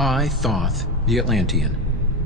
I, Thoth, the Atlantean,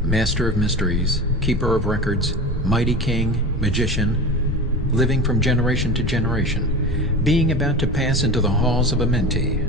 master of mysteries, keeper of records, mighty king, magician, living from generation to generation, being about to pass into the halls of Amenti,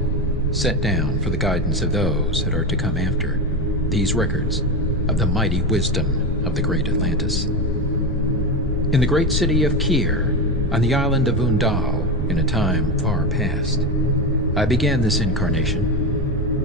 set down for the guidance of those that are to come after, these records of the mighty wisdom of the great Atlantis. In the great city of Kir, on the island of Undal, in a time far past, I began this incarnation.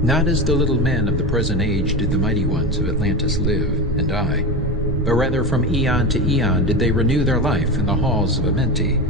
Not as the little men of the present age did the mighty ones of Atlantis live and die, but rather from eon to eon did they renew their life in the halls of Amenti,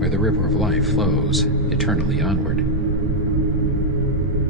where the river of life flows eternally onward.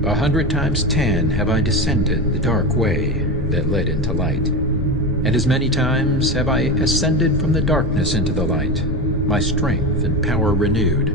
100 times 10 have I descended the dark way that led into light, and as many times have I ascended from the darkness into the light, my strength and power renewed.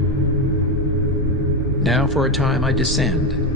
Now for a time I descend,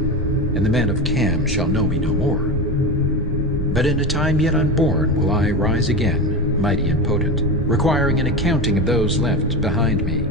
and the men of Cam shall know me no more. But in a time yet unborn will I rise again, mighty and potent, requiring an accounting of those left behind me.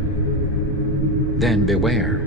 Then beware,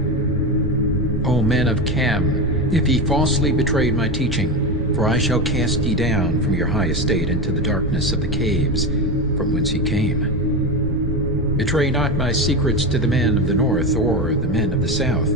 O men of Cam, if ye falsely betrayed my teaching, for I shall cast ye down from your high estate into the darkness of the caves from whence ye came. Betray not my secrets to the men of the north or the men of the south,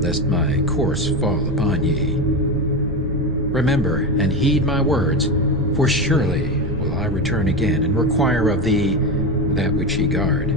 lest my course fall upon ye. Remember and heed my words, for surely will I return again and require of thee that which ye guard.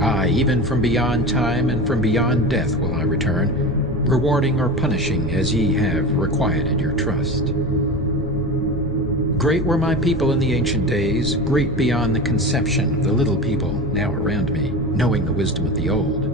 Aye, even from beyond time and from beyond death will I return, rewarding or punishing as ye have requited your trust. Great were my people in the ancient days, great beyond the conception of the little people now around me, knowing the wisdom of the old,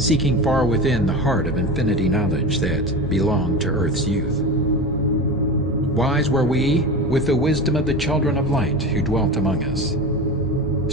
seeking far within the heart of infinity knowledge that belonged to earth's youth. Wise were we with the wisdom of the children of light who dwelt among us.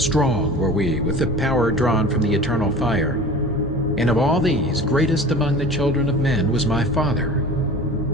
Strong were we with the power drawn from the eternal fire, and of all these, greatest among the children of men was my father,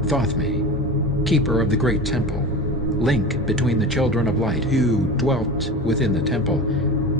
Thothme, keeper of the great temple, link between the children of light who dwelt within the temple,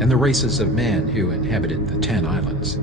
and the races of men who inhabited the 10 islands.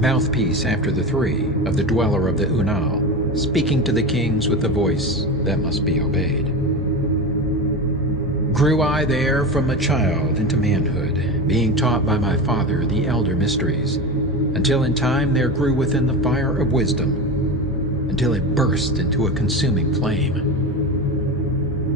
Mouthpiece after the 3 of the dweller of the Unal, speaking to the kings with a voice that must be obeyed. Grew I there from a child into manhood, being taught by my father the elder mysteries, until in time there grew within the fire of wisdom, until it burst into a consuming flame.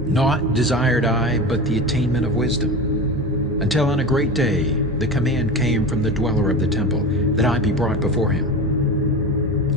Naught desired I but the attainment of wisdom, until on a great day the command came from the dweller of the temple that I be brought before him.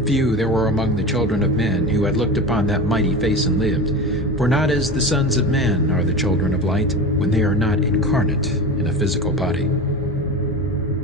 Few there were among the children of men who had looked upon that mighty face and lived, for not as the sons of men are the children of light when they are not incarnate in a physical body.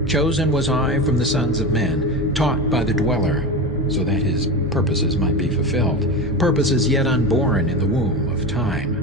Chosen was I from the sons of men, taught by the dweller, so that his purposes might be fulfilled, purposes yet unborn in the womb of time.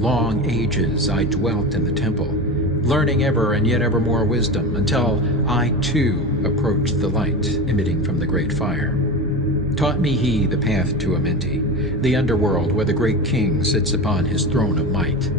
Long ages I dwelt in the temple, learning ever and yet ever more wisdom, until I too approached the light emitting from the great fire. Taught me he the path to Amenti, the underworld where the great king sits upon his throne of might.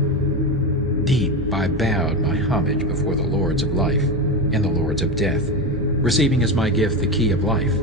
Deep I bowed my homage before the lords of life and the lords of death, receiving as my gift the key of life.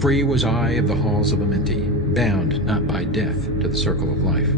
Free was I of the halls of Amenti, bound not by death to the circle of life.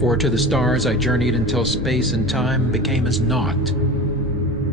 For to the stars I journeyed until space and time became as naught.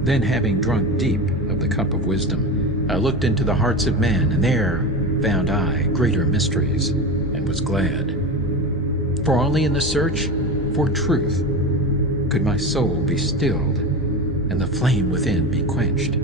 Then, having drunk deep of the cup of wisdom, I looked into the hearts of men, and there found I greater mysteries, and was glad. For only in the search for truth could my soul be stilled, and the flame within be quenched.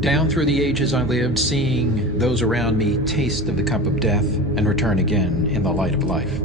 Down through the ages I lived, seeing those around me taste of the cup of death, and return again in the light of life.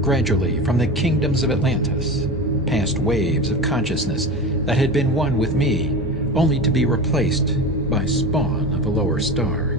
Gradually, from the kingdoms of Atlantis, past waves of consciousness that had been one with me, only to be replaced by spawn of a lower star.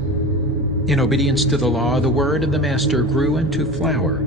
In obedience to the law, the word of the Master grew into flower.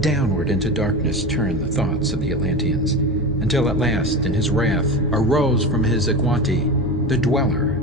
Downward into darkness turned the thoughts of the Atlanteans, until at last, in his wrath, arose from his equanti the dweller,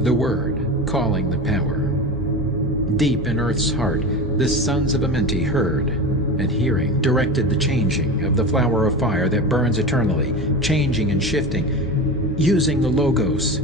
the word calling the power. Deep in earth's heart, the sons of Amenti heard, and hearing, directed the changing of the flower of fire that burns eternally, changing and shifting, using the Logos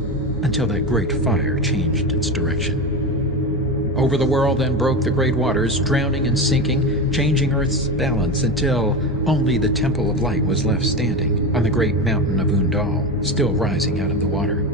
until that great fire changed its direction. Over the world then broke the great waters, drowning and sinking, changing earth's balance, until only the Temple of Light was left standing on the great mountain of Undal, still rising out of the water.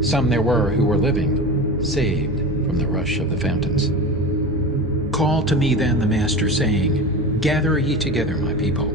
Some there were who were living, saved from the rush of the fountains. Called to me then the Master, saying, Gather ye together, my people.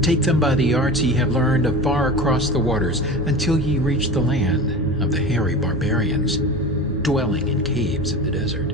Take them by the arts ye have learned afar across the waters, until ye reach the land of the hairy barbarians, dwelling in caves of the desert.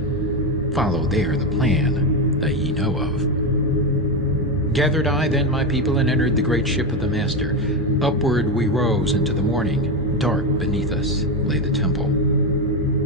Follow there the plan that ye know of. Gathered I then my people, and entered the great ship of the Master. Upward we rose into the morning. Dark beneath us lay the temple.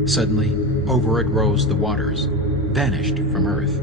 Suddenly over it rose the waters, vanished from earth,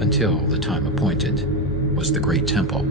until the time appointed was the great temple.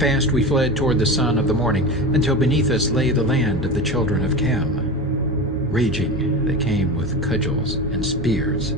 Fast we fled toward the sun of the morning, until beneath us lay the land of the children of Cam. Raging they came with cudgels and spears,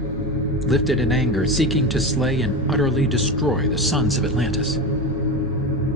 lifted in anger, seeking to slay and utterly destroy the sons of Atlantis.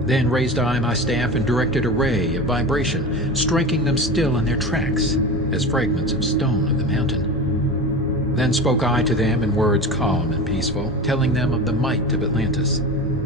Then raised I my staff and directed a ray of vibration, striking them still in their tracks, as fragments of stone of the mountain. Then spoke I to them in words calm and peaceful, telling them of the might of Atlantis,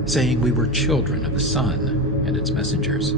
saying we were children of the sun and its messengers.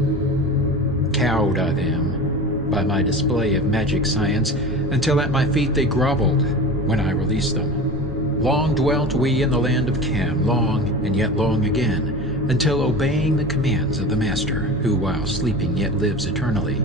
Cowed I them by my display of magic science, until at my feet they groveled when I released them. Long dwelt we in the land of Cam, long and yet long again, until obeying the commands of the Master, who while sleeping yet lives eternally,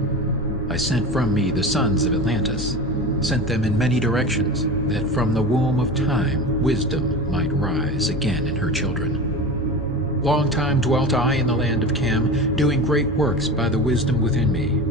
I sent from me the sons of Atlantis, sent them in many directions, that from the womb of time wisdom might rise again in her children. Long time dwelt I in the land of Cam, doing great works by the wisdom within me.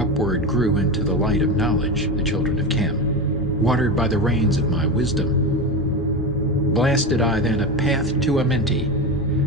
Upward grew into the light of knowledge the children of Cam, watered by the rains of my wisdom. Blasted I then a path to Amenti,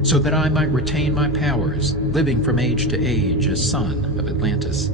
so that I might retain my powers, living from age to age as son of Atlantis,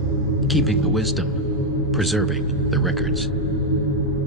keeping the wisdom, preserving the records.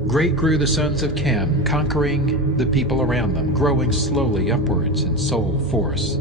Great grew the sons of Cam, conquering the people around them, growing slowly upwards in soul force.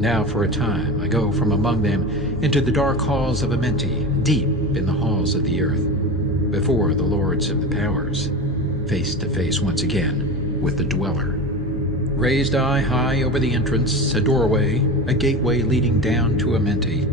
Now for a time I go from among them into the dark halls of Amenti, deep in the halls of the earth, before the lords of the powers, face to face once again with the dweller. Raised I high over the entrance, a doorway, a gateway leading down to Amenti.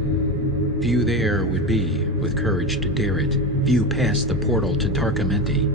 Few there would be with courage to dare it, few past the portal to dark Amenti.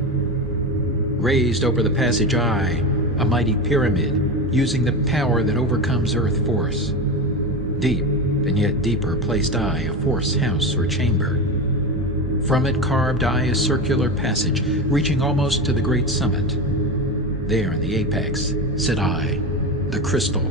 Raised over the passage I, a mighty pyramid, using the power that overcomes earth force. Deep and yet deeper placed I a force house or chamber. From it carved I a circular passage, reaching almost to the great summit. There in the apex sit I, the crystal,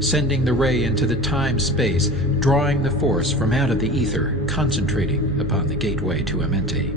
sending the ray into the time-space, drawing the force from out of the ether, concentrating upon the gateway to Amenti.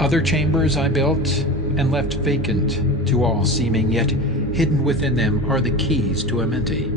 Other chambers I built and left vacant to all seeming, yet hidden within them are the keys to Amenti.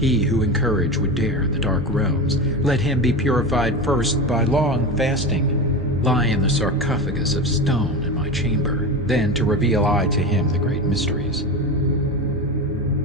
He who in courage would dare the dark realms, let him be purified first by long fasting, lie in the sarcophagus of stone in my chamber, then to reveal I to him the great mysteries.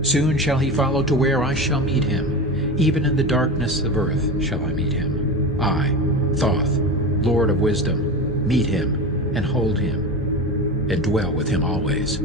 Soon shall he follow to where I shall meet him, even in the darkness of earth shall I meet him. I, Thoth, Lord of Wisdom, meet him and hold him, and dwell with him always.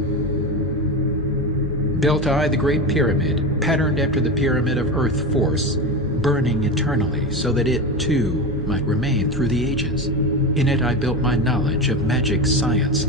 Built I the great pyramid, patterned after the pyramid of earth force, burning eternally, so that it, too, might remain through the ages. In it I built my knowledge of magic science,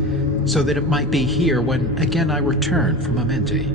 so that it might be here when again I return from Amenti.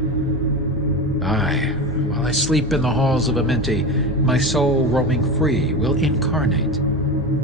Aye, while I sleep in the halls of Amenti, my soul roaming free will incarnate,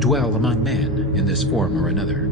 dwell among men in this form or another.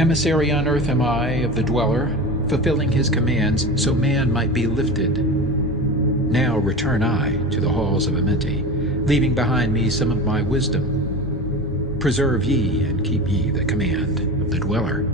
Emissary on earth am I of the dweller, fulfilling his commands so man might be lifted. Now return I to the halls of Amenti, leaving behind me some of my wisdom. Preserve ye and keep ye the command of the dweller.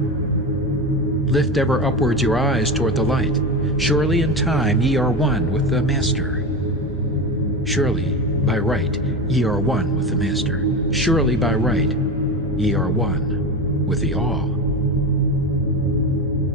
Lift ever upwards your eyes toward the light. Surely in time ye are one with the Master. Surely by right ye are one with the Master. Surely by right ye are one with the All.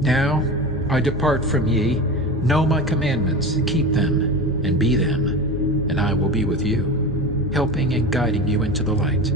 Now I depart from ye. Know my commandments, keep them, and be them, and I will be with you, helping and guiding you into the light.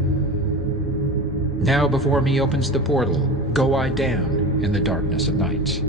Now before me opens the portal, go I down in the darkness of night.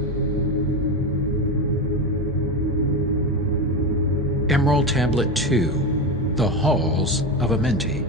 Emerald Tablet 2, The Halls of Amenti.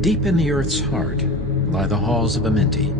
Deep in the earth's heart lie the halls of Amenti,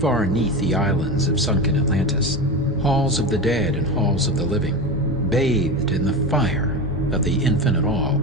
far neath the islands of sunken Atlantis, halls of the dead and halls of the living, bathed in the fire of the infinite all.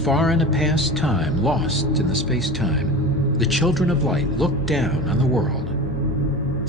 Far in a past time, lost in the space-time, the children of light look down on the world.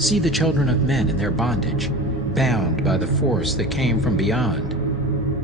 See the children of men in their bondage, bound by the force that came from beyond.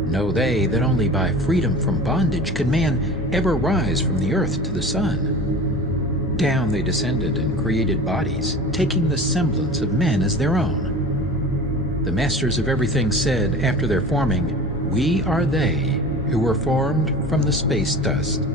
Know they that only by freedom from bondage could man ever rise from the earth to the sun. Down they descended and created bodies, taking the semblance of men as their own. The masters of everything said after their forming, "We are they who were formed from the space dust,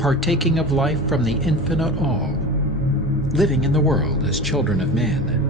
partaking of life from the infinite all, living in the world as children of men,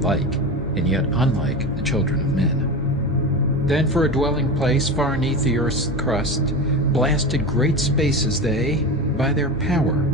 like and yet unlike the children of men." Then for a dwelling place far neath the earth's crust, blasted great spaces they by their power.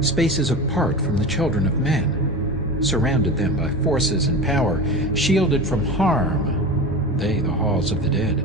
Spaces apart from the children of men, surrounded them by forces and power, shielded from harm, they the halls of the dead.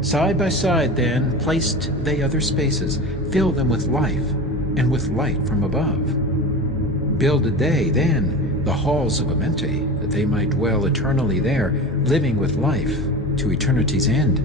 Side by side then placed they other spaces, filled them with life and with light from above. Builded they then the halls of Amenti, that they might dwell eternally there, living with life to eternity's end.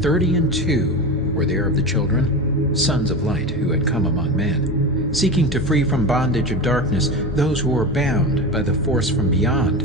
32 were there of the children, sons of light, who had come among men, seeking to free from bondage of darkness those who were bound by the force from beyond.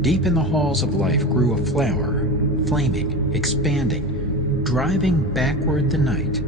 Deep in the halls of life grew a flower, flaming, expanding, driving backward the night.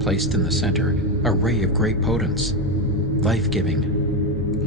Placed in the center, a ray of great potence, life-giving,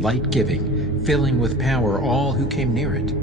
light-giving, filling with power all who came near it.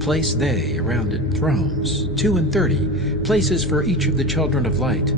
Placed they around it thrones, 32, places for each of the children of light.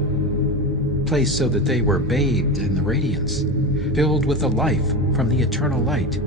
Placed so that they were bathed in the radiance, filled with the life from the eternal light.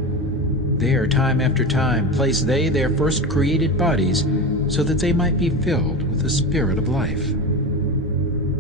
There, time after time, placed they their first created bodies, so that they might be filled with the spirit of life.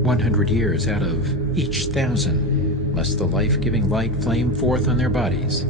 100 years out of each 1,000, lest the life-giving light flame forth on their bodies,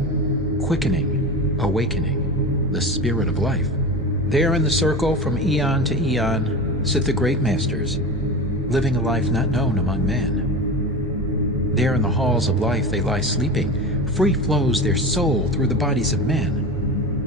quickening, awakening the spirit of life. There in the circle from eon to eon sit the great masters, living a life not known among men. There in the halls of life they lie sleeping, free flows their soul through the bodies of men.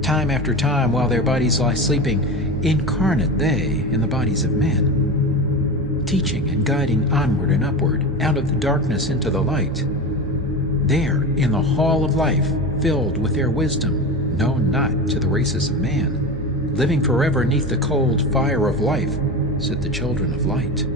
Time after time, while their bodies lie sleeping, incarnate they in the bodies of men, teaching and guiding onward and upward, out of the darkness into the light. There, in the hall of life, filled with their wisdom, known not to the races of man, living forever neath the cold fire of life, sit the children of light.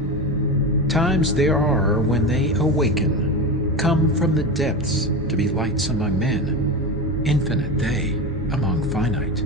Times there are when they awaken, come from the depths to be lights among men, infinite they among finite.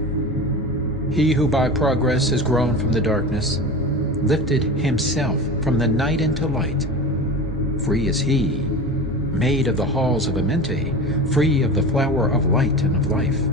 He who by progress has grown from the darkness, lifted himself from the night into light. Free is he, made of the halls of Amenti, free of the flower of light and of life.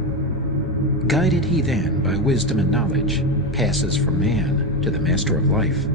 Guided he then by wisdom and knowledge, passes from man to the master of life.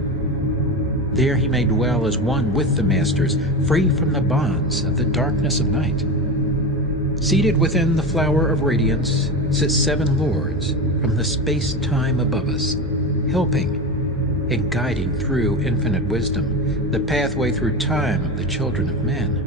There he may dwell as one with the masters, free from the bonds of the darkness of night. Seated within the flower of radiance sit 7 lords from the space-time above us, helping and guiding through infinite wisdom the pathway through time of the children of men.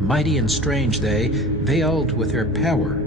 Mighty and strange they, veiled with their power,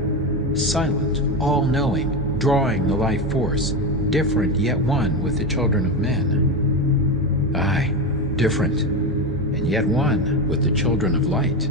silent, all-knowing, drawing the life force, different yet one with the children of men. Aye, different, and yet one with the children of light.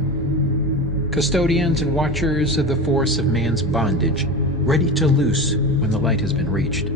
Custodians and watchers of the force of man's bondage, ready to loose when the light has been reached.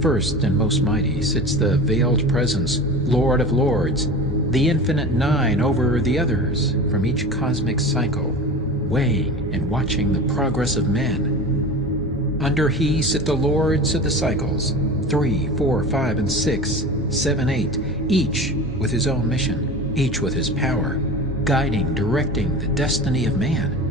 First and most mighty sits the veiled presence, Lord of Lords, the infinite 9 over the others from each cosmic cycle, weighing and watching the progress of men. Under he sit the lords of the cycles, 3, 4, 5, and 6, 7, 8, each with his own mission, each with his power, guiding, directing the destiny of man.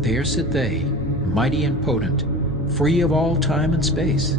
There sit they, mighty and potent, free of all time and space.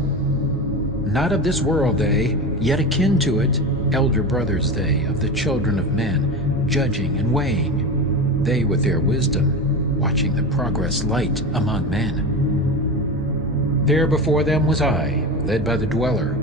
Not of this world they, yet akin to it, elder brothers they of the children of men, judging and weighing. they with their wisdom, watching the progress light among men. There before them was I, led by the dweller,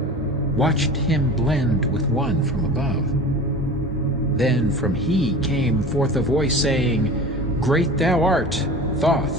watched him blend with one from above. Then from he came forth a voice saying, Great thou art, Thot,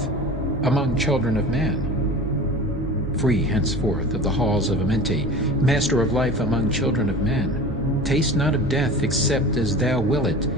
among children of men. Free henceforth of the halls of Amenti, master of life among children of men. Taste not of death except as thou will it,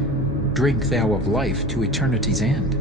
drink thou of life to eternity's end.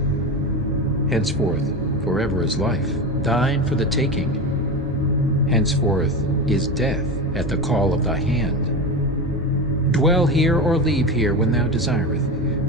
Henceforth forever is life, thine for the taking. Henceforth is death at the call of thy hand. Dwell here or leave here when thou desireth,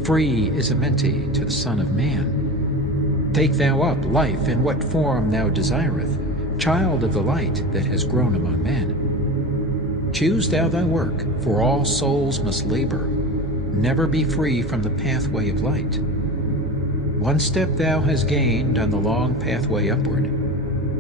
free is Amenti to the Son of Man. Take thou up life in what form thou desireth, child of the light that has grown among men. Choose thou thy work, for all souls must labor, never be free from the pathway of light. One step thou hast gained on the long pathway upward.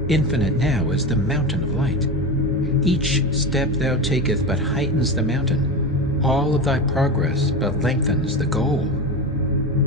Infinite now is the mountain of light. Each step thou taketh but heightens the mountain. All of thy progress but lengthens the goal.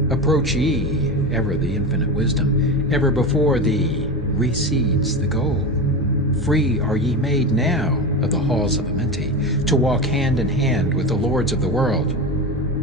Approach ye, ever the infinite wisdom, ever before thee recedes the goal. Free are ye made now of the halls of Amenti, to walk hand in hand with the lords of the world,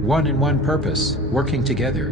one in one purpose, working together,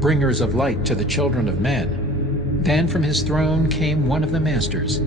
bringers of light to the children of men. Then from his throne came one of the masters,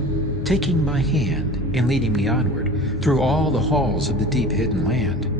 taking my hand and leading me onward through all the halls of the deep hidden land.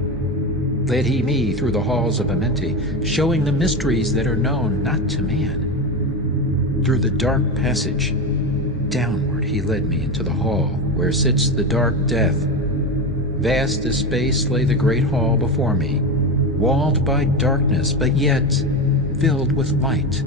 Led he me through the halls of Amenti, showing the mysteries that are known not to man. Through the dark passage, downward he led me into the hall where sits the dark death. Vast as space lay the great hall before me, walled by darkness, but yet filled with light.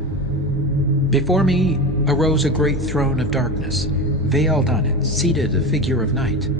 Before me arose a great throne of darkness. Veiled on it, seated a figure of night.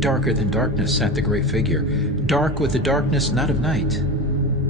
Darker than darkness sat the great figure, dark with the darkness not of night.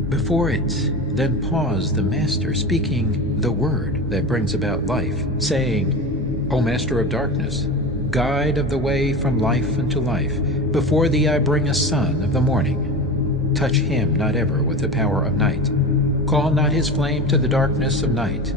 Before it then paused the Master, speaking the word that brings about life, saying, O Master of darkness, guide of the way from life unto life, before thee I bring a son of the morning. Touch him not ever with the power of night. Call not his flame to the darkness of night.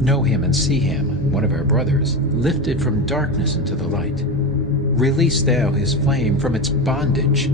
Know him and see him, one of our brothers, lifted from darkness into the light. Release thou his flame from its bondage.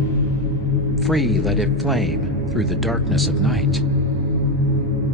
Free let it flame through the darkness of night.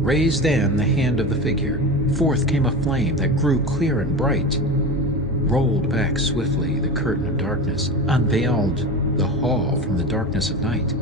Raise then the hand of the figure. Forth came a flame that grew clear and bright. Rolled back swiftly the curtain of darkness, unveiled the hall from the darkness of night.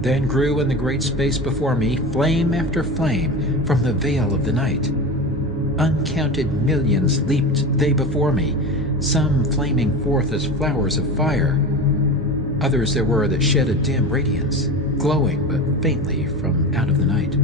Then grew in the great space before me flame after flame from the veil of the night. Uncounted millions leaped they before me, some flaming forth as flowers of fire. Others there were that shed a dim radiance, glowing but faintly from out of the night.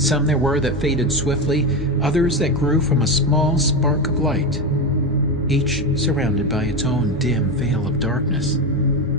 Some there were that faded swiftly, others that grew from a small spark of light, each surrounded by its own dim veil of darkness,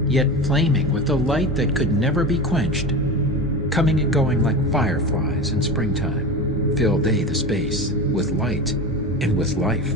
yet flaming with a light that could never be quenched. Coming and going like fireflies in springtime, filled they the space with light and with life.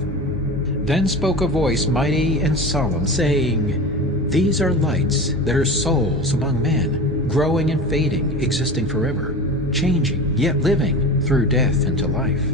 Then spoke a voice mighty and solemn, saying, These are lights that are souls among men, growing and fading, existing forever, changing, yet living through death into life.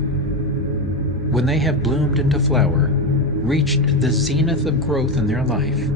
When they have bloomed into flower, reached the zenith of growth in their life,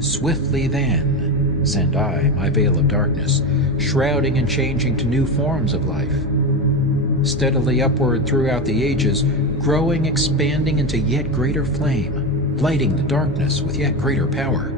swiftly then send I my veil of darkness, shrouding and changing to new forms of life. Steadily upward throughout the ages, growing, expanding into yet greater flame, lighting the darkness with yet greater power,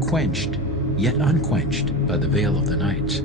quenched yet unquenched by the veil of the night.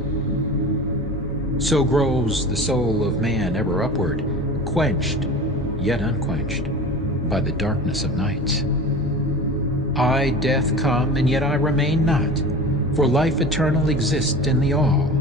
So grows the soul of man ever upward, quenched yet unquenched by the darkness of night. I, death, come, and yet I remain not, for life eternal exists in the all.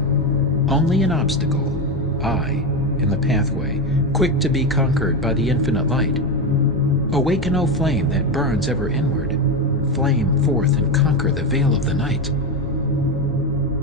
Only an obstacle, I, in the pathway, quick to be conquered by the infinite light. Awaken, O flame that burns ever inward, flame forth and conquer the veil of the night.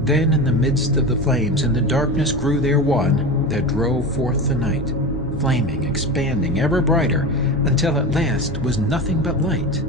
Then in the midst of the flames in the darkness grew there one that drove forth the night, flaming, expanding, ever brighter, until at last was nothing but light.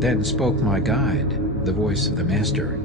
Then spoke my guide, the voice of the Master.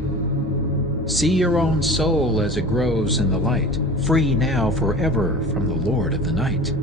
See your own soul as it grows in the light, free now forever from the Lord of the night.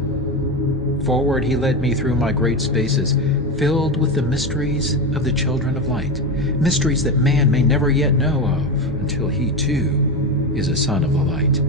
Forward he led me through my great spaces, filled with the mysteries of the children of light, mysteries that man may never yet know of until he too is a son of the light.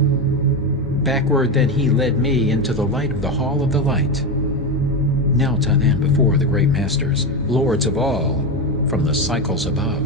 Backward then he led me into the light of the hall of the light. Knelt I then before the great masters, lords of all, from the cycles above.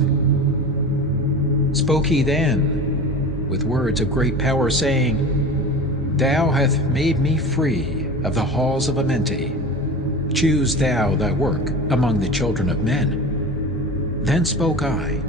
Spoke he then with words of great power, saying, Thou hast made me free of the halls of Amenti. Choose thou thy work among the children of men. Then spoke I,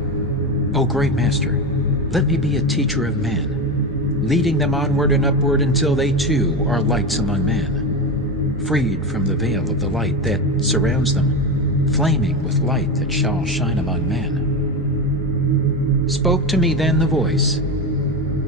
O great master, let me be a teacher of men, leading them onward and upward until they too are lights among men, freed from the veil of the light that surrounds them, flaming with light that shall shine among men. Spoke to me then the voice,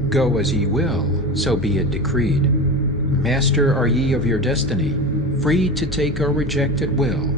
Go as ye will, so be it decreed. Master are ye of your destiny, free to take or reject at will.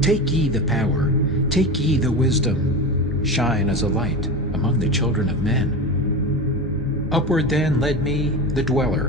Take ye the power, take ye the wisdom, shine as a light among the children of men. Upward then led me the dweller.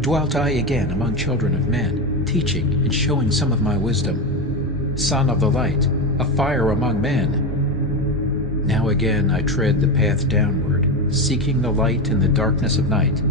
Dwelt I again among children of men, teaching and showing some of my wisdom. Son of the light, a fire among men. Now again I tread the path downward, seeking the light in the darkness of night.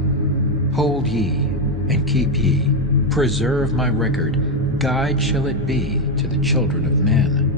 Hold ye, and keep ye, preserve my record, guide shall it be to the children of men.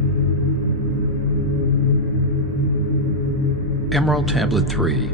Emerald Tablet 3,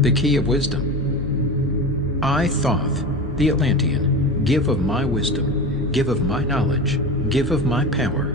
The Key of Wisdom. I, Thoth, the Atlantean, give of my wisdom, give of my knowledge, give of my power.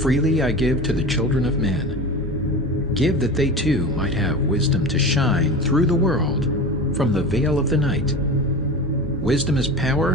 Freely I give to the children of men. Give that they too might have wisdom to shine through the world from the veil of the night. Wisdom is power,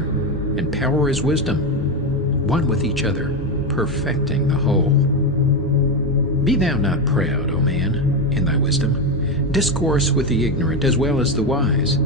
and power is wisdom, one with each other, perfecting the whole. Be thou not proud, O man, in thy wisdom. Discourse with the ignorant as well as the wise.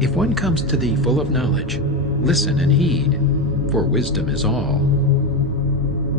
If one comes to thee full of knowledge, listen and heed, for wisdom is all.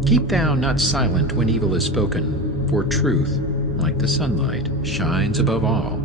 Keep thou not silent when evil is spoken, for truth, like the sunlight, shines above all.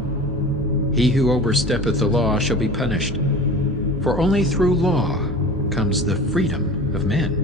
He who oversteppeth the law shall be punished, for only through law comes the freedom of men.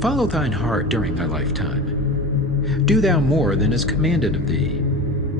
Follow thine heart during thy lifetime. Do thou more than is commanded of thee.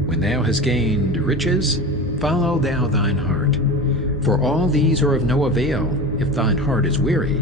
When thou hast gained riches, follow thou thine heart. For all these are of no avail if thine heart is weary.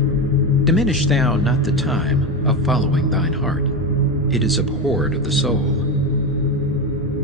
Diminish thou not the time of following thine heart. It is abhorred of the soul.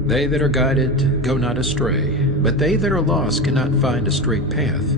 They that are guided go not astray, but they that are lost cannot find a straight path.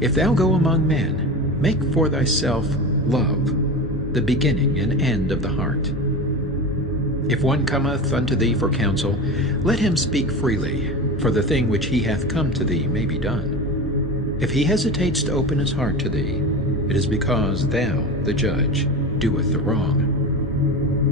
If thou go among men, make for thyself love, the beginning and end of the heart. If one cometh unto thee for counsel, let him speak freely, for the thing which he hath come to thee may be done. If he hesitates to open his heart to thee, it is because thou, the judge, doeth the wrong.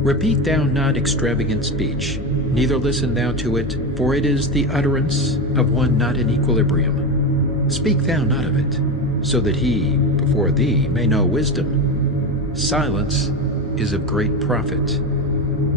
Repeat thou not extravagant speech, neither listen thou to it, for it is the utterance of one not in equilibrium. Speak thou not of it, so that he before thee may know wisdom. Silence is of great profit,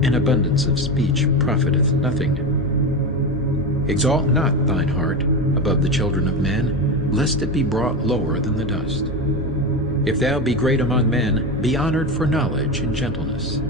and abundance of speech profiteth nothing. Exalt not thine heart above the children of men, lest it be brought lower than the dust. If thou be great among men, be honored for knowledge and gentleness.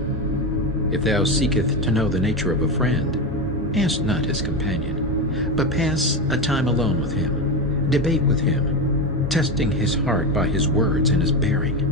If thou seeketh to know the nature of a friend, ask not his companion, but pass a time alone with him, debate with him, testing his heart by his words and his bearing.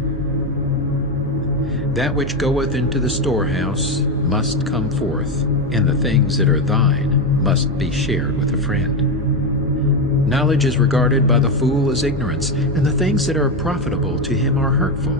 That which goeth into the storehouse must come forth, and the things that are thine must be shared with a friend. Knowledge is regarded by the fool as ignorance, and the things that are profitable to him are hurtful.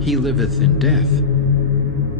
He liveth in death.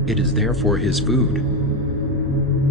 It is therefore his food.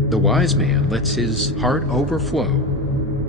The wise man lets his heart overflow,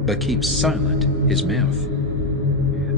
but keeps silent his mouth.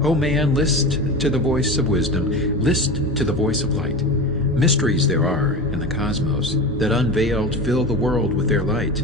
O man, list to the voice of wisdom, list to the voice of light. Mysteries there are in the cosmos that unveiled fill the world with their light.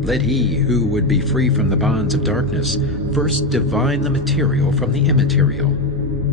Let he who would be free from the bonds of darkness first divine the material from the immaterial,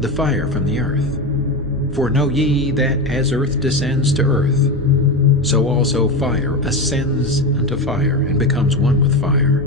the fire from the earth. For know ye that as earth descends to earth, so also fire ascends unto fire, and becomes one with fire.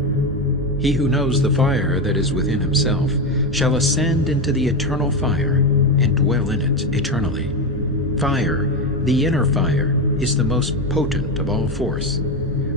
He who knows the fire that is within himself shall ascend into the eternal fire, and dwell in it eternally. Fire, the inner fire, is the most potent of all force,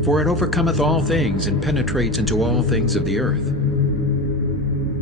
for it overcometh all things, and penetrates into all things of the earth.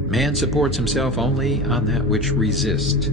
Man supports himself only on that which resists.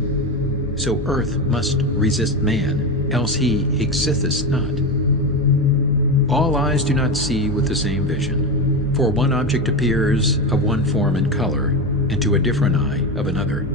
So earth must resist man, else he existeth not. All eyes do not see with the same vision, for one object appears of one form and color, and to a different eye of another.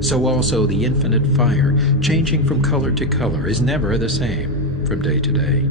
So also the infinite fire, changing from color to color, is never the same from day to day.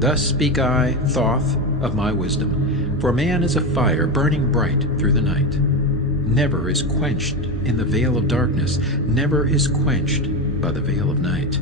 Thus speak I, Thot, of my wisdom, for man is a fire burning bright through the night. Never is quenched in the veil of darkness, never is quenched by the veil of night.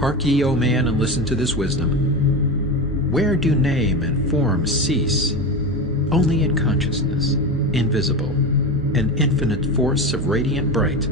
Hark ye, O man, and listen to this wisdom. Where do name and form cease? Only in consciousness, invisible, an infinite force of radiant bright.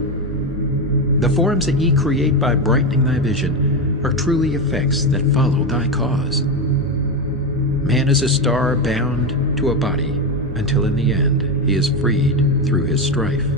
The forms that ye create by brightening thy vision are truly effects that follow thy cause. Man is a star bound to a body, until in the end he is freed through his strife.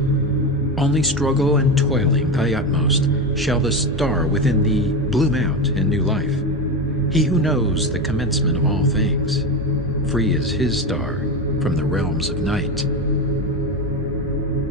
Only struggle and toiling thy utmost shall the star within thee bloom out in new life. He who knows the commencement of all things, free is his star from the realms of night.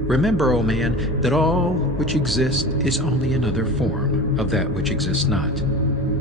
Remember, O man, that all which exists is only another form of that which exists not.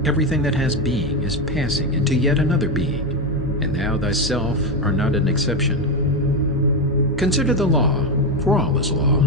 Everything that has being is passing into yet another being, and thou thyself art not an exception. Consider the law, for all is law.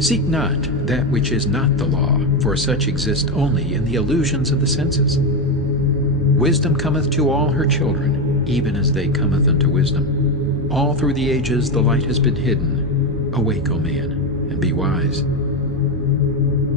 Seek not that which is not the law, for such exist only in the illusions of the senses. Wisdom cometh to all her children, even as they cometh unto wisdom. All through the ages the light has been hidden. Awake, O man, and be wise.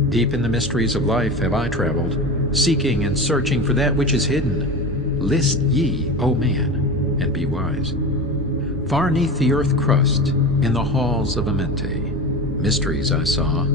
Deep in the mysteries of life have I traveled, seeking and searching for that which is hidden. List ye, O man, and be wise. Far neath the earth crust, in the halls of Amente, mysteries I saw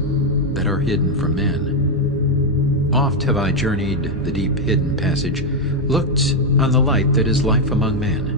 that are hidden from men. Oft have I journeyed the deep hidden passage, looked on the light that is life among men.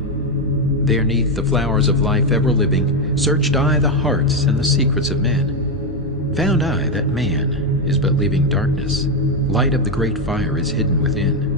There neath the flowers of life ever living, searched I the hearts and the secrets of men. Found I that man is but leaving darkness, light of the great fire is hidden within.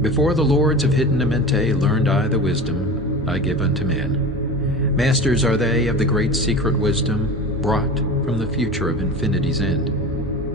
Before the lords of hidden Amente learned I the wisdom I give unto men. Masters are they of the great secret wisdom, brought from the future of infinity's end.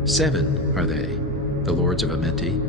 7 are they, the lords of Amenti,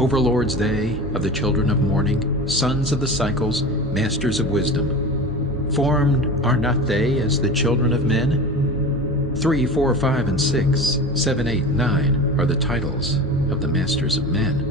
overlords they of the children of morning, sons of the cycles, masters of wisdom. Formed are not they as the children of men? 3, 4, 5, and 6, 7, 8, 9 are the titles of the masters of men.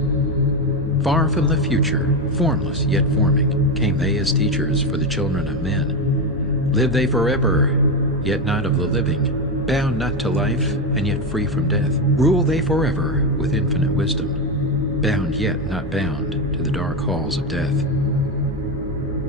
Far from the future, formless yet forming, came they as teachers for the children of men. Live they forever, yet not of the living, bound not to life, and yet free from death. Rule they forever with infinite wisdom, bound yet not bound to the dark halls of death.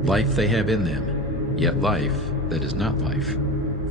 Life they have in them, yet life that is not life.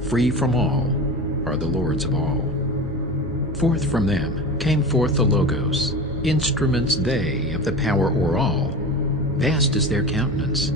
Free from all are the lords of all. Forth from them came forth the Logos, instruments they of the power o'er all. Vast is their countenance,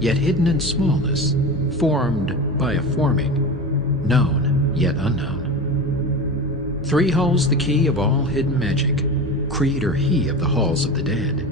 yet hidden in smallness, formed by a forming, known yet unknown. 3 holds the key of all hidden magic, creator he of the halls of the dead,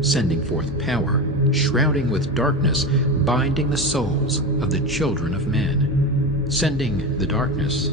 sending forth power, shrouding with darkness, binding the souls of the children of men, sending the darkness,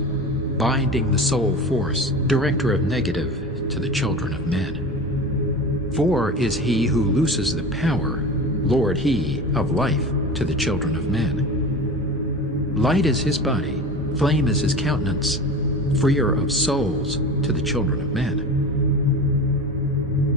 binding the soul force, director of negative to the children of men. 4 is he who looses the power, lord he of life to the children of men. Light is his body, flame is his countenance, freer of souls to the children of men.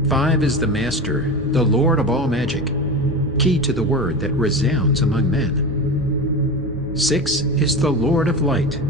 5 is the master, the lord of all magic, key to the word that resounds among men. 6 is the lord of light,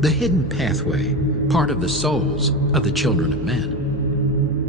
the hidden pathway, part of the souls of the children of men.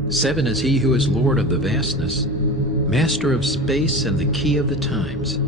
7 is he who is lord of the vastness, master of space and the key of the times.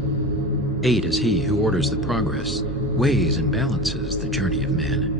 8 is he who orders the progress, weighs and balances the journey of men.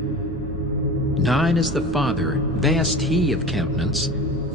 9 is the Father, vast he of countenance,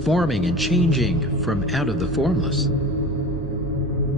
forming and changing from out of the formless.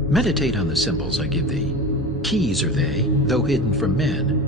Meditate on the symbols I give thee. Keys are they, though hidden from men.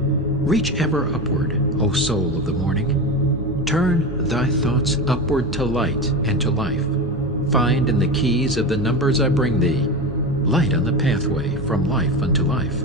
Reach ever upward, O soul of the morning. Turn thy thoughts upward to light and to life. Find in the keys of the numbers I bring thee light on the pathway from life unto life.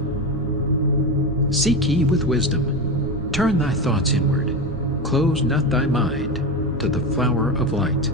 Seek ye with wisdom. Turn thy thoughts inward. Close not thy mind to the flower of light.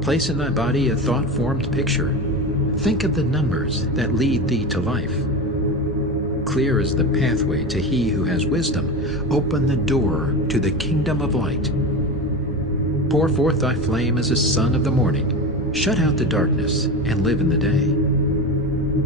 Place in thy body a thought-formed picture. Think of the numbers that lead thee to life. Clear is the pathway to he who has wisdom. Open the door to the kingdom of light. Pour forth thy flame as a sun of the morning. Shut out the darkness and live in the day.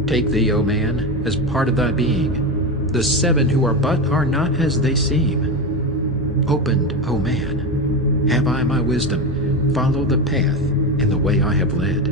Take thee, O man, as part of thy being. The seven who are but are not as they seem. Opened, O man, have I my wisdom. Follow the path and the way I have led.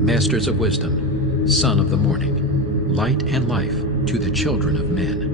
Masters of wisdom, son of the morning, light and life to the children of men.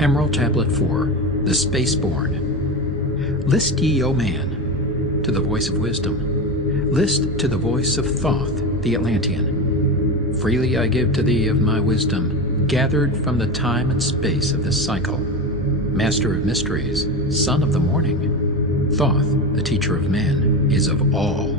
Emerald Tablet 4, The Spaceborn. List ye, O man, to the voice of wisdom. List to the voice of Thot, the Atlantean. Freely I give to thee of my wisdom, gathered from the time and space of this cycle. Master of mysteries, son of the morning, Thoth, the teacher of men, is of all.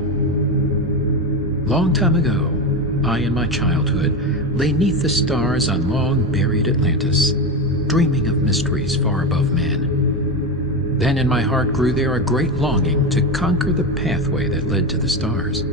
Long time ago, I in my childhood lay 'neath the stars on long-buried Atlantis, dreaming of mysteries far above man. Then in my heart grew there a great longing to conquer the pathway that led to the stars.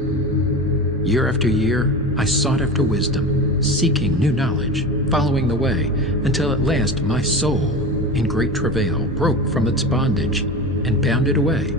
Year after year, I sought after wisdom, seeking new knowledge, following the way, until at last my soul, in great travail, broke from its bondage and bounded away.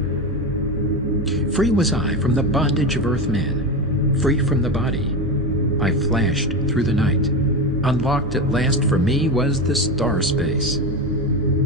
Free was I from the bondage of earth men, free from the body. I flashed through the night. Unlocked at last for me was the star space.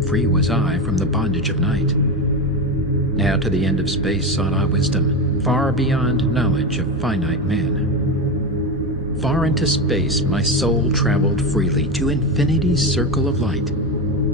Free was I from the bondage of night. Now to the end of space sought I wisdom, far beyond knowledge of finite man. Far into space my soul traveled freely to infinity's circle of light.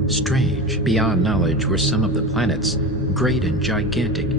Strange, beyond knowledge were some of the planets, great and gigantic,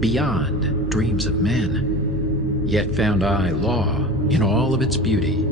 beyond dreams of men. Yet found I law in all of its beauty,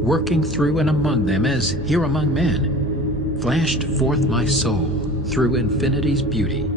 working through and among them as here among men, flashed forth my soul through infinity's beauty.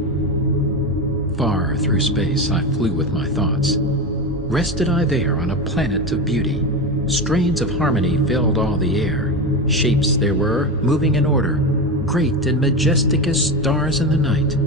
Far through space I flew with my thoughts. Rested I there on a planet of beauty. Strains of harmony filled all the air. Shapes there were, moving in order, great and majestic as stars in the night.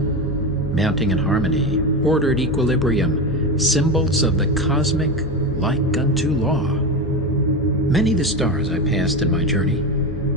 Mounting in harmony, ordered equilibrium, symbols of the cosmic, like unto law. Many the stars I passed in my journey,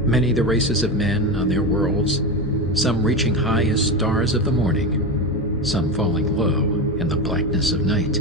many the races of men on their worlds, some reaching high as stars of the morning, some falling low in the blackness of night.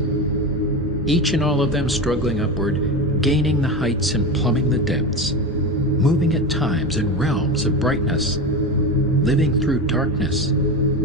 Each and all of them struggling upward, gaining the heights and plumbing the depths, moving at times in realms of brightness, living through darkness,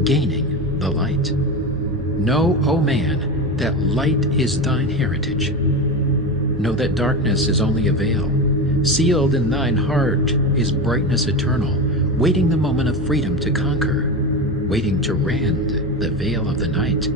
gaining the light. Know, O man, that light is thine heritage. Know that darkness is only a veil. Sealed in thine heart is brightness eternal, waiting the moment of freedom to conquer, waiting to rend the veil of the night.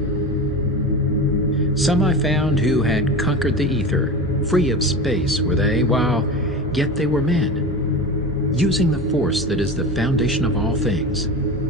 Some I found who had conquered the ether, free of space were they, while yet they were men. Using the force that is the foundation of all things,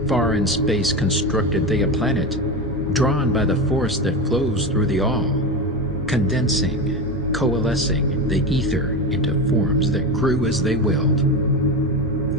far in space constructed they a planet, drawn by the force that flows through the all, condensing, coalescing the ether into forms that grew as they willed.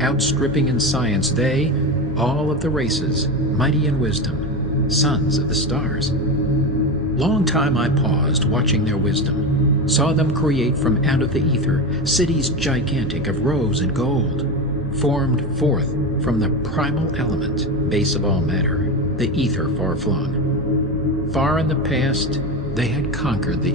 Outstripping in science they, all of the races, mighty in wisdom, sons of the stars. Long time I paused, watching their wisdom, saw them create from out of the ether cities gigantic of rose and gold, formed forth from the primal element, base of all matter, the ether far-flung. Far in the past, they had conquered the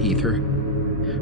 ether,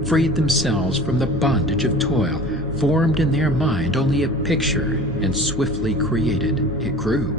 freed themselves from the bondage of toil, formed in their mind only a picture, and swiftly created it grew.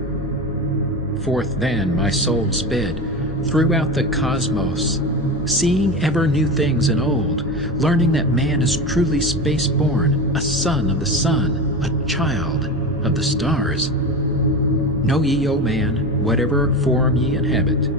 Forth then my soul sped, throughout the cosmos, seeing ever new things and old, learning that man is truly space-born, a son of the sun, a child of the stars. Know ye, O man, whatever form ye inhabit,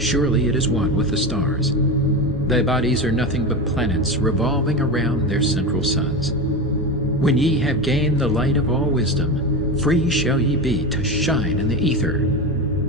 surely it is one with the stars. Thy bodies are nothing but planets revolving around their central suns. When ye have gained the light of all wisdom, free shall ye be to shine in the ether,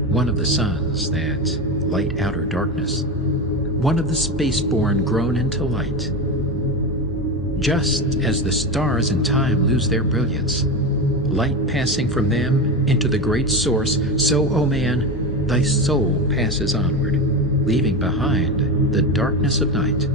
one of the suns that light outer darkness, one of the space-born grown into light. Just as the stars in time lose their brilliance, light passing from them into the great source, so, O man, thy soul passes onward, leaving behind the darkness of night.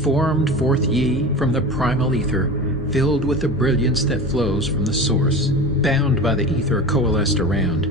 Formed forth ye from the primal ether, filled with the brilliance that flows from the source, bound by the ether coalesced around,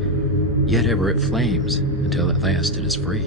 yet ever it flames until at last it is free.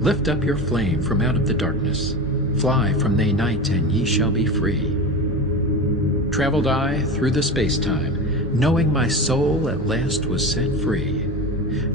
Lift up your flame from out of the darkness, fly from the night, and ye shall be free. Traveled I through the space-time, knowing my soul at last was set free,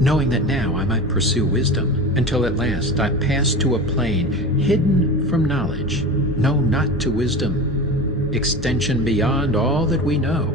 knowing that now I might pursue wisdom, until at last I passed to a plane hidden from knowledge, known not to wisdom, extension beyond all that we know.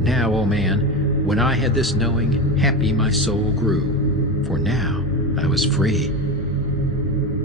Now, O man, when I had this knowing, happy my soul grew, for now I was free.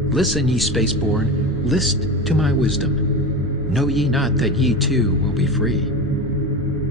Listen, ye spaceborn, list to my wisdom. Know ye not that ye too will be free?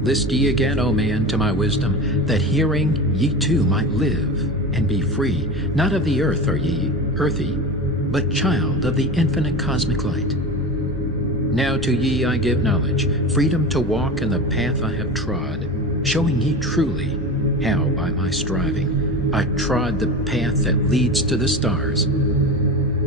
List ye again, O man, to my wisdom, that hearing ye too might live and be free. Not of the earth are ye, earthy, but child of the infinite cosmic light. Now to ye I give knowledge, freedom to walk in the path I have trod, showing ye truly how by my striving I trod the path that leads to the stars.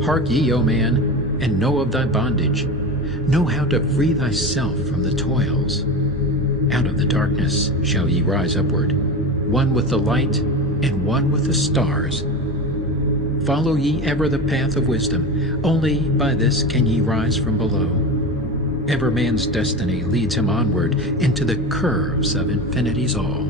Hark ye, O man, and know of thy bondage. Know how to free thyself from the toils. Out of the darkness shall ye rise upward, one with the light and one with the stars. Follow ye ever the path of wisdom, only by this can ye rise from below. Ever man's destiny leads him onward into the curves of infinity's all.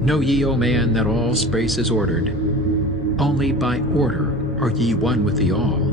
Know ye, O man, that all space is ordered. Only by order are ye one with the all.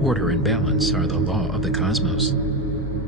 Order and balance are the law of the cosmos.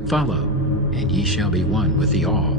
Follow, and ye shall be one with the all.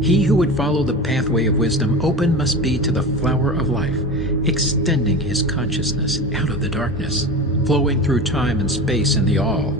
He who would follow the pathway of wisdom open must be to the flower of life, extending his consciousness out of the darkness, flowing through time and space in the all.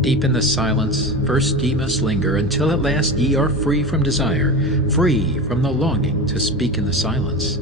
Deep in the silence, first ye must linger, until at last ye are free from desire, free from the longing to speak in the silence.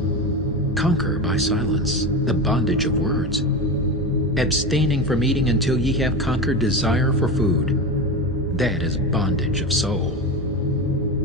Conquer by silence the bondage of words, abstaining from eating until ye have conquered desire for food. That is bondage of soul.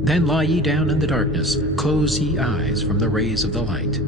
Then lie ye down in the darkness, close ye eyes from the rays of the light.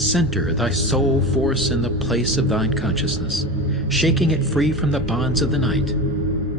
Center thy soul force in the place of thine consciousness, shaking it free from the bonds of the night.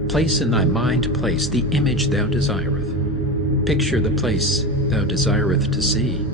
Place in thy mind place the image thou desireth. Picture the place thou desireth to see.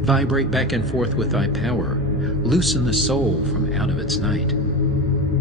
Vibrate back and forth with thy power. Loosen the soul from out of its night.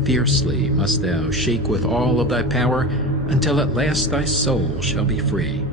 Fiercely must thou shake with all of thy power, until at last thy soul shall be free.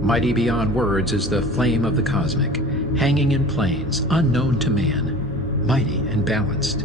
Mighty beyond words is the flame of the cosmic, hanging in planes unknown to man, mighty and balanced,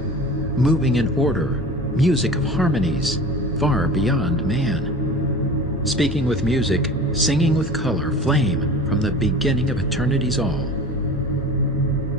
moving in order, music of harmonies, far beyond man. Speaking with music, singing with color, flame from the beginning of eternity's all.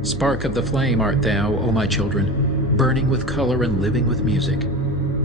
Spark of the flame art thou, O my children, burning with color and living with music.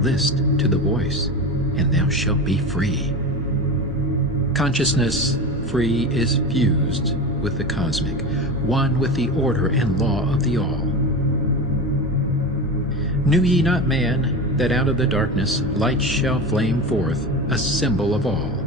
List to the voice, and thou shalt be free. Consciousness free is fused with the cosmic, one with the order and law of the all. Knew ye not, man, that out of the darkness light shall flame forth, a symbol of all?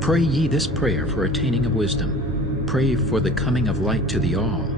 Pray ye this prayer for attaining of wisdom. Pray for the coming of light to the all.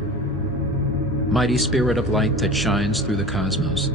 Mighty spirit of light that shines through the cosmos,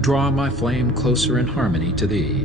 draw my flame closer in harmony to thee.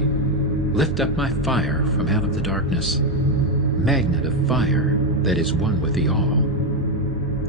Lift up my fire from out of the darkness, magnet of fire that is one with the all.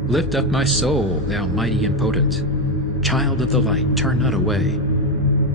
Lift up my soul, thou mighty and potent, child of the light, turn not away.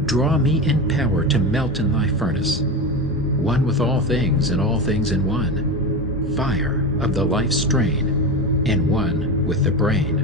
Draw me in power to melt in thy furnace, one with all things and all things in one, fire of the life strain, and one with the brain.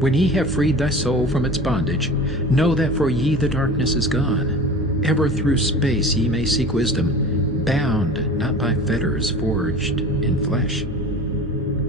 When ye have freed thy soul from its bondage, know that for ye the darkness is gone. Ever through space ye may seek wisdom, bound not by fetters forged in flesh.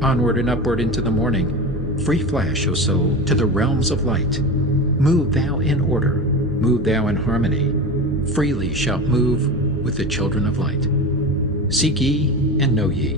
Onward and upward into the morning, free flash, O soul, to the realms of light. Move thou in order, move thou in harmony, freely shalt move with the children of light. Seek ye and know ye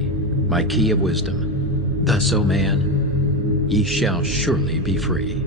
my key of wisdom. Thus, O man, ye shall surely be free.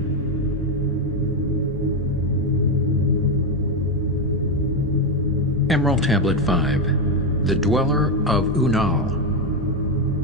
Emerald Tablet 5. The Dweller of Unal.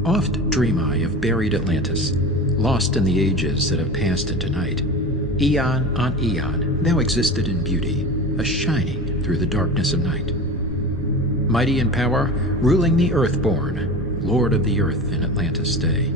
Oft dream I of buried Atlantis, lost in the ages that have passed into night. Eon on eon thou existed in beauty, a shining through the darkness of night. Mighty in power, ruling the earth-born, Lord of the earth in Atlantis' day.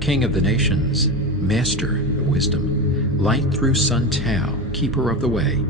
King of the nations, master of wisdom, light through sun Tao, keeper of the way.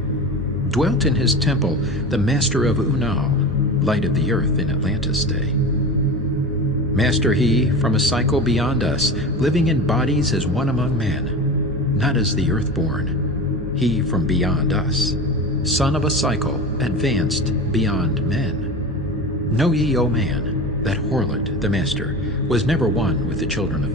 Dwelt in his temple the master of Unal, light of the earth in Atlantis' day. Master he from a cycle beyond us, living in bodies as one among men, not as the earth-born, he from beyond us, son of a cycle, advanced beyond men. Know ye, O man, that Horlet, the master, was never one with the children of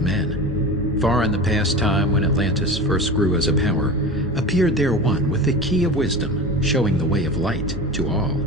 men. Far in the past time, when Atlantis first grew as a power, appeared there one with the key of wisdom, showing the way of light to all.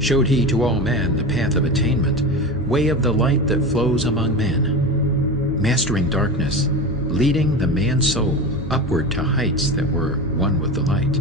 Showed he to all men the path of attainment, way of the light that flows among men, mastering darkness, leading the man's soul upward to heights that were one with the light.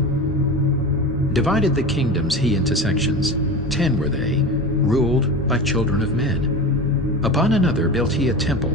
Divided the kingdoms he into sections, 10 were they, ruled by children of men. Upon another built he a temple,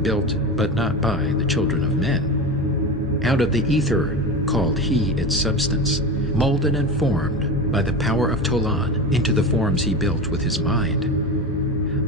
built but not by the children of men. Out of the ether called he its substance, molded and formed by the power of Tolan into the forms he built with his mind.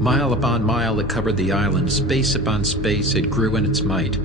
Mile upon mile it covered the island, space upon space it grew in its might.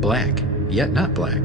Black, yet not black,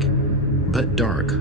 but dark,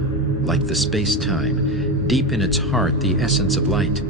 like the space-time, deep in its heart the essence of light.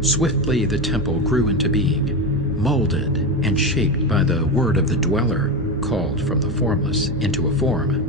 Swiftly the temple grew into being, molded and shaped by the word of the dweller, called from the formless into a form.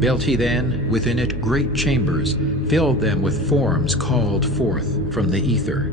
Built he then within it great chambers, filled them with forms called forth from the ether,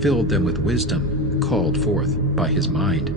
filled them with wisdom called forth by his mind.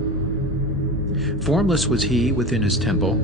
Formless was he within his temple,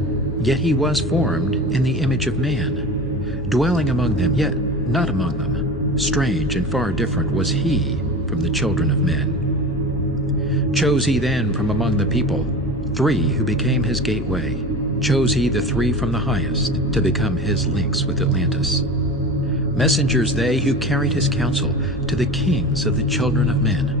yet he was formed in the image of man, dwelling among them, yet not among them. Strange and far different was he from the children of men. Chose he then from among the people 3 who became his gateway. Chose he the 3 from the highest to become his links with Atlantis. Messengers they who carried his counsel to the kings of the children of men.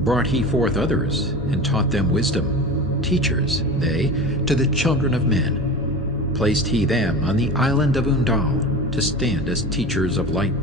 Brought he forth others and taught them wisdom. Teachers they to the children of men. Placed he them on the island of Undal to stand as teachers of light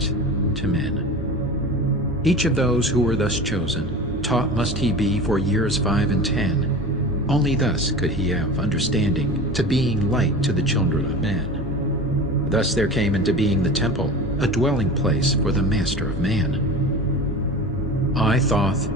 to men. Each of those who were thus chosen, taught must he be for years 5 and 10. Only thus could he have understanding to being light to the children of men. Thus there came into being the temple, a dwelling place for the master of man. I, Thoth,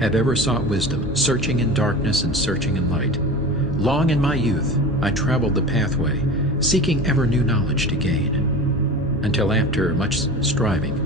have ever sought wisdom, searching in darkness and searching in light. Long in my youth I traveled the pathway, seeking ever new knowledge to gain, until after much striving,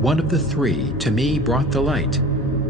one of the 3 to me brought the light.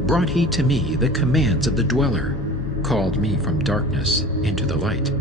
Brought he to me the commands of the dweller, called me from darkness into the light.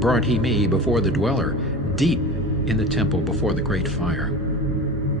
Brought he me before the dweller, deep in the temple before the great fire.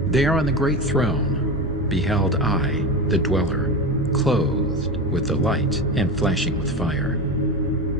There on the great throne beheld I the dweller, clothed with the light and flashing with fire.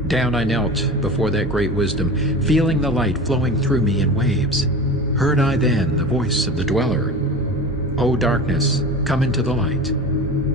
Down I knelt before that great wisdom, feeling the light flowing through me in waves. Heard I then the voice of the dweller, O darkness, come into the light.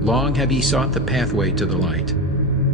Long have ye sought the pathway to the light.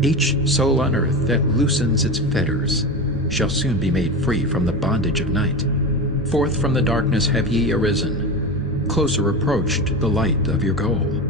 Each soul on earth that loosens its fetters shall soon be made free from the bondage of night. Forth from the darkness have ye arisen, closer approached the light of your goal.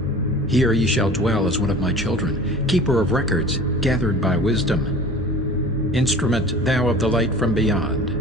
Here ye shall dwell as one of my children, keeper of records, gathered by wisdom. Instrument thou of the light from beyond,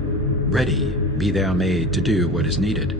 ready be thou made to do what is needed.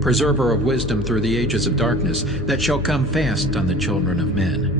Preserver of wisdom through the ages of darkness that shall come fast on the children of men.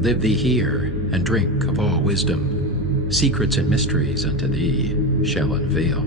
Live thee here, and drink of all wisdom. Secrets and mysteries unto thee shall unveil.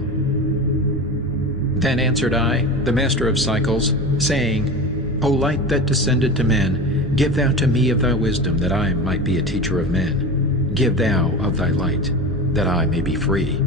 Then answered I, the master of cycles, saying, O light that descended to men, give thou to me of thy wisdom, that I might be a teacher of men. Give thou of thy light, that I may be free.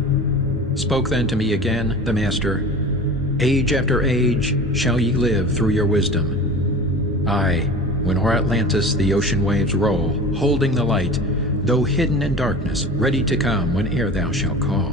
Spoke then to me again the Master, Age after age shall ye live through your wisdom. Aye, when o'er Atlantis the ocean waves roll, holding the light, though hidden in darkness, ready to come whene'er thou shalt call.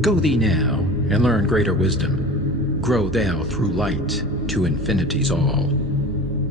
Go thee now, and learn greater wisdom. Grow thou through light to infinity's all.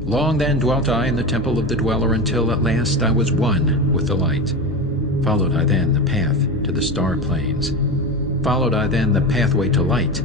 Long then dwelt I in the temple of the dweller, until at last I was one with the light. Followed I then the path to the star plains. Followed I then the pathway to light.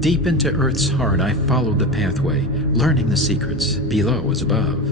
Deep into earth's heart I followed the pathway, learning the secrets below as above.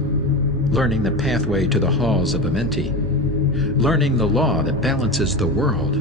Learning the pathway to the halls of Amenti. Learning the law that balances the world.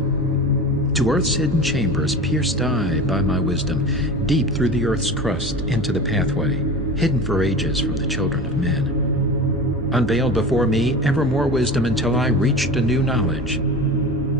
To earth's hidden chambers pierced I by my wisdom, deep through the earth's crust into the pathway, hidden for ages from the children of men. Unveiled before me ever more wisdom, until I reached a new knowledge.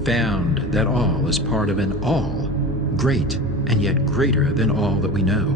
Found that all is part of an all, great and yet greater than all that we know.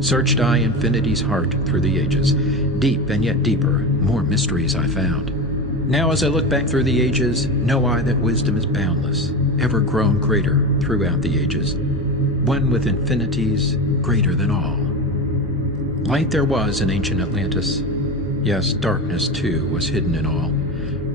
Searched I infinity's heart through the ages, deep and yet deeper, more mysteries I found. Now as I look back through the ages, know I that wisdom is boundless, ever grown greater throughout the ages, one with infinities greater than all. Light there was in ancient Atlantis. Yes, darkness too was hidden in all.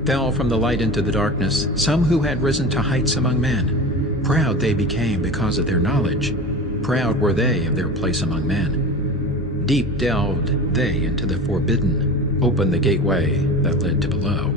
Fell from the light into the darkness some who had risen to heights among men. Proud they became because of their knowledge. Proud were they of their place among men. Deep delved they into the forbidden, opened the gateway that led to below.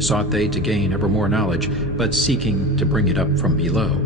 Sought they to gain ever more knowledge, but seeking to bring it up from below.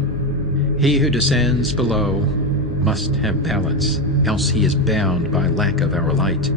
He who descends below must have balance, else he is bound by lack of our light.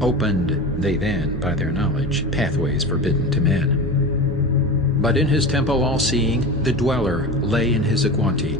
Opened they then by their knowledge pathways forbidden to men. But in his temple all-seeing, the dweller lay in his Aquanti,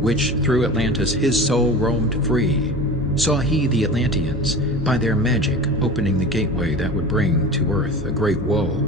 which through Atlantis his soul roamed free. Saw he the Atlanteans, by their magic opening the gateway that would bring to earth a great woe.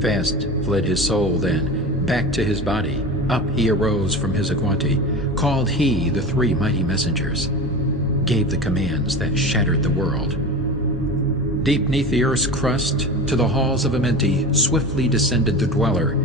Fast fled his soul then, back to his body. Up he arose from his Aquanti, called he the three mighty messengers, gave the commands that shattered the world. Deep neath the earth's crust, to the halls of Amenti, swiftly descended the dweller.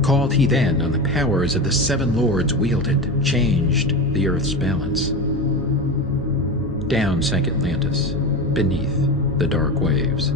Called he then on the powers of the seven lords wielded, changed the earth's balance. Down sank Atlantis, beneath the dark waves.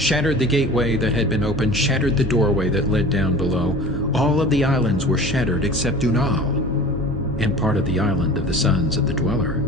Shattered the gateway that had been opened, shattered the doorway that led down below. All of the islands were shattered except Dunal, and part of the island of the sons of the dweller.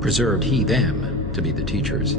Preserved he them to be the teachers.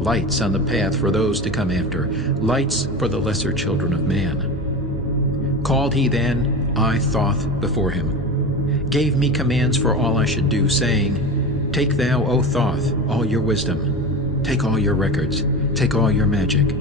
Lights on the path for those to come after, lights for the lesser children of man. Called he then, I Thot, before him, gave me commands for all I should do, saying, Take thou, O Thot, all your wisdom, take all your records, take all your magic.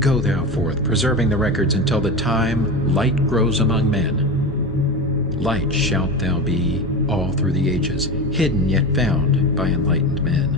Go thou forth, preserving the records until the time light grows among men. Light shalt thou be all through the ages, hidden yet found by enlightened men.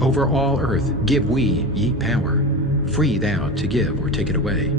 Over all earth give we ye power, free thou to give or take it away.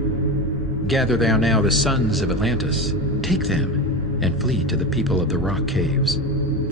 Gather thou now the sons of Atlantis, take them, and flee to the people of the rock caves.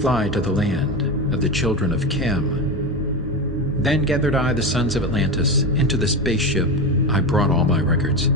Fly to the land of the children of Chem. Then gathered I the sons of Atlantis into the spaceship. I brought all my records,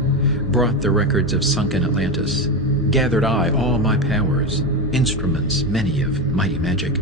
brought the records of sunken Atlantis. Gathered I all my powers, instruments many of mighty magic.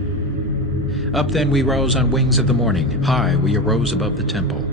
Up then we rose on wings of the morning, high we arose above the temple,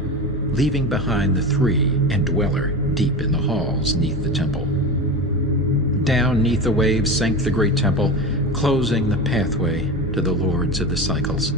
leaving behind the three and dweller deep in the halls neath the temple. Down neath the waves sank the great temple, closing the pathway to the lords of the cycles.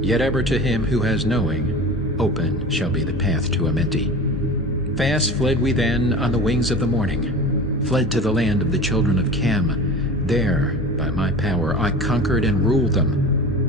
Yet ever to him who has knowing, open shall be the path to Amenti. Fast fled we then on the wings of the morning, fled to the land of the children of Chem. There, by my power, I conquered and ruled them.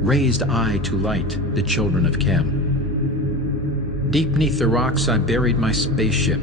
Raised I to light the children of Chem. Deep neath the rocks I buried my spaceship,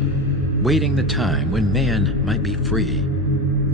waiting the time when man might be free.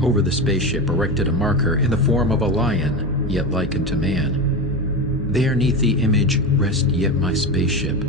Over the spaceship erected a marker in the form of a lion, yet like unto man. There neath the image rest yet my spaceship,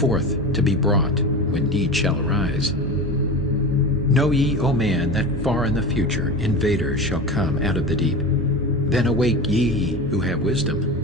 forth to be brought when need shall arise. Know ye, O man, that far in the future invaders shall come out of the deep. Then awake ye who have wisdom.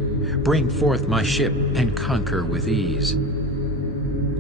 Bring forth my ship and conquer with ease.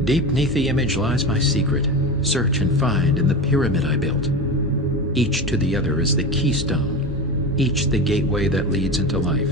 Deep 'neath the image lies my secret. Search and find in the pyramid I built. Each to the other is the keystone, each the gateway that leads into life.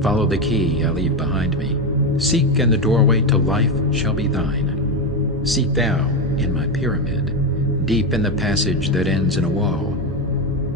Follow the key I leave behind me. Seek, and the doorway to life shall be thine. Seek thou in my pyramid, deep in the passage that ends in a wall.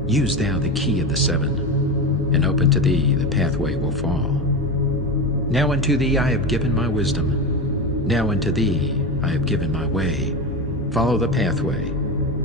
Use thou the key of the seven, and open to thee the pathway will fall. Now unto thee I have given my wisdom. Now unto thee I have given my way. Follow the pathway.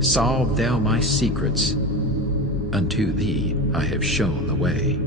Solve thou my secrets. Unto thee I have shown the way.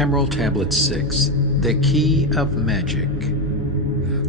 Emerald Tablet 6, The Key of Magic.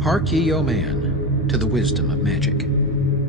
Hark ye, O man, to the wisdom of magic.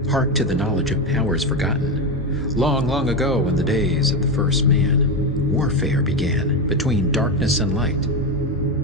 Hark to the knowledge of powers forgotten. Long, long ago, in the days of the first man, warfare began between darkness and light.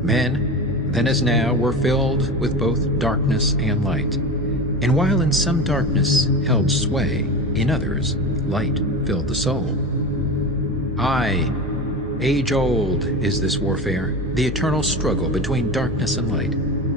Men, then as now, were filled with both darkness and light. And while in some darkness held sway, in others light filled the soul. Aye, age-old is this warfare, the eternal struggle between darkness and light.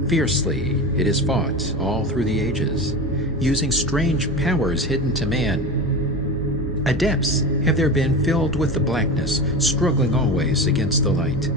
Fiercely it is fought all through the ages, using strange powers hidden to man. Adepts have there been filled with the blackness, struggling always against the light.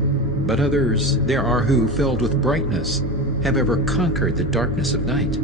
But others there are who, filled with brightness, have ever conquered the darkness of night.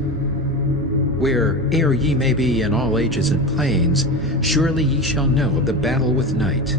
Where'er ye may be in all ages and planes, surely ye shall know of the battle with night.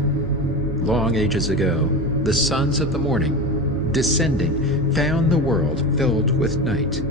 Long ages ago, the sons of the morning, descending, found the world filled with night.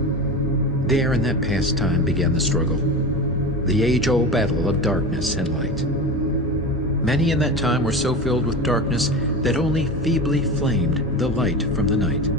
There in that past time began the struggle, the age-old battle of darkness and light. Many in that time were so filled with darkness that only feebly flamed the light from the night.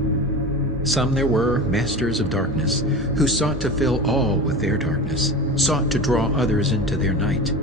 Some there were, masters of darkness, who sought to fill all with their darkness, sought to draw others into their night.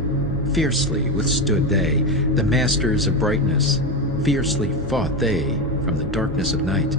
Fiercely withstood they, the masters of brightness, fiercely fought they from the darkness of night.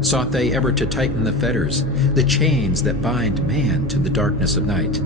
Sought they ever to tighten the fetters, the chains that bind man to the darkness of night.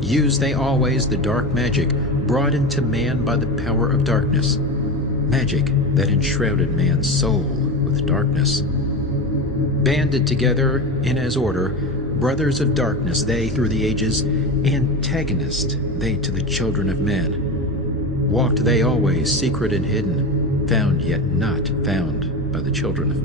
Used they always the dark magic brought into man by the power of darkness, magic that enshrouded man's soul with darkness. Banded together in as order, brothers of darkness they through the ages, antagonist they to the children of men. Walked they always secret and hidden, found yet not found by the children of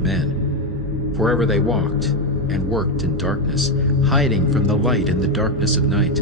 men. Forever they walked and worked in darkness, hiding from the light in the darkness of night.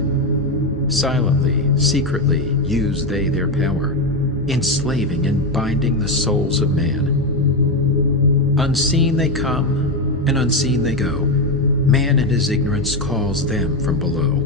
Silently, secretly used they their power, enslaving and binding the souls of man. Unseen they come, and unseen they go. Man in his ignorance calls them from below.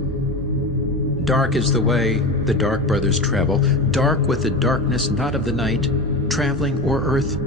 Dark is the way the dark brothers travel, dark with the darkness not of the night. Traveling o'er earth,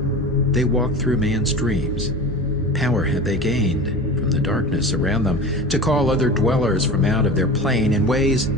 they walk through man's dreams. Power have they gained from the darkness around them to call other dwellers from out of their plane in ways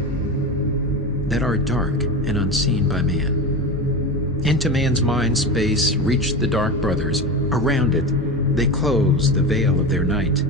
that are dark and unseen by man. Into man's mind space reach the dark brothers. Around it, they close the veil of their night.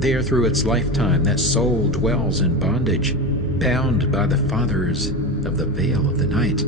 There through its lifetime that soul dwells in bondage, bound by the fathers of the veil of the night.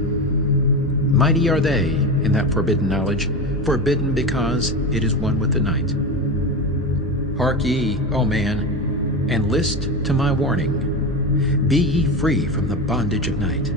Mighty are they in that forbidden knowledge, forbidden because it is one with the night. Hark ye, O man, and list to my warning. Be ye free from the bondage of night.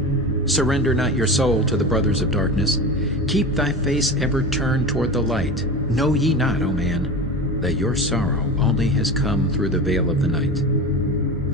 Surrender not your soul to the brothers of darkness. Keep thy face ever turned toward the light. Know ye not, O man, that your sorrow only has come through the veil of the night.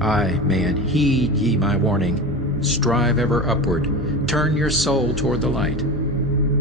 Aye, man, heed ye my warning. Strive ever upward. Turn your soul toward the light.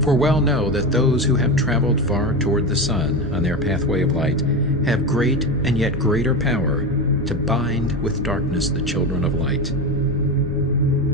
For well know that those who have traveled far toward the sun on their pathway of light have great and yet greater power to bind with darkness the children of light.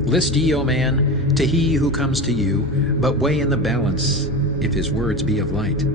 List ye, O man, to he who comes to you, but weigh in the balance if his words be of light.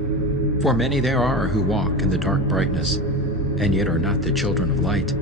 For many there are who walk in the dark brightness, and yet are not the children of light.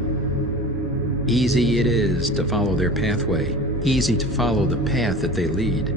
Easy it is to follow their pathway, easy to follow the path that they lead.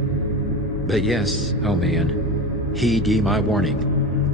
But yes, O man, heed ye my warning.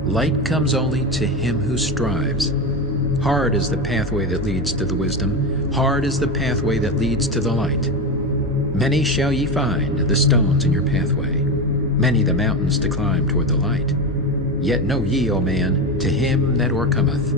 Light comes only to him who strives. Hard is the pathway that leads to the wisdom, hard is the pathway that leads to the light. Many shall ye find the stones in your pathway, many the mountains to climb toward the light. Yet know ye, O man, to him that o'ercometh,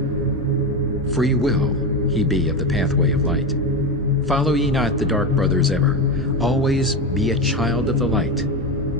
free will he be of the pathway of light. Follow ye not the dark brothers ever, always be a child of the light.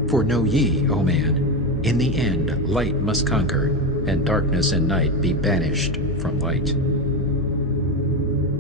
For know ye, O man, in the end light must conquer, and darkness and night be banished from light.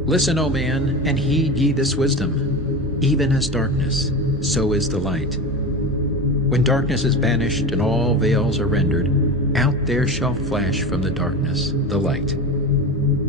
Listen, O man, and heed ye this wisdom. Even as darkness, so is the light. When darkness is banished and all veils are rendered, out there shall flash from the darkness the light.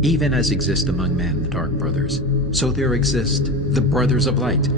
Even as exist among men the dark brothers, so there exist the brothers of light,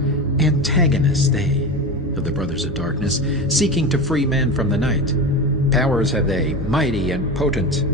antagonists they of the brothers of darkness, seeking to free men from the night. Powers have they, mighty and potent.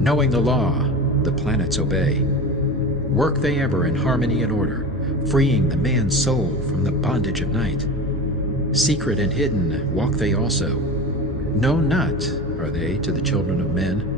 Knowing the law, the planets obey. Work they ever in harmony and order, freeing the man's soul from the bondage of night. Secret and hidden walk they also. Known not are they to the children of men.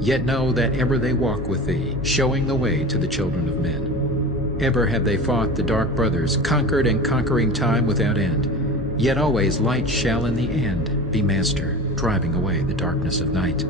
Yet know that ever they walk with thee, showing the way to the children of men. Ever have they fought the dark brothers, conquered and conquering time without end. Yet always light shall in the end be master, driving away the darkness of night.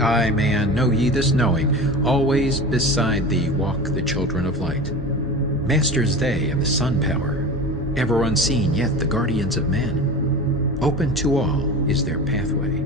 Ay, man, know ye this knowing, always beside thee walk the children of light. Masters they of the sun power, ever unseen yet the guardians of men. Open to all is their pathway,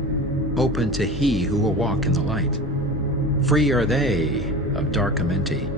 open to he who will walk in the light. Free are they of dark amenti,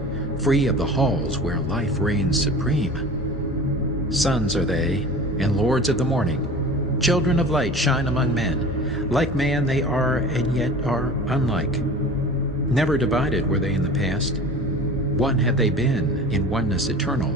free of the halls where life reigns supreme. Sons are they, and lords of the morning, children of light shine among men. Like man they are, and yet are unlike. Never divided were they in the past. One have they been in oneness eternal.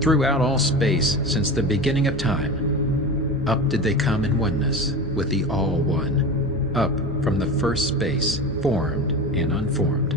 Throughout all space, since the beginning of time, up did they come in oneness with the All One, up from the first space, formed and unformed.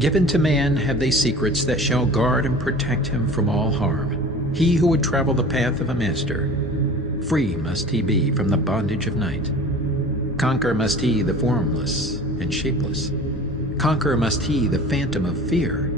Given to man have they secrets that shall guard and protect him from all harm. He who would travel the path of a master, free must he be from the bondage of night. Conquer must he the formless and shapeless. Conquer must he the phantom of fear.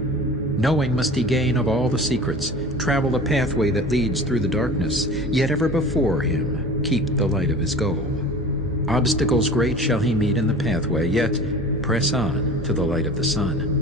Knowing must he gain of all the secrets, travel the pathway that leads through the darkness, yet ever before him keep the light of his goal. Obstacles great shall he meet in the pathway, yet press on to the light of the sun.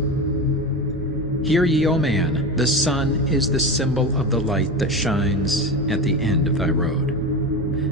Hear ye, O man, the sun is the symbol of the light that shines at the end of thy road.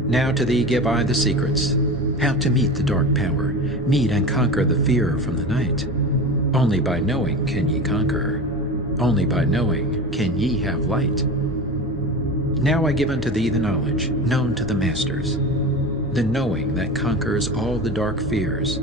Now to thee give I the secrets, how to meet the dark power, meet and conquer the fear from the night. Only by knowing can ye conquer, only by knowing can ye have light. Now I give unto thee the knowledge known to the masters, the knowing that conquers all the dark fears.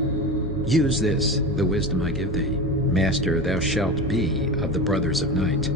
Use this, the wisdom I give thee. Master thou shalt be of the brothers of night.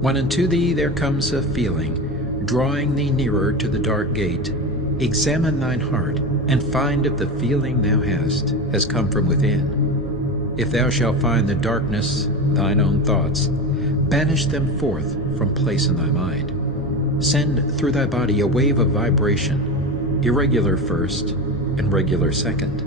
When unto thee there comes a feeling, drawing thee nearer to the dark gate, examine thine heart, and find if the feeling thou hast has come from within. If thou shalt find the darkness, thine own thoughts, banish them forth from place in thy mind. Send through thy body a wave of vibration, irregular first and regular second,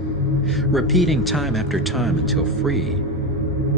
repeating time after time until free.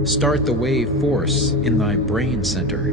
Start the wave force in thy brain center,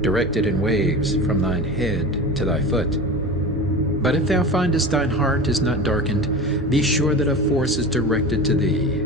directed in waves from thine head to thy foot. But if thou findest thine heart is not darkened, be sure that a force is directed to thee.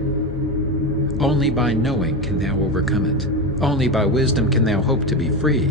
Only by knowing can thou overcome it. Only by wisdom can thou hope to be free.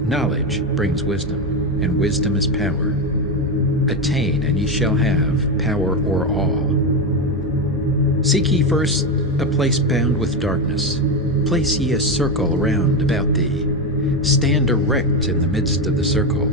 Knowledge brings wisdom, and wisdom is power. Attain, and ye shall have power o'er all. Seek ye first a place bound with darkness. Place ye a circle round about thee. Stand erect in the midst of the circle.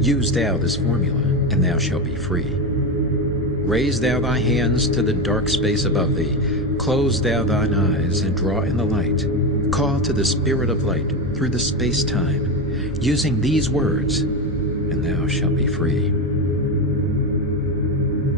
Use thou this formula, and thou shalt be free. Raise thou thy hands to the dark space above thee. Close thou thine eyes and draw in the light. Call to the spirit of light through the space-time, using these words, and thou shalt be free.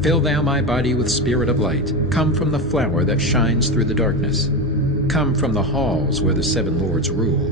Fill thou my body with spirit of light. Come from the flower that shines through the darkness. Come from the halls where the seven lords rule.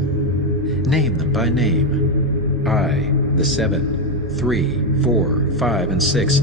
Name them by name. I, the 7, 3, 4, 5, and 6,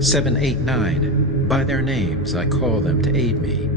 7, 8, 9. By their names I call them to aid me,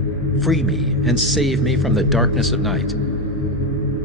free me, and save me from the darkness of night.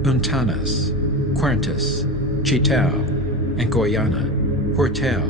Untanas, Querntus, Chitao, and Goyana, Hortel,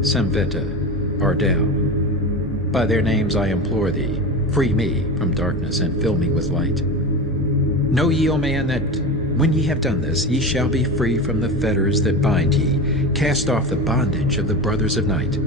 Samveta, Ardel. By their names I implore thee, free me from darkness and fill me with light. Know ye, O man, that when ye have done this, ye shall be free from the fetters that bind ye, cast off the bondage of the brothers of night.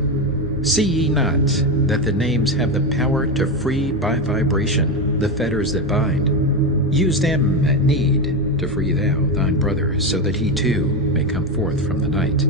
See ye not that the names have the power to free by vibration the fetters that bind? Use them at need to free thou thine brother, so that he too may come forth from the night.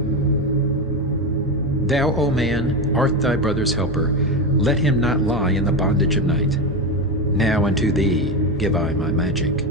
Thou, O man, art thy brother's helper. Let him not lie in the bondage of night. Now unto thee give I my magic.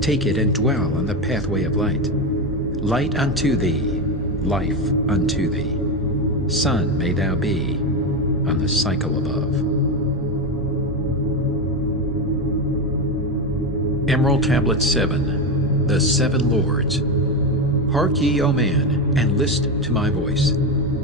Take it and dwell on the pathway of light. Light unto thee, life unto thee. Sun may thou be on the cycle above. Emerald Tablet 7. The Seven Lords. Hark ye, O man, and list to my voice.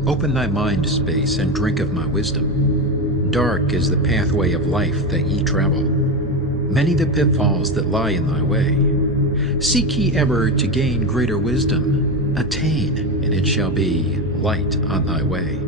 Open thy mind space and drink of my wisdom. Dark is the pathway of life that ye travel. Many the pitfalls that lie in thy way. Seek ye ever to gain greater wisdom. Attain, and it shall be light on thy way.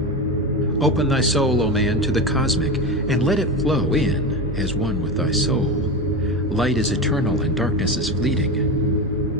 Open thy soul, O man, to the cosmic, and let it flow in as one with thy soul. Light is eternal and darkness is fleeting.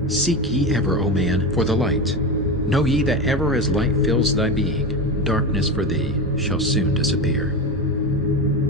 Seek ye ever, O man, for the light. Know ye that ever as light fills thy being, darkness for thee shall soon disappear.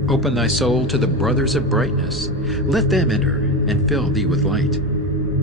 Open thy soul to the brothers of brightness. Let them enter and fill thee with light.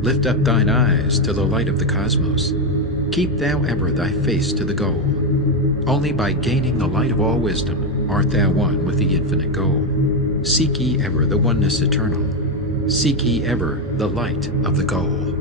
Lift up thine eyes to the light of the cosmos. Keep thou ever thy face to the goal. Only by gaining the light of all wisdom art thou one with the infinite goal. Seek ye ever the oneness eternal. Seek ye ever the light of the goal.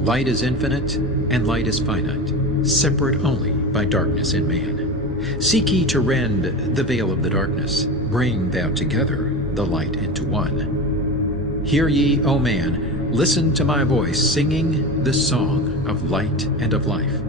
Light is infinite, and light is finite, separate only by darkness in man. Seek ye to rend the veil of the darkness. Bring thou together the light into one. Hear ye, O man, listen to my voice, singing the song of light and of life.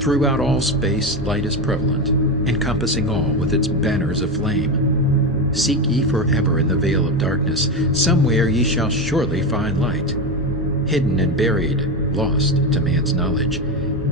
Throughout all space light is prevalent, encompassing all with its banners of flame. Seek ye forever in the veil of darkness. Somewhere ye shall surely find light. Hidden and buried, lost to man's knowledge,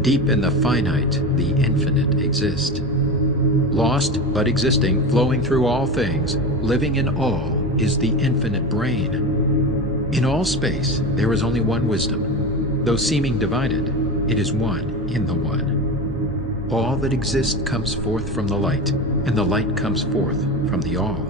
deep in the finite, the infinite exist. Lost but existing, flowing through all things, living in all, is the infinite brain. In all space there is only one wisdom. Though seeming divided, it is one in the one. All that exists comes forth from the light, and the light comes forth from the all.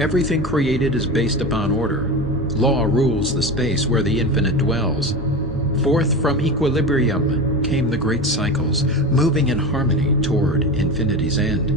Everything created is based upon order. Law rules the space where the infinite dwells. Forth from equilibrium came the great cycles, moving in harmony toward infinity's end.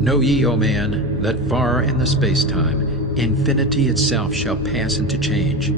Know ye, O man, that far in the space-time, infinity itself shall pass into change.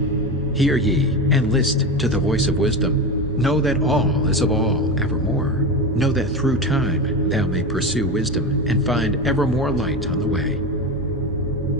Hear ye, and list to the voice of wisdom. Know that all is of all evermore. Know that through time thou may pursue wisdom, and find ever more light on the way.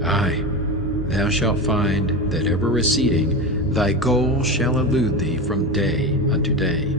Aye, thou shalt find that ever receding, thy goal shall elude thee from day unto day.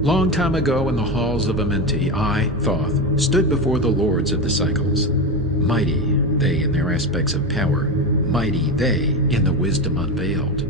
Long time ago in the halls of Amenti, I, Thot, stood before the lords of the cycles. Mighty they in their aspects of power, mighty they in the wisdom unveiled.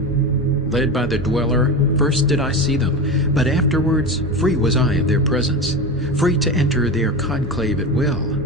Led by the dweller, first did I see them, but afterwards free was I of their presence, free to enter their conclave at will.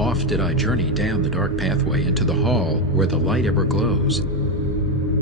Oft did I journey down the dark pathway into the hall where the light ever glows.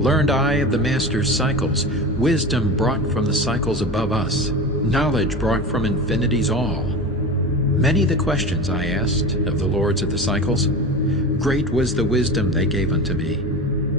Learned I of the master's cycles, wisdom brought from the cycles above us, knowledge brought from infinity's all. Many the questions I asked of the lords of the cycles. Great was the wisdom they gave unto me.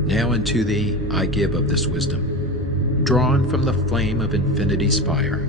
Now unto thee I give of this wisdom, drawn from the flame of infinity's fire.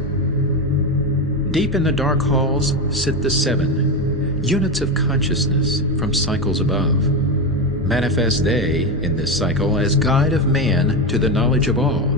Deep in the dark halls sit the seven, units of consciousness from cycles above. Manifest they in this cycle as guide of man to the knowledge of all.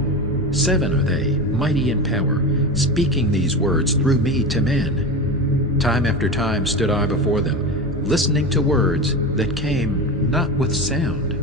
Seven are they, mighty in power, speaking these words through me to men. Time after time stood I before them, listening to words that came not with sound.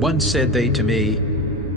Once said they to me,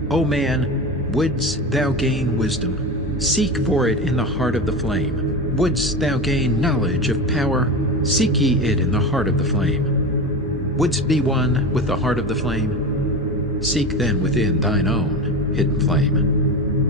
O man, wouldst thou gain wisdom? Seek for it in the heart of the flame. Wouldst thou gain knowledge of power? Seek ye it in the heart of the flame. Wouldst be one with the heart of the flame? Seek then within thine own hidden flame.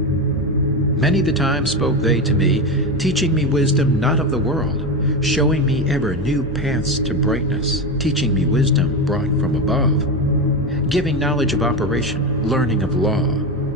Many the time spoke they to me, teaching me wisdom not of the world, showing me ever new paths to brightness, teaching me wisdom brought from above, giving knowledge of operation, learning of law,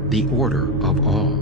the order of all.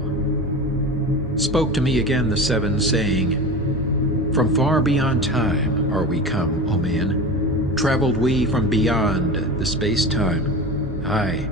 Spoke to me again the seven, saying, From far beyond time are we come, O man, traveled we from beyond the space-time, aye,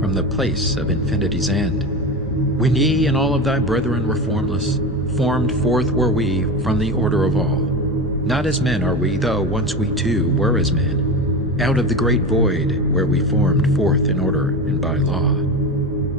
from the place of infinity's end. When ye and all of thy brethren were formless, formed forth were we from the order of all. Not as men are we, though once we too were as men, out of the great void where we formed forth in order and by law.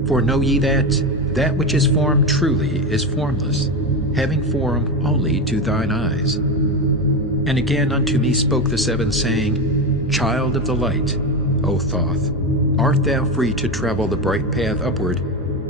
For know ye that which is formed truly is formless, having form only to thine eyes. And again unto me spoke the seven, saying, Child of the light, O Thoth, art thou free to travel the bright path upward,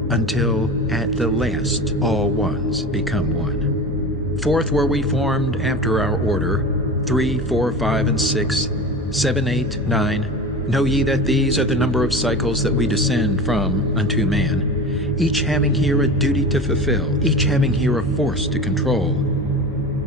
until at the last all ones become one. Forth were we formed after our order, 3, 4, 5, and 6, 7, 8, 9. Know ye that these are the number of cycles that we descend from unto man, each having here a duty to fulfill, each having here a force to control.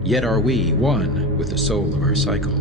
Yet are we one with the soul of our cycle.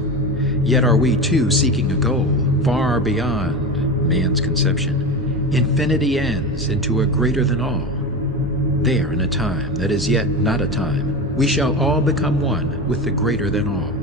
Yet are we too seeking a goal far beyond man's conception. Infinity ends into a greater than all. There, in a time that is yet not a time, we shall all become one with the greater than all.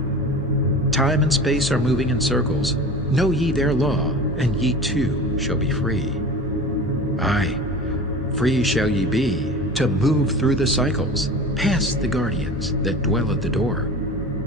Time and space are moving in circles. Know ye their law, and ye too shall be free. Aye, free shall ye be to move through the cycles, past the guardians that dwell at the door.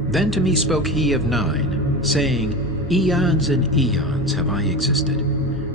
Then to me spoke he of 9, saying, Eons and eons have I existed,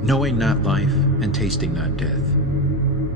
knowing not life and tasting not death.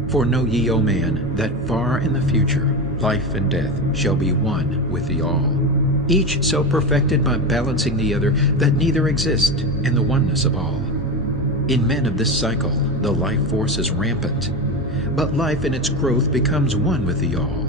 For know ye, O man, that far in the future life and death shall be one with the all, each so perfected by balancing the other that neither exist in the oneness of all. In men of this cycle the life force is rampant, but life in its growth becomes one with the all.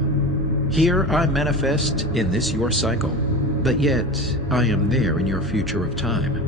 Here I manifest in this your cycle, but yet I am there in your future of time.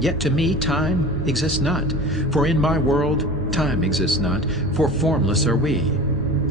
Yet to me time exists not, for in my world time exists not, for formless are we.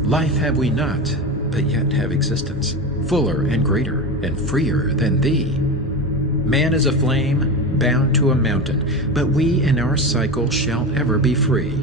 Life have we not, but yet have existence, fuller and greater and freer than thee. Man is a flame bound to a mountain, but we in our cycle shall ever be free.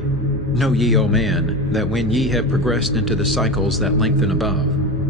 Know ye, O man, that when ye have progressed into the cycles that lengthen above,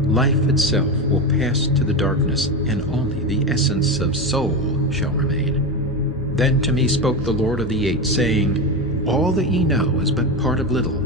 life itself will pass to the darkness, and only the essence of soul shall remain. Then to me spoke the Lord of the Eight, saying, All that ye know is but part of little.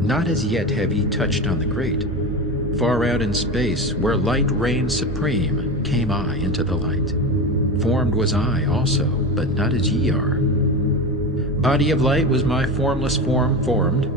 Not as yet have ye touched on the great. Far out in space, where light reigns supreme, came I into the light. Formed was I also, but not as ye are. Body of light was my formless form formed.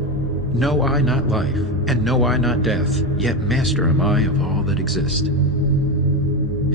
Know I not life, and know I not death, yet master am I of all that exist.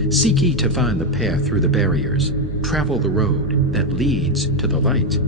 Seek ye to find the path through the barriers, travel the road that leads to the light.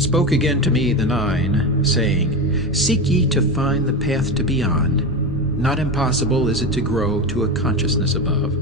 Spoke again to me the 9, saying, Seek ye to find the path to beyond. Not impossible is it to grow to a consciousness above.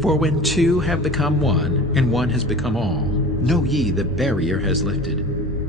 For when two have become one, and one has become all, know ye the barrier has lifted,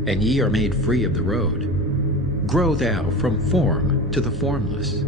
and ye are made free of the road. Grow thou from form to the formless.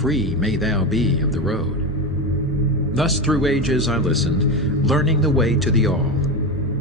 Free may thou be of the road. Thus through ages I listened, learning the way to the all.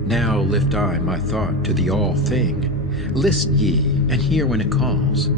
Now lift I my thought to the all thing. Listen ye, and hear when it calls.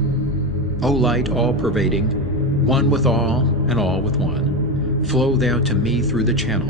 O light all-pervading, one with all and all with one, flow thou to me through the channel.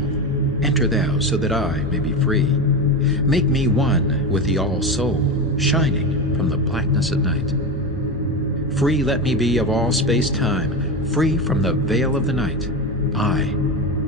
Enter thou so that I may be free. Make me one with the all-soul, shining from the blackness of night. Free let me be of all space-time, free from the veil of the night. I,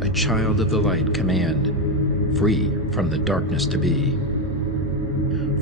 a child of the light, command, free from the darkness to be.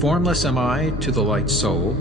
Formless am I to the light soul,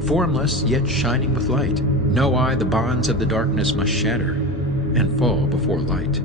formless yet shining with light. Know I the bonds of the darkness must shatter and fall before light.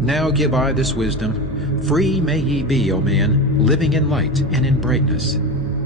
Now give I this wisdom, free may ye be, O man, living in light and in brightness.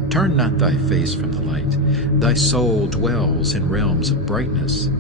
Turn not thy face from the light, thy soul dwells in realms of brightness.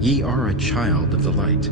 Ye are a child of the light.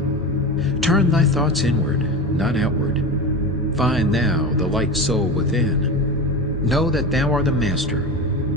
Turn thy thoughts inward, not outward. Find thou the light soul within. Know that thou art the master,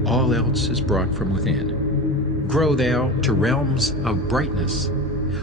all else is brought from within. Grow thou to realms of brightness.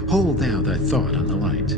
Hold thou thy thought on the light.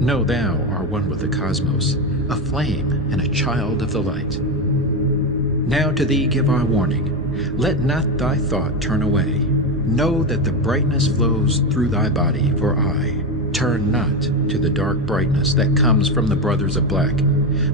Know thou art one with the cosmos, a flame and a child of the light. Now to thee give I warning, let not thy thought turn away. Know that the brightness flows through thy body, for I turn not to the dark brightness that comes from the brothers of black,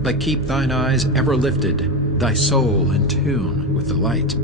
but keep thine eyes ever lifted, thy soul in tune with the light.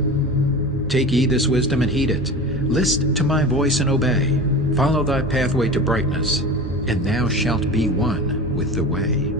Take ye this wisdom and heed it. List to my voice and obey. Follow thy pathway to brightness, and thou shalt be one with the way.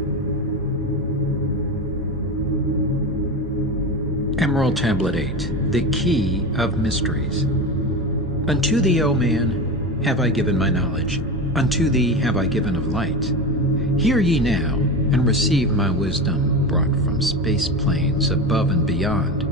Emerald Tablet 8, the Key of Mysteries. Unto thee, O man, have I given my knowledge. Unto thee have I given of light. Hear ye now, and receive my wisdom, brought from space planes above and beyond.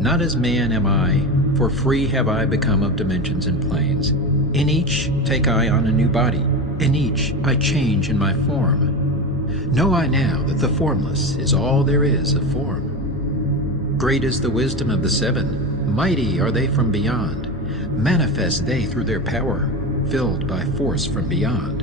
Not as man am I, for free have I become of dimensions and planes. In each take I on a new body, in each I change in my form. Know I now that the formless is all there is of form. Great is the wisdom of the seven, mighty are they from beyond. Manifest they through their power, filled by force from beyond.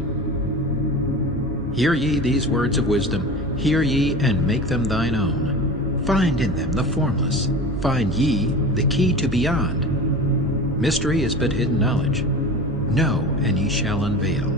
Hear ye these words of wisdom, hear ye and make them thine own. Find in them the formless, find ye the key to beyond. Mystery is but hidden knowledge. Know, and ye shall unveil.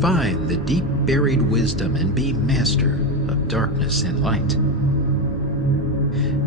Find the deep buried wisdom, and be master of darkness and light.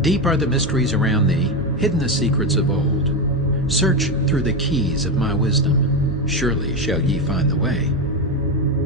Deep are the mysteries around thee, hidden the secrets of old. Search through the keys of my wisdom, surely shall ye find the way.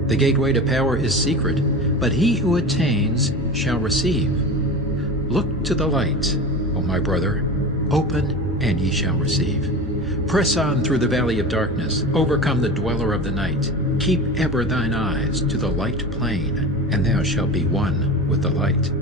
The gateway to power is secret, but he who attains shall receive. Look to the light, O my brother, open and ye shall receive. Press on through the valley of darkness, overcome the dweller of the night. Keep ever thine eyes to the light plain, and thou shalt be one with the light.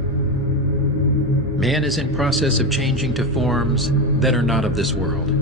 Man is in process of changing to forms that are not of this world.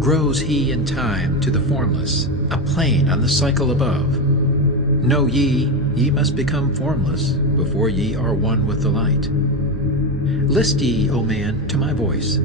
Grows he in time to the formless, a plane on the cycle above. Know ye, ye must become formless before ye are one with the light. List ye, O man, to my voice,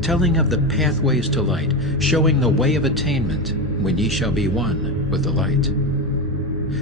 telling of the pathways to light, showing the way of attainment when ye shall be one with the light.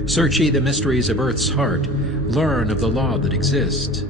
Search ye the mysteries of earth's heart, learn of the law that exists,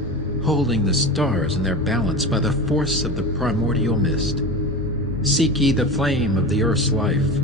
holding the stars in their balance by the force of the primordial mist. Seek ye the flame of the earth's life.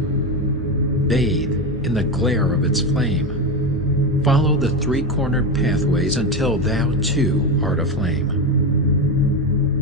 Bathe in the glare of its flame. Follow the three-cornered pathways until thou too art aflame.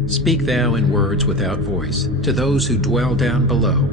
Speak thou in words without voice to those who dwell down below.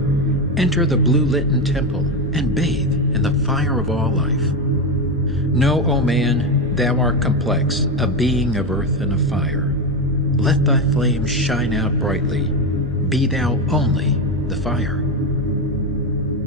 Enter the blue-litten temple and bathe in the fire of all life. Know, O man, thou art complex, a being of earth and of fire. Let thy flame shine out brightly. Be thou only the fire.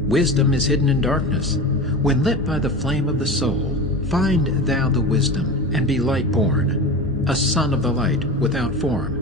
Wisdom is hidden in darkness. When lit by the flame of the soul, find thou the wisdom and be light-born, a son of the light without form.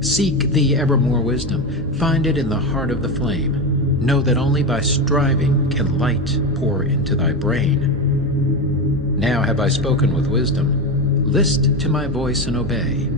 Seek thee evermore wisdom, find it in the heart of the flame. Know that only by striving can light pour into thy brain. Now have I spoken with wisdom. List to my voice and obey.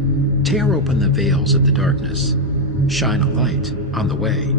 Tear open the veils of the darkness. Shine a light on the way.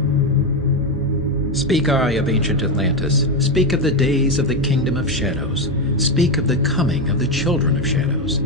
Speak I of ancient Atlantis. Speak of the days of the kingdom of shadows. Speak of the coming of the children of shadows.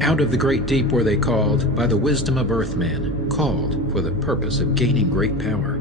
Out of the great deep were they called, by the wisdom of earthmen, called for the purpose of gaining great power.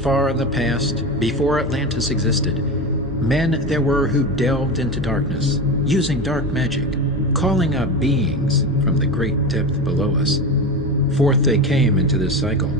Far in the past, before Atlantis existed, men there were who delved into darkness, using dark magic, calling up beings from the great depth below us. Forth they came into this cycle.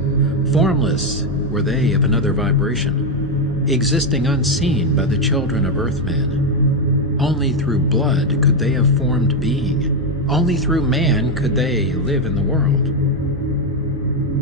Formless were they of another vibration, existing unseen by the children of earthmen. Only through blood could they have formed being. Only through man could they live in the world.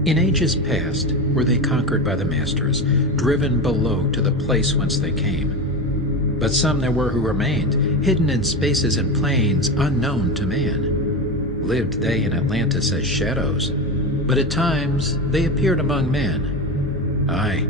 In ages past were they conquered by the masters, driven below to the place whence they came. But some there were who remained, hidden in spaces and planes unknown to man. Lived they in Atlantis as shadows, but at times they appeared among men. Aye,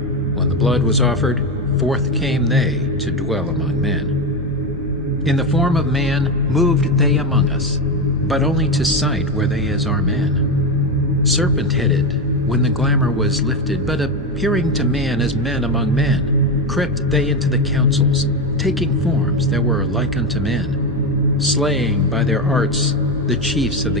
when the blood was offered, forth came they to dwell among men. In the form of man moved they among us, but only to sight were they as our men. Serpent-headed, when the glamour was lifted, but appearing to man as men among men, crept they into the councils, taking forms that were like unto men, slaying by their arts the chiefs of the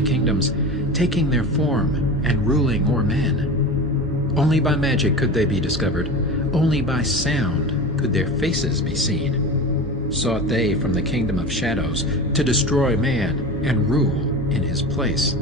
kingdoms, taking their form and ruling o'er men. Only by magic could they be discovered, only by sound could their faces be seen. Sought they from the kingdom of shadows to destroy man and rule in his place.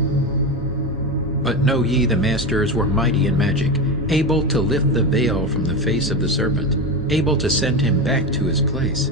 But know ye the masters were mighty in magic, able to lift the veil from the face of the serpent, able to send him back to his place.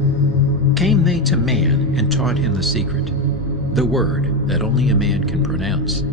Came they to man and taught him the secret, the word that only a man can pronounce.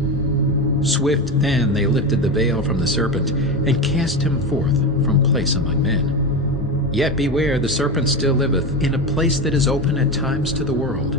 Swift then they lifted the veil from the serpent and cast him forth from place among men. Yet beware, the serpent still liveth in a place that is open at times to the world.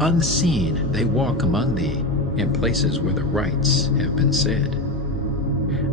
Unseen they walk among thee, in places where the rites have been said.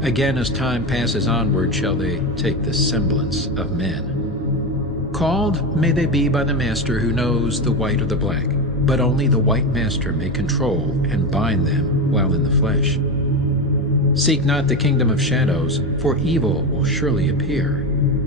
Again, as time passes onward, shall they take the semblance of men. Called may they be by the master who knows the white or the black, but only the white master may control and bind them while in the flesh. Seek not the kingdom of shadows, for evil will surely appear,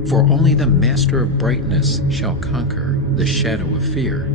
for only the master of brightness shall conquer the shadow of fear.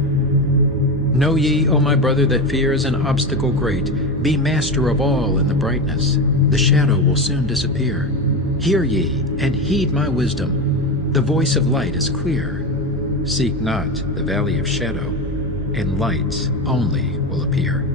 Know ye, O my brother, that fear is an obstacle great. Be master of all in the brightness. The shadow will soon disappear. Hear ye, and heed my wisdom. The voice of light is clear. Seek not the valley of shadow, and light only will appear.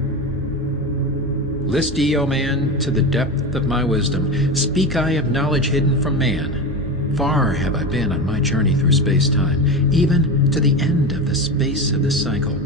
List ye, O man, to the depth of my wisdom. Speak I of knowledge hidden from man. Far have I been on my journey through space-time, even to the end of the space of this cycle.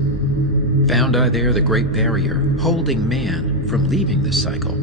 Found I there the great barrier, holding man from leaving this cycle.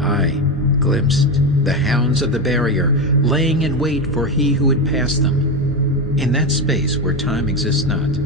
I glimpsed the hounds of the barrier, laying in wait for he who would pass them. In that space where time exists not,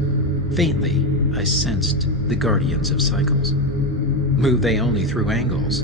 faintly I sensed the guardians of cycles. Move they only through angles?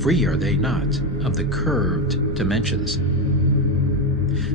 Free are they not of the curved dimensions.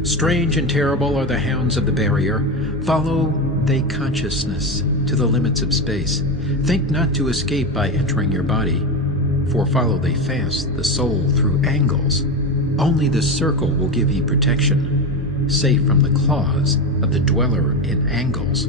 Strange and terrible are the hounds of the barrier. Follow they consciousness to the limits of space. Think not to escape by entering your body, for follow they fast the soul through angles. Only the circle will give ye protection, safe from the claws of the dweller in angles.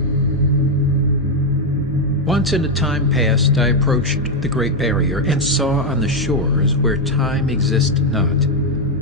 Once in a time past I approached the great barrier, and saw on the shores where time exists not,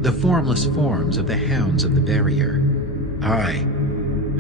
the formless forms of the hounds of the barrier. Aye,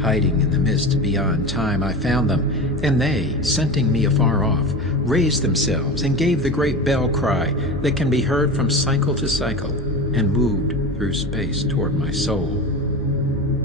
hiding in the mist beyond time I found them, and they, scenting me afar off, raised themselves and gave the great bell cry that can be heard from cycle to cycle, and moved through space toward my soul.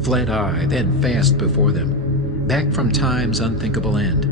Fled I then fast before them, back from time's unthinkable end.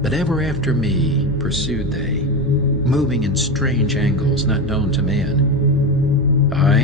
But ever after me pursued they, moving in strange angles not known to man. I,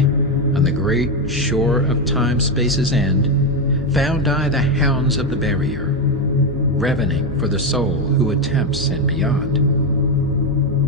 on the great shore of time-space's end, found I the hounds of the barrier, ravening for the soul who attempts and beyond.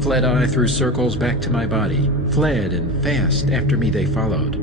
Fled I through circles back to my body, fled and fast after me they followed.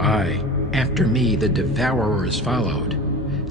Aye, after me the devourers followed,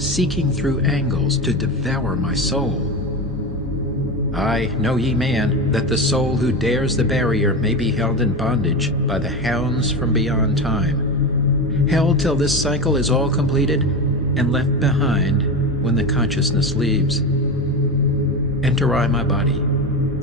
seeking through angles to devour my soul. Aye, know ye, man, that the soul who dares the barrier may be held in bondage by the hounds from beyond time, held till this cycle is all completed, and left behind when the consciousness leaves. Enter I my body,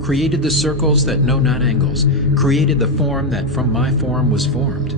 created the circles that know not angles, created the form that from my form was formed,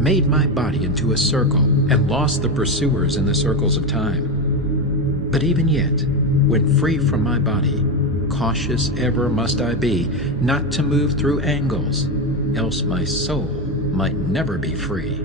made my body into a circle, and lost the pursuers in the circles of time. But even yet, when free from my body, cautious ever must I be, not to move through angles, else my soul might never be free.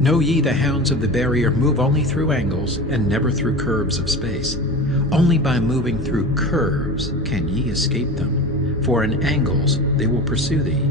Know ye the hounds of the barrier move only through angles, and never through curves of space. Only by moving through curves can ye escape them, for in angles they will pursue thee.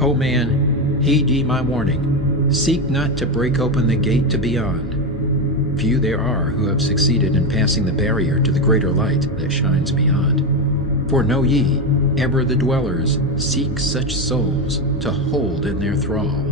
O man, heed ye my warning, seek not to break open the gate to beyond. Few there are who have succeeded in passing the barrier to the greater light that shines beyond. For know ye, ever the dwellers seek such souls to hold in their thrall.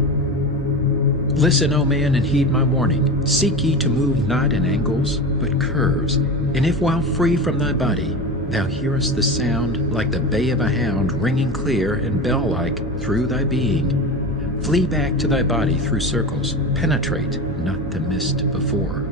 Listen, O man, and heed my warning. Seek ye to move not in angles, but curves. And if while free from thy body, thou hearest the sound like the bay of a hound ringing clear and bell-like through thy being. Flee back to thy body through circles, penetrate not the mist before.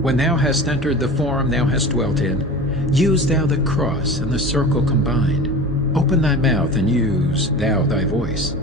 When thou hast entered the form thou hast dwelt in, use thou the cross and the circle combined. Open thy mouth and use thou thy voice.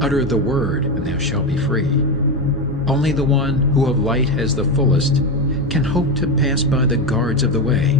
Utter the word, and thou shalt be free. Only the one who of light has the fullest can hope to pass by the guards of the way,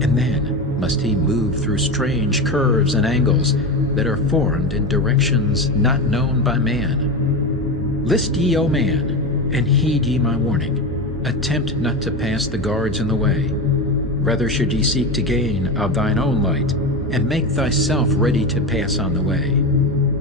and then must he move through strange curves and angles that are formed in directions not known by man. List ye, O man, and heed ye my warning. Attempt not to pass the guards in the way. Rather should ye seek to gain of thine own light, and make thyself ready to pass on the way.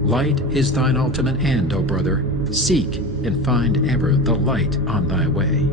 Light is thine ultimate end, O brother. Seek and find ever the light on thy way.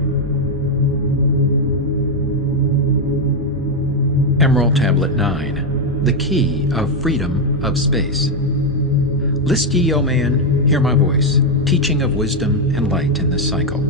Emerald Tablet 9. The Key of Freedom of Space. List ye, O man, hear my voice, teaching of wisdom and light in this cycle.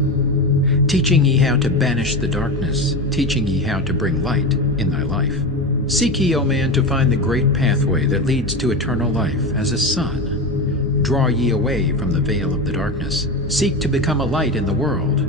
Teaching ye how to banish the darkness, teaching ye how to bring light in thy life. Seek ye, O man, to find the great pathway that leads to eternal life as a sun. Draw ye away from the veil of the darkness. Seek to become a light in the world.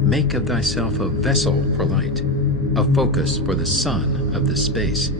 Make of thyself a vessel for light, a focus for the sun of this space.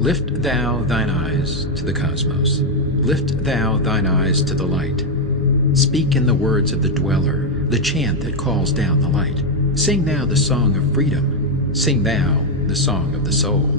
Lift thou thine eyes to the cosmos. Lift thou thine eyes to the light. Speak in the words of the dweller, the chant that calls down the light. Sing thou the song of freedom. Sing thou the song of the soul.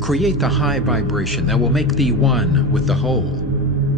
Create the high vibration that will make thee one with the whole.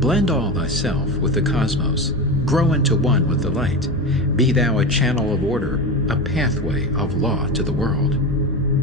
Blend all thyself with the cosmos. Grow into one with the light. Be thou a channel of order, a pathway of law to the world.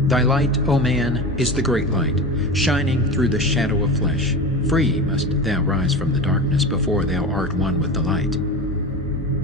Thy light, O man, is the great light, shining through the shadow of flesh. Free must thou rise from the darkness before thou art one with the light.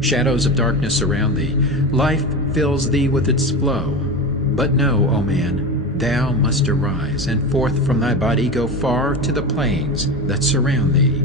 Shadows of darkness surround thee. Life fills thee with its flow. But know, O man, thou must arise, and forth from thy body go far to the plains that surround thee,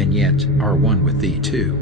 and yet are one with thee too.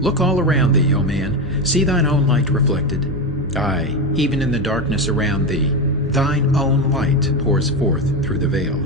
Look all around thee, O man, see thine own light reflected. Aye, even in the darkness around thee, thine own light pours forth through the veil.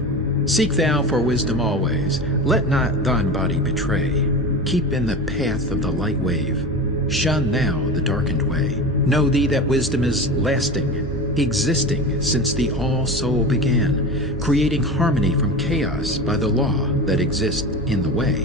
Seek thou for wisdom always, let not thine body betray. Keep in the path of the light wave. Shun thou the darkened way. Know thee that wisdom is lasting, existing since the all-soul began, creating harmony from chaos by the law that exists in the way.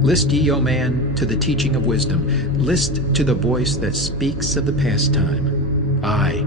List ye, O man, to the teaching of wisdom. List to the voice that speaks of the past time. Aye,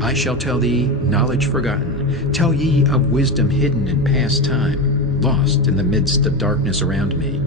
I shall tell thee knowledge forgotten, tell ye of wisdom hidden in past time, lost in the midst of darkness around me.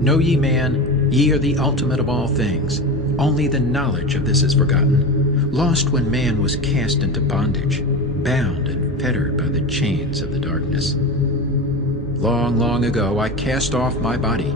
Know ye, man, ye are the ultimate of all things. Only the knowledge of this is forgotten, lost when man was cast into bondage, bound and fettered by the chains of the darkness. Long, long ago I cast off my body,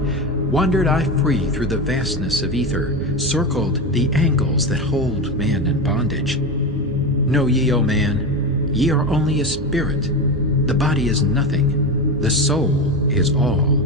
wandered I free through the vastness of ether, circled the angles that hold man in bondage. Know ye, O man, ye are only a spirit. The body is nothing, the soul is all.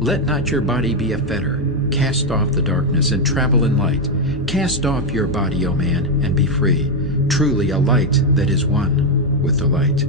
Let not your body be a fetter. Cast off the darkness and travel in light. Cast off your body, O man, and be free, truly a light that is one with the light.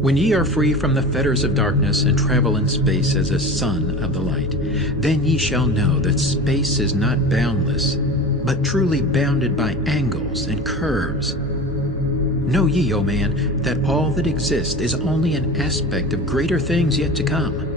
When ye are free from the fetters of darkness and travel in space as a son of the light, then ye shall know that space is not boundless, but truly bounded by angles and curves. Know ye, O man, that all that exists is only an aspect of greater things yet to come.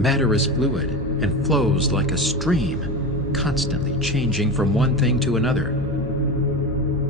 Matter is fluid and flows like a stream, constantly changing from one thing to another.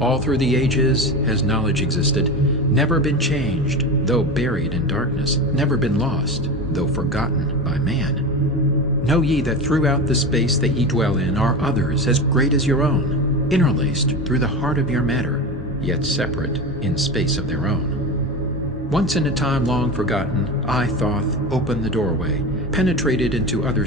All through the ages has knowledge existed, never been changed, though buried in darkness, never been lost, though forgotten by man. Know ye that throughout the space that ye dwell in are others as great as your own, interlaced through the heart of your matter, yet separate in space of their own. Once in a time long forgotten, I, Thoth, opened the doorway, penetrated into other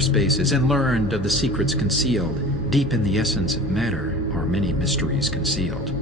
spaces, and learned of the secrets concealed. Deep in the essence of matter are many mysteries concealed.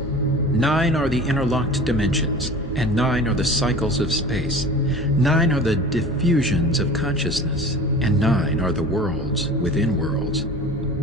9 are the interlocked dimensions, and 9 are the cycles of space. 9 are the diffusions of consciousness, and 9 are the worlds within worlds.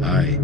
Aye,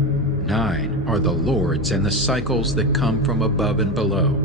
9 are the lords and the cycles that come from above and below.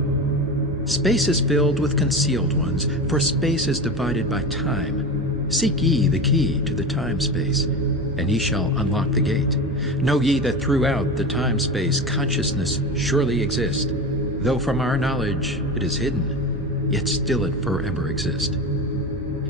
Space is filled with concealed ones, for space is divided by time. Seek ye the key to the time-space, and ye shall unlock the gate. Know ye that throughout the time-space consciousness surely exists, though from our knowledge it is hidden, yet still it forever exists.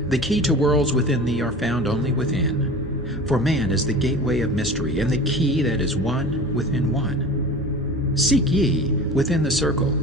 The key to worlds within thee are found only within, for man is the gateway of mystery, and the key that is one within one. Seek ye within the circle.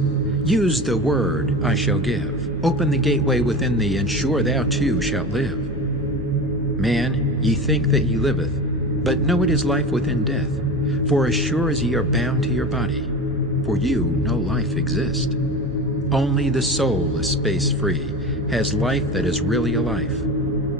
Use the word I shall give. Open the gateway within thee, and sure thou too shalt live. Man, ye think that ye liveth, but know it is life within death. For as sure as ye are bound to your body, for you no life exists. Only the soul is space free, has life that is really a life.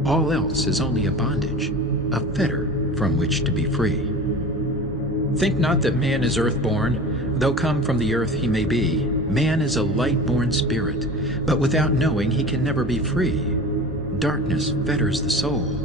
All else is only a bondage, a fetter from which to be free. Think not that man is earth-born, though come from the earth he may be. Man is a light-born spirit, but without knowing he can never be free. Darkness fetters the soul.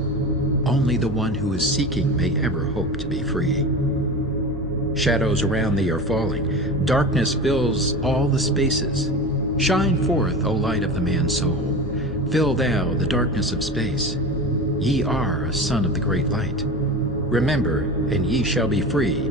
Only the one who is seeking may ever hope to be free. Shadows around thee are falling. Darkness fills all the spaces. Shine forth, O light of the man's soul. Fill thou the darkness of space. Ye are a son of the great light. Remember, and ye shall be free.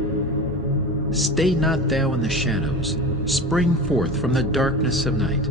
Stay not thou in the shadows. Spring forth from the darkness of night.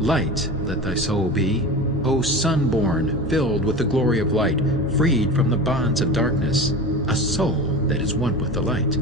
Light let thy soul be, O sun-born, filled with the glory of light, freed from the bonds of darkness, a soul that is one with the light.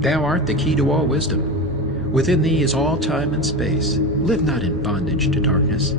Thou art the key to all wisdom. Within thee is all time and space. Live not in bondage to darkness.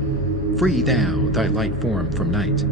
Free thou thy light form from night.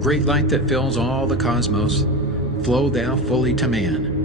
Great light that fills all the cosmos, flow thou fully to man.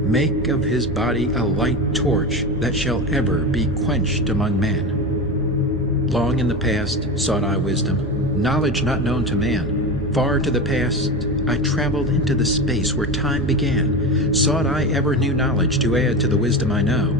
Make of his body a light torch that shall ever be quenched among men. Long in the past sought I wisdom, knowledge not known to man. Far to the past I traveled into the space where time began. Sought I ever new knowledge to add to the wisdom I know.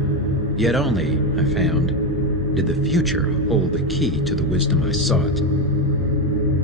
Yet only, I found, did the future hold the key to the wisdom I sought.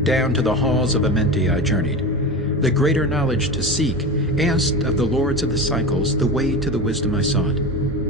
Down to the halls of Amenti I journeyed, the greater knowledge to seek. Asked of the lords of the cycles the way to the wisdom I sought.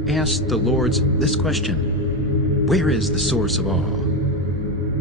Asked the lords this question: where is the source of all?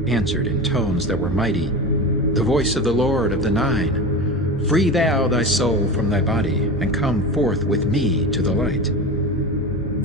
Answered in tones that were mighty, the voice of the Lord of the Nine: free thou thy soul from thy body, and come forth with me to the light.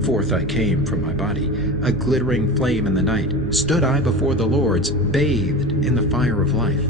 Forth I came from my body, a glittering flame in the night. Stood I before the lords, bathed in the fire of life.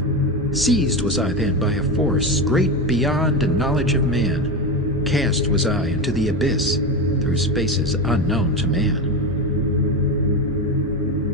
Seized was I then by a force great beyond the knowledge of man. Cast was I into the abyss, through spaces unknown to man.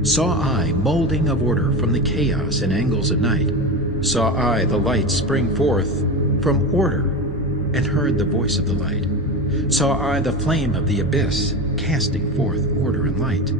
Saw I molding of order from the chaos and angles of night. Saw I the light spring forth from order, and heard the voice of the light. Saw I the flame of the abyss, casting forth order and light.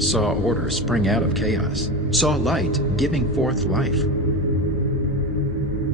Saw order spring out of chaos. Saw light giving forth life.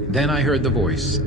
Then I heard the voice: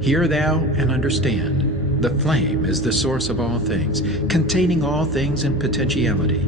hear thou and understand. The flame is the source of all things, containing all things in potentiality.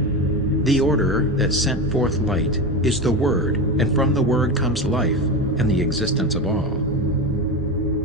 The order that sent forth light is the Word, and from the Word comes life and the existence of all.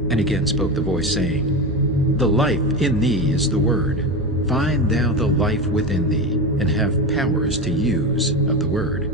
And again spoke the voice, saying, the life in thee is the Word. Find thou the life within thee, and have powers to use of the Word.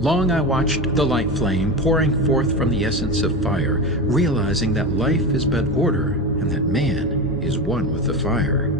Long I watched the light flame pouring forth from the essence of fire, realizing that life is but order, and that man is one with the fire.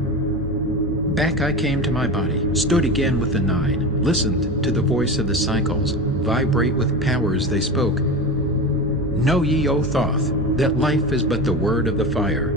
Back I came to my body, stood again with the Nine, listened to the voice of the cycles, vibrate with powers they spoke. Know ye, O Thoth, that life is but the word of the fire.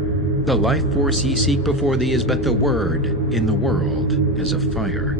The life force ye seek before thee is but the word in the world as of fire.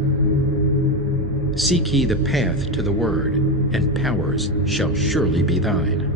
Seek ye the path to the word, and powers shall surely be thine.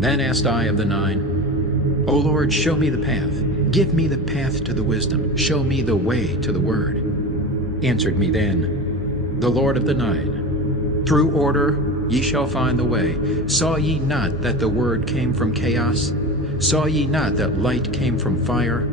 Then asked I of the Nine, O Lord, show me the path. Give me the path to the wisdom. Show me the way to the word. Answered me then the Lord of the Nine, through order ye shall find the way. Saw ye not that the word came from chaos? Saw ye not that light came from fire?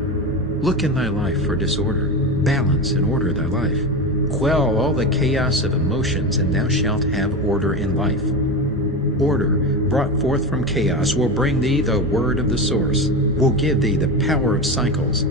Look in thy life for disorder. Balance and order thy life. Quell all the chaos of emotions, and thou shalt have order in life. Order, brought forth from chaos, will bring thee the word of the source, will give thee the power of cycles,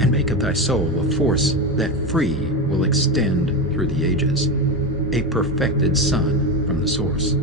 and make of thy soul a force that free will extend through the ages, a perfected sun from the source.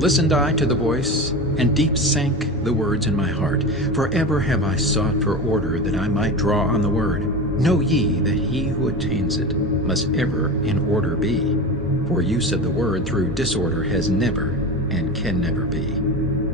Listened I to the voice, and deep sank the words in my heart. Forever have I sought for order, that I might draw on the word. Know ye that he who attains it must ever in order be, for use of the word through disorder has never and can never be.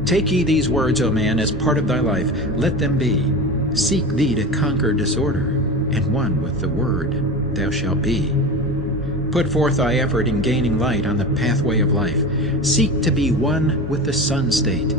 Take ye these words, O man, as part of thy life, let them be. Seek thee to conquer disorder, and one with the word thou shalt be. Put forth thy effort in gaining light on the pathway of life. Seek to be one with the sun state.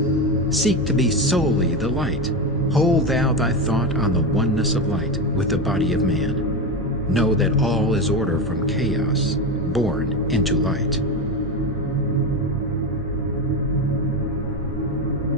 Seek to be solely the light. Hold thou thy thought on the oneness of light with the body of man. Know that all is order from chaos, born into light.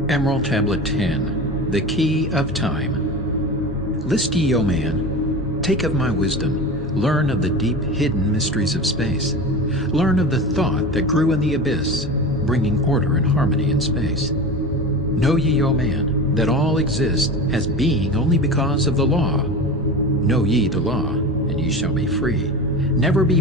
Emerald Tablet 10, The Key of Time. List ye, O man, take of my wisdom. Learn of the deep hidden mysteries of space. Learn of the thought that grew in the abyss, bringing order and harmony in space. Know ye, O man, that all exist as being only because of the law. Know ye the law, and ye shall be free. Never be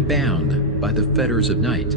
bound by the fetters of night.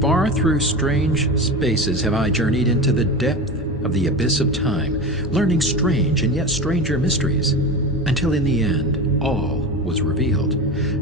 Far through strange spaces have I journeyed into the depth of the abyss of time, learning strange and yet stranger mysteries, until in the end all was revealed.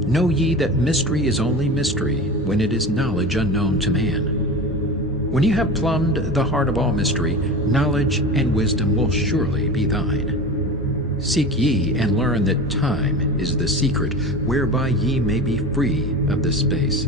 Know ye that mystery is only mystery when it is knowledge unknown to man. When you have plumbed the heart of all mystery, knowledge and wisdom will surely be thine. Seek ye and learn that time is the secret whereby ye may be free of this space.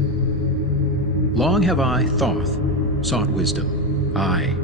Long have I, Thot, sought wisdom, aye,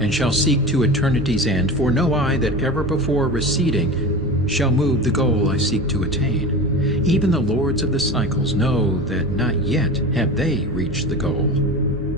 and shall seek to eternity's end, for no eye that ever before receding shall move the goal I seek to attain. Even the lords of the cycles know that not yet have they reached the goal,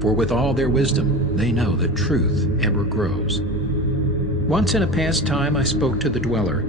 for with all their wisdom they know that truth ever grows. Once in a past time I spoke to the dweller,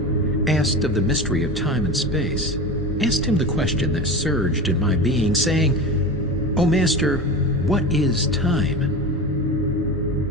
asked of the mystery of time and space, asked him the question that surged in my being, saying, O Master, what is time?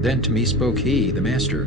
Then to me spoke he, the Master,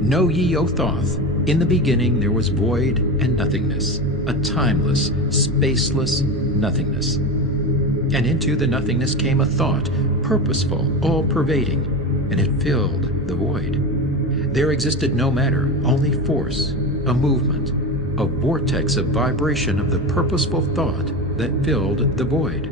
Know ye, O Thoth, in the beginning there was void and nothingness, a timeless, spaceless nothingness. And into the nothingness came a thought, purposeful, all-pervading, and it filled the void. There existed no matter, only force, a movement, a vortex of vibration of the purposeful thought that filled the void.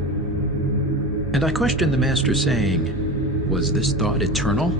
And I questioned the Master, saying, Was this thought eternal?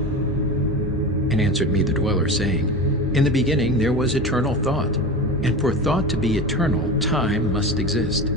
And answered me the dweller, saying, In the beginning there was eternal thought, and for thought to be eternal, time must exist.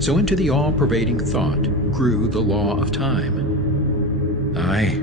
So into the all-pervading thought grew the law of time. Aye,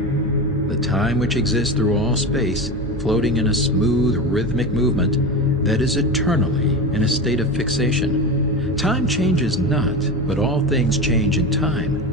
the time which exists through all space, floating in a smooth, rhythmic movement that is eternally in a state of fixation. Time changes not, but all things change in time.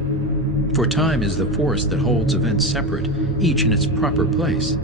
For time is the force that holds events separate, each in its proper place.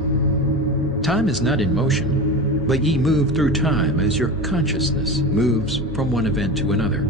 Time is not in motion, but ye move through time as your consciousness moves from one event to another.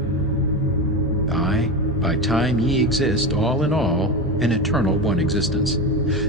Aye, by time ye exist, all in all, an eternal one existence.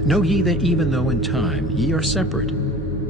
Know ye that even though in time ye are separate,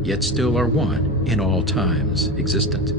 yet still are one in all times existent.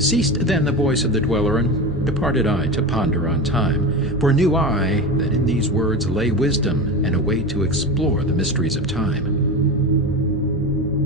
Ceased then the voice of the dweller, and departed I to ponder on time, for knew I that in these words lay wisdom and a way to explore the mysteries of time.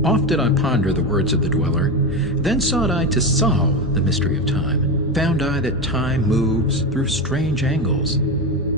Oft did I ponder the words of the dweller, then sought I to solve the mystery of time. Found I that time moves through strange angles,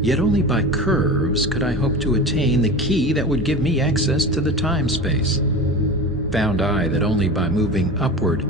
yet only by curves could I hope to attain the key that would give me access to the time-space. Found I that only by moving upward,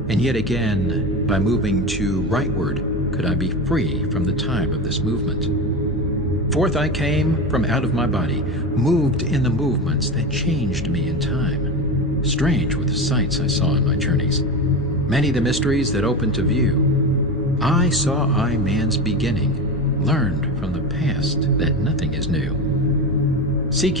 and yet again by moving to rightward, could I be free from the time of this movement. Forth I came from out of my body, moved in the movements that changed me in time. Strange were the sights I saw in my journeys, many the mysteries that opened to view. I saw man's beginning, learned from the past that nothing is new. Seek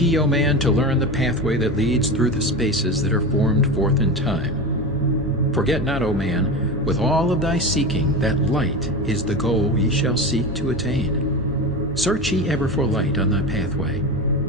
ye, O man, to learn the pathway that leads through the spaces that are formed forth in time. Forget not, O man, with all of thy seeking, that light is the goal ye shall seek to attain. Search ye ever for light on thy pathway,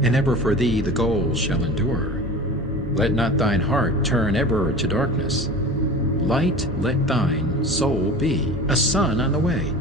and ever for thee the goal shall endure. Let not thine heart turn ever to darkness. light let thine soul be, a sun on the way.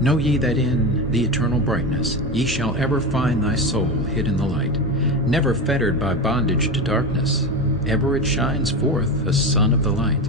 Know ye that in the eternal brightness ye shall ever find thy soul hid in the light, never fettered by bondage to darkness, ever it shines forth a sun of the light.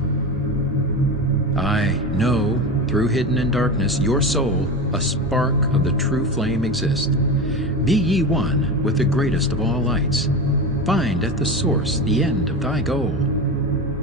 I know, through hidden in darkness, your soul, a spark of the true flame exists. Be ye one with the greatest of all lights. Find at the source the end of thy goal.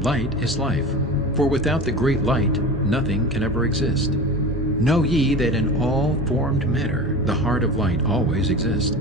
Light is life, for without the great light nothing can ever exist. Know ye that in all formed matter the heart of light always exists.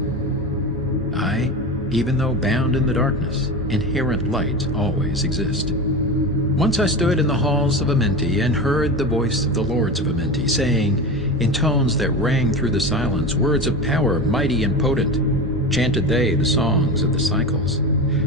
Aye, even though bound in the darkness, inherent light always exists. Once I stood in the halls of Amenti and heard the voice of the lords of Amenti, saying, in tones that rang through the silence, words of power mighty and potent, chanted they the songs of the cycles,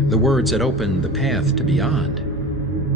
the words that opened the path to beyond.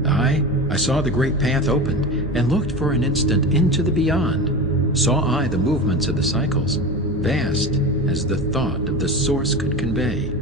Aye, I saw the great path opened, and looked for an instant into the beyond. Saw I the movements of the cycles, vast as the thought of the source could convey.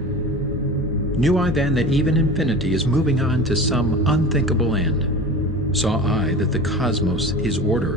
Knew I then that even infinity is moving on to some unthinkable end. Saw I that the cosmos is order,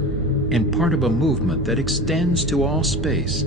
and part of a movement that extends to all space,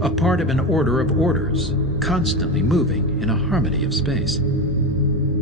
a part of an order of orders, constantly moving in a harmony of space.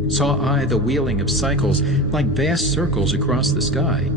Saw I the wheeling of cycles like vast circles across the sky.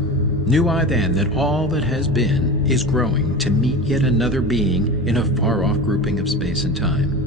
Knew I then that all that has been is growing to meet yet another being in a far-off grouping of space and time.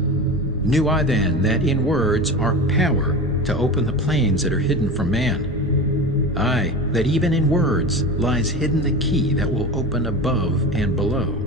Knew I then that in words are power to open the planes that are hidden from man. Aye, that even in words lies hidden the key that will open above and below.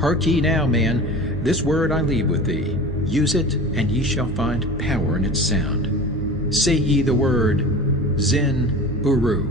Hark ye now, man, this word I leave with thee. Use it, and ye shall find power in its sound. Say ye the word Zin Uru,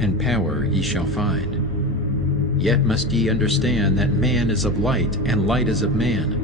and power ye shall find. Yet must ye understand that man is of light, and light is of man.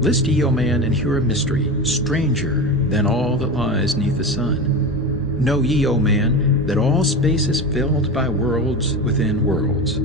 List ye, O man, and hear a mystery, stranger than all that lies neath the sun. Know ye, O man, that all space is filled by worlds within worlds.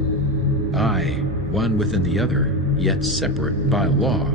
Aye, one within the other, yet separate by law.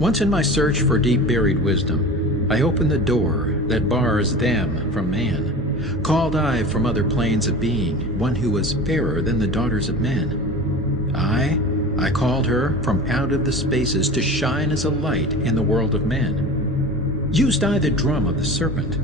Once in my search for deep-buried wisdom, I opened the door that bars them from man. Called I from other planes of being one who was fairer than the daughters of men. Aye, I called her from out of the spaces to shine as a light in the world of men. Used I the drum of the serpent,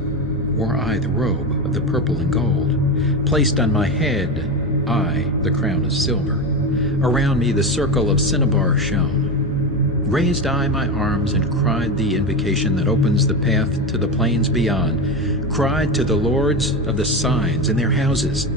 wore I the robe of the purple and gold, placed on my head I the crown of silver, around me the circle of cinnabar shone. Raised I my arms and cried the invocation that opens the path to the plains beyond, cried to the lords of the signs in their houses,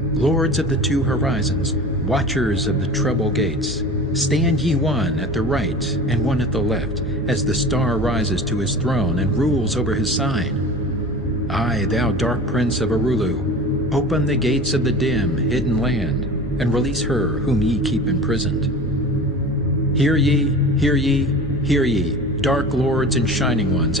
lords of the two horizons, watchers of the treble gates, stand ye one at the right and one at the left, as the star rises to his throne and rules over his sign. Aye, thou dark prince of Arulu, open the gates of the dim, hidden land, and release her whom ye keep imprisoned. Hear ye, hear ye, hear ye, dark lords and shining ones,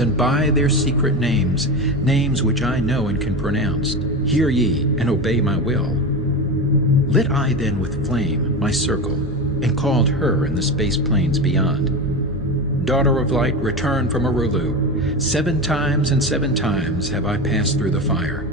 and by their secret names, names which I know and can pronounce, hear ye and obey my will. Lit I then with flame my circle, and called her in the space plains beyond. Daughter of light, return from Arulu. 7 times and 7 times have I passed through the fire.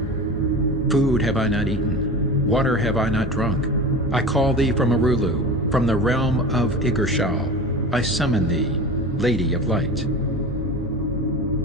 Food have I not eaten, water have I not drunk. I call thee from Arulu, from the realm of Igershal. I summon thee, Lady of Light.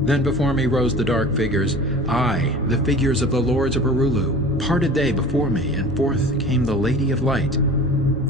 Then before me rose the dark figures, aye, the figures of the lords of Arulu. Parted they before me, and forth came the Lady of Light.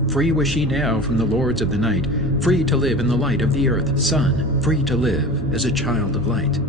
Free was she now from the lords of the night, free to live in the light of the earth, sun, free to live as a child of light.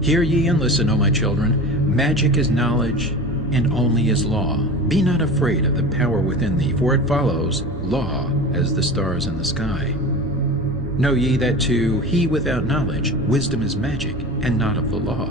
Hear ye and listen, O my children, magic is knowledge, and only is law. Be not afraid of the power within thee, for it follows law as the stars in the sky. Know ye that to he without knowledge, wisdom is magic, and not of the law.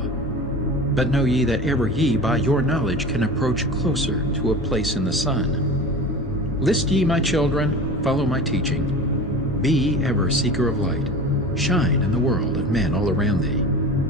But know ye that ever ye by your knowledge can approach closer to a place in the sun. List ye, my children, follow my teaching. Be ever seeker of light. Shine in the world of men all around thee,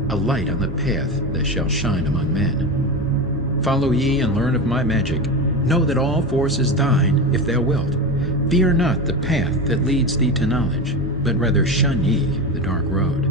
a light on the path that shall shine among men. Follow ye and learn of my magic. Know that all force is thine, if thou wilt. Fear not the path that leads thee to knowledge, but rather shun ye the dark road.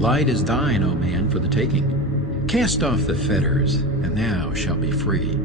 Light is thine, O man, for the taking. Cast off the fetters, and thou shalt be free.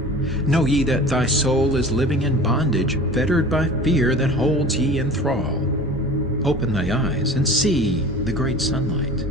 Know ye that thy soul is living in bondage, fettered by fear that holds ye in thrall. Open thy eyes, and see the great sunlight.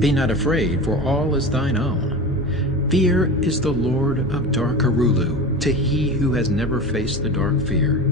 Be not afraid, for all is thine own. Fear is the lord of dark Arulu, to he who has never faced the dark fear.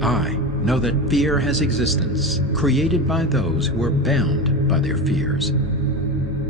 I know that fear has existence, created by those who are bound by their fears.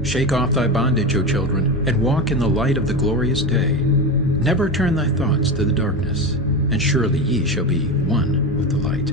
Shake off thy bondage, O children, and walk in the light of the glorious day. Never turn thy thoughts to the darkness, and surely ye shall be one with the light.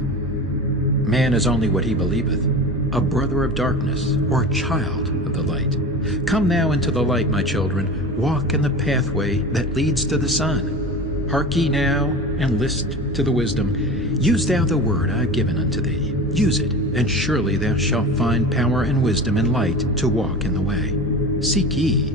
Man is only what he believeth, a brother of darkness, or a child of the light. Come now into the light, my children, walk in the pathway that leads to the sun. Hark ye now, and list to the wisdom. Use thou the word I have given unto thee. Use it, and surely thou shalt find power and wisdom and light to walk in the way. Seek ye,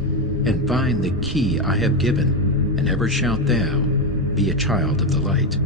and find the key I have given, and ever shalt thou be a child of the light.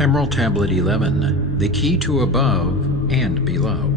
Emerald Tablet 11, the key to above and below.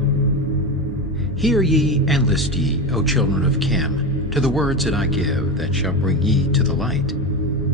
Hear ye and list ye, O children of Chem, to the words that I give, that shall bring ye to the light.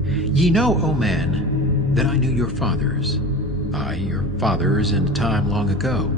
Ye know, O man, that I knew your fathers, I your fathers in a time long ago.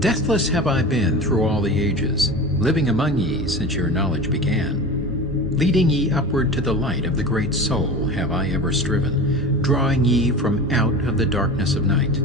Deathless have I been through all the ages, living among ye since your knowledge began. Leading ye upward to the light of the great soul have I ever striven, drawing ye from out of the darkness of night.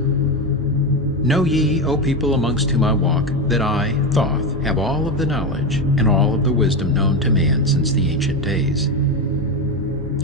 Know ye, O people amongst whom I walk, that I, Thot, have all of the knowledge and all of the wisdom known to man since the ancient days.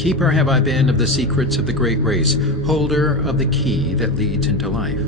Keeper have I been of the secrets of the great race, holder of the key that leads into life.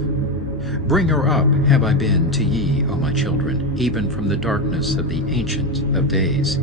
Bringer up have I been to ye, O my children, even from the darkness of the Ancient of Days.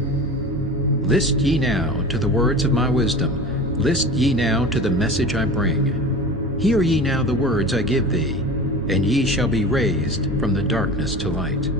List ye now to the words of my wisdom, list ye now to the message I bring. Hear ye now the words I give thee, and ye shall be raised from the darkness to light.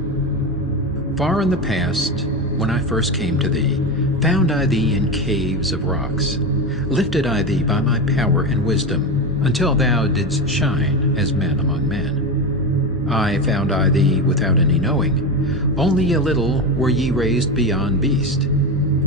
Far in the past, when I first came to thee, found I thee in caves of rocks. Lifted I thee by my power and wisdom, until thou didst shine as men among men. I found I thee without any knowing, only a little were ye raised beyond beast.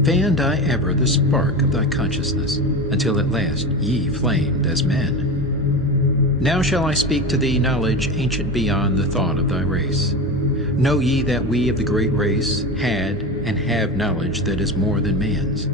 Fanned I ever the spark of thy consciousness, until at last ye flamed as men. Now shall I speak to thee knowledge ancient beyond the thought of thy race. Know ye that we of the great race had and have knowledge that is more than man's.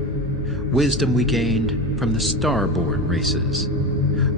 Wisdom we gained from the star-born races,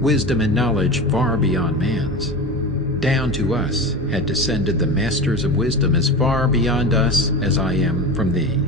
wisdom and knowledge far beyond man's. Down to us had descended the masters of wisdom as far beyond us as I am from thee.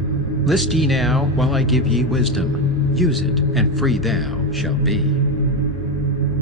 List ye now while I give ye wisdom, use it, and free thou shalt be.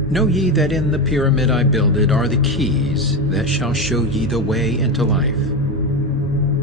Know ye that in the pyramid I builded are the keys that shall show ye the way into life.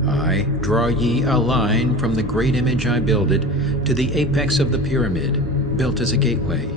I draw ye a line from the great image I builded to the apex of the pyramid, built as a gateway.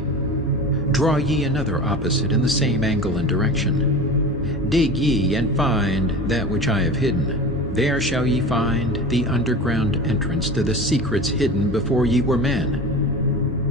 Draw ye another opposite in the same angle and direction. Dig ye and find that which I have hidden. There shall ye find the underground entrance to the secrets hidden before ye were men.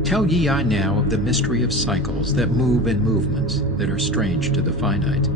Tell ye I now of the mystery of cycles that move in movements that are strange to the finite,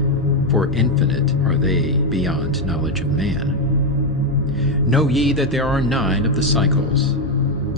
for infinite are they beyond knowledge of man. Know ye that there are 9 of the cycles,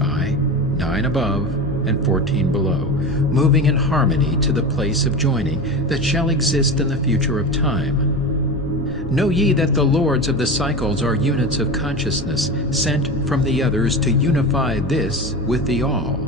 aye, 9 above and 14 below, moving in harmony to the place of joining that shall exist in the future of time. Know ye that the lords of the cycles are units of consciousness sent from the others to unify this with the all.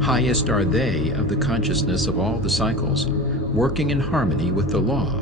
Highest are they of the consciousness of all the cycles, working in harmony with the law.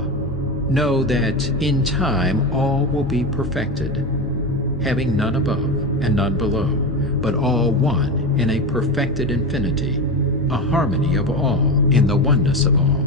Know that in time all will be perfected, having none above and none below, but all one in a perfected infinity, a harmony of all in the oneness of all.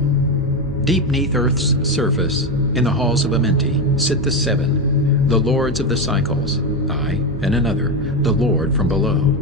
Deep neath earth's surface, in the halls of Amenti, sit the 7, the lords of the cycles, I, and another, the Lord from below.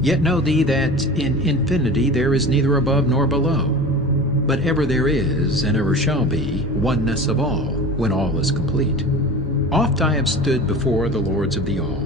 Yet know thee that in infinity there is neither above nor below, but ever there is, and ever shall be, oneness of all, when all is complete. Oft I have stood before the lords of the all,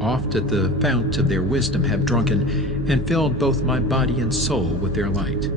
oft at the fount of their wisdom have drunken, and filled both my body and soul with their light.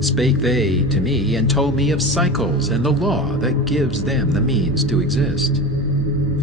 Spake they to me, and told me of cycles and the law that gives them the means to exist.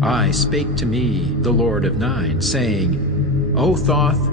I spake to me, the Lord of Nine, saying, O Thoth,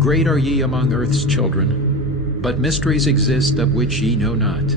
great are ye among earth's children, but mysteries exist of which ye know not.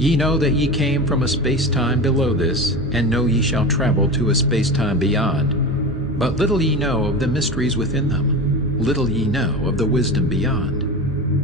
Ye know that ye came from a space-time below this, and know ye shall travel to a space-time beyond. But little ye know of the mysteries within them, little ye know of the wisdom beyond.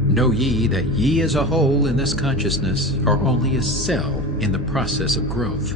Know ye that ye as a whole in this consciousness are only a cell in the process of growth.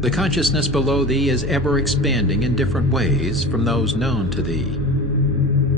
The consciousness below thee is ever expanding in different ways from those known to thee.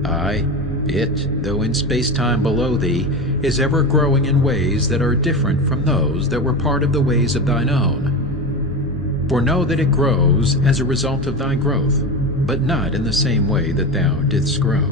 Aye, it, though in space-time below thee, is ever growing in ways that are different from those that were part of the ways of thine own. For know that it grows as a result of thy growth, but not in the same way that thou didst grow.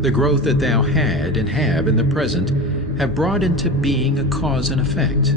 The growth that thou had and have in the present have brought into being a cause and effect.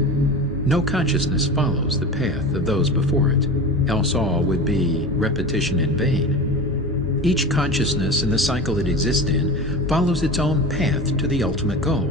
No consciousness follows the path of those before it, else all would be repetition in vain. Each consciousness in the cycle it exists in follows its own path to the ultimate goal.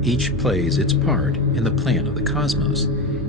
Each plays its part in the plan of the cosmos.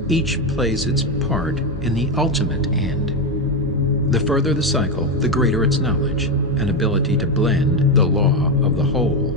Each plays its part in the ultimate end. The further the cycle, the greater its knowledge and ability to blend the law of the whole.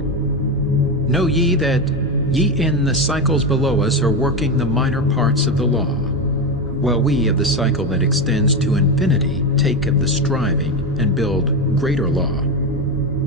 Know ye that ye in the cycles below us are working the minor parts of the law, while we of the cycle that extends to infinity take of the striving and build greater law.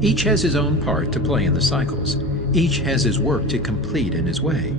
Each has his own part to play in the cycles. Each has his work to complete in his way.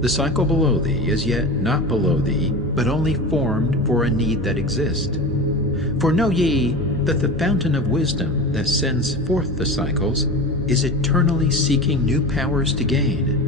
The cycle below thee is yet not below thee, but only formed for a need that exists. For know ye that the fountain of wisdom that sends forth the cycles is eternally seeking new powers to gain.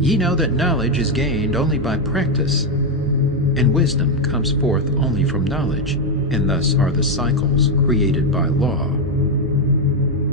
Ye know that knowledge is gained only by practice, and wisdom comes forth only from knowledge, and thus are the cycles created by law.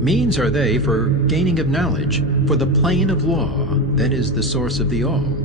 Means are they for gaining of knowledge, for the plane of law that is the source of the all.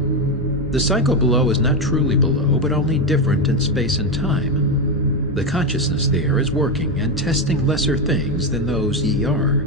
The cycle below is not truly below, but only different in space and time. The consciousness there is working and testing lesser things than those ye are.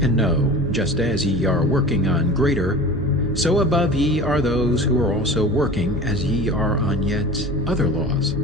And know, just as ye are working on greater, so above ye are those who are also working as ye are on yet other laws.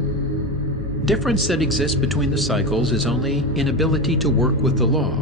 Difference that exists between the cycles is only inability to work with the law.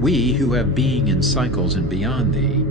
We who have being in cycles and beyond thee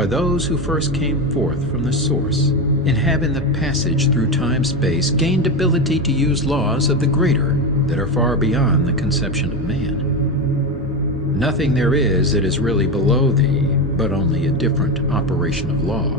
are those who first came forth from the source, and have in the passage through time-space gained ability to use laws of the greater that are far beyond the conception of man. Nothing there is that is really below thee, but only a different operation of law.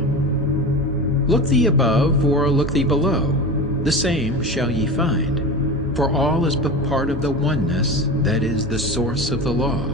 Look thee above, or look thee below, the same shall ye find, for all is but part of the oneness that is the source of the law.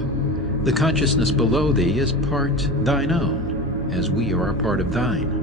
The consciousness below thee is part thine own, as we are a part of thine.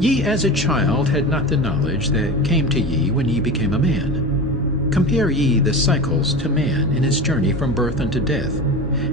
Ye as a child had not the knowledge that came to ye when ye became a man. Compare ye the cycles to man in his journey from birth unto death,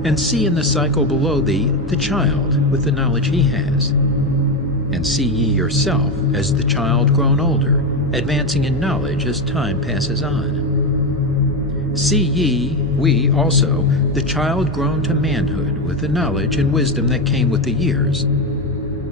and see in the cycle below thee the child with the knowledge he has. And see ye yourself as the child grown older, advancing in knowledge as time passes on. See ye, we also, the child grown to manhood with the knowledge and wisdom that came with the years.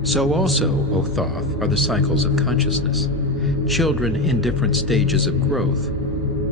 So also, O Thoth, are the cycles of consciousness, children in different stages of growth,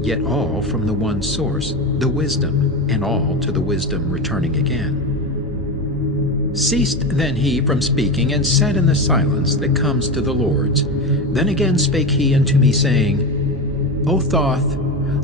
yet all from the one source, the wisdom, and all to the wisdom returning again. Ceased then he from speaking, and sat in the silence that comes to the Lord's. Then again spake he unto me, saying, O Thoth,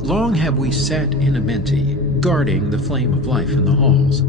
long have we sat in Amenti, guarding the flame of life in the halls.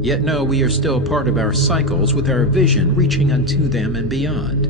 Yet know we are still part of our cycles, with our vision reaching unto them and beyond.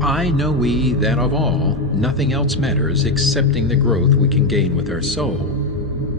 I know we that of all, nothing else matters excepting the growth we can gain with our soul.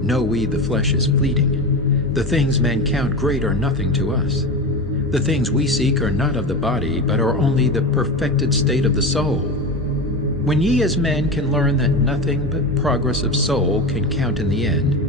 Know we the flesh is fleeting. The things men count great are nothing to us. The things we seek are not of the body, but are only the perfected state of the soul. When ye as men can learn that nothing but progress of soul can count in the end,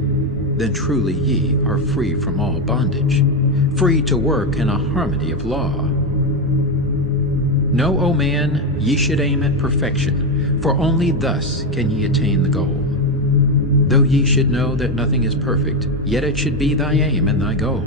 then truly ye are free from all bondage, free to work in a harmony of law. Know, O man, ye should aim at perfection, for only thus can ye attain the goal. Though ye should know that nothing is perfect, yet it should be thy aim and thy goal.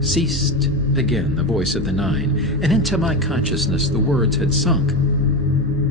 Ceased again the voice of the Nine, and into my consciousness the words had sunk.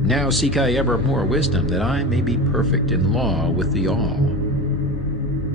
Now seek I ever more wisdom, that I may be perfect in law with the all.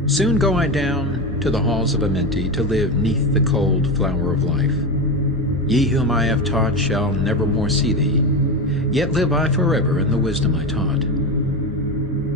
Soon go I down to the halls of Amenti, to live neath the cold flower of life. Ye whom I have taught shall never more see thee, yet live I forever in the wisdom I taught.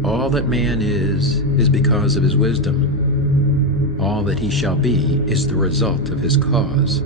All that man is because of his wisdom. All that he shall be is the result of his cause.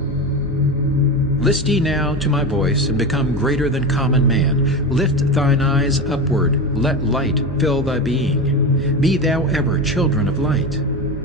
List ye now to my voice, and become greater than common man. Lift thine eyes upward, let light fill thy being. Be thou ever children of light.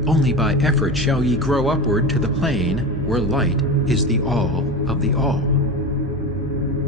Only by effort shall ye grow upward to the plane where light is the all of the all.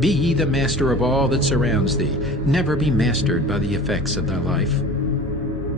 Be ye the master of all that surrounds thee. Never be mastered by the effects of thy life.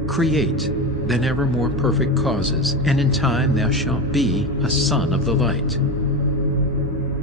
Create then ever more perfect causes, and in time thou shalt be a son of the light.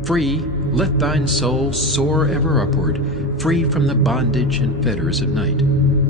Free, let thine soul soar ever upward, free from the bondage and fetters of night.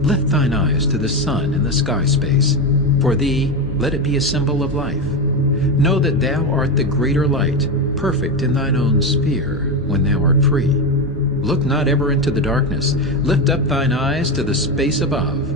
Lift thine eyes to the sun and the sky space. For thee, let it be a symbol of life. Know that thou art the greater light, perfect in thine own sphere, when thou art free. Look not ever into the darkness. Lift up thine eyes to the space above.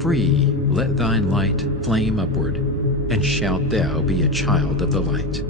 Free, let thine light flame upward, and shalt thou be a child of the light.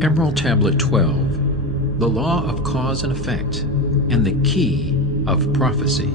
Emerald Tablet 12, the law of cause and effect, and the key of prophecy.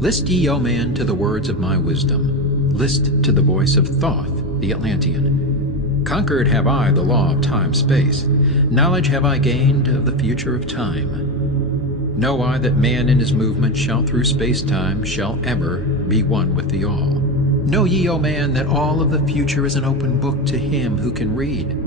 List ye, O man, to the words of my wisdom. List to the voice of Thoth, the Atlantean. Conquered have I the law of time-space. Knowledge have I gained of the future of time. Know I that man in his movement shall through space-time shall ever be one with the all. Know ye, O man, that all of the future is an open book to him who can read.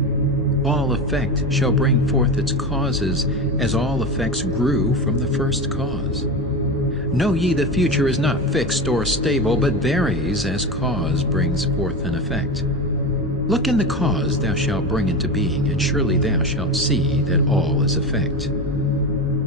All effect shall bring forth its causes, as all effects grew from the first cause. Know ye the future is not fixed or stable, but varies as cause brings forth an effect. Look in the cause thou shalt bring into being, and surely thou shalt see that all is effect.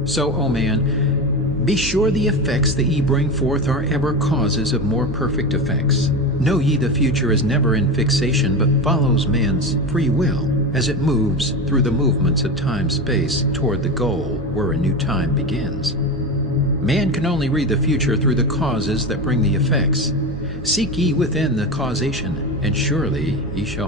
So, O man, be sure the effects that ye bring forth are ever causes of more perfect effects. Know ye the future is never in fixation, but follows man's free will, as it moves through the movements of time-space toward the goal where a new time begins. Man can only read the future through the causes that bring the effects. Seek ye within the causation, and surely ye shall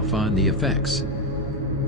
find the effects.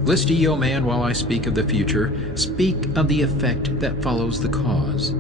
List ye, O man, while I speak of the future, speak of the effect that follows the cause.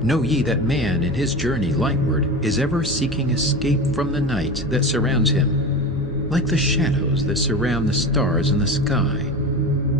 Know ye that man in his journey lightward is ever seeking escape from the night that surrounds him, like the shadows that surround the stars in the sky.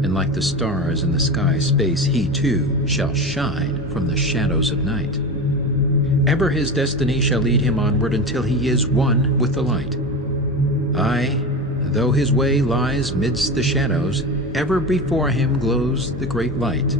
And like the stars in the sky space, he too shall shine from the shadows of night. Ever his destiny shall lead him onward until he is one with the light. Aye, though his way lies midst the shadows, ever before him glows the great light.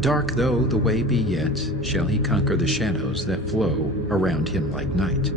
Dark though the way be yet, shall he conquer the shadows that flow around him like night.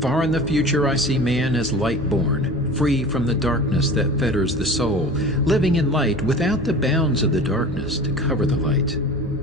Far in the future I see man as light-born, free from the darkness that fetters the soul, living in light without the bounds of the darkness to cover the light,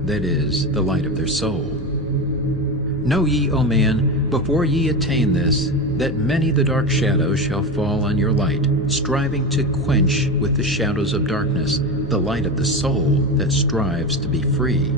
that is, the light of their soul. Know ye, O man, before ye attain this, that many the dark shadows shall fall on your light, striving to quench with the shadows of darkness the light of the soul that strives to be free.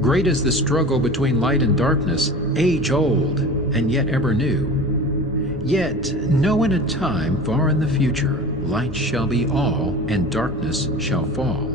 Great is the struggle between light and darkness, age-old and yet ever new. Yet know in a time far in the future, light shall be all, and darkness shall fall.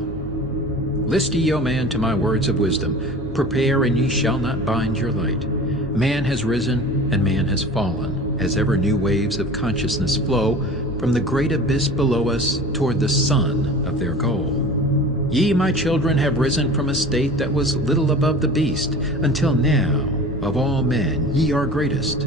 List ye, O man, to my words of wisdom. Prepare, and ye shall not bind your light. Man has risen, and man has fallen, as ever new waves of consciousness flow from the great abyss below us toward the sun of their goal. Ye, my children, have risen from a state that was little above the beast, until now, of all men, ye are greatest.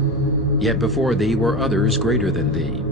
Yet before thee were others greater than thee.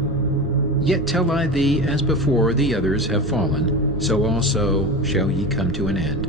Yet tell I thee, as before the others have fallen, so also shall ye come to an end.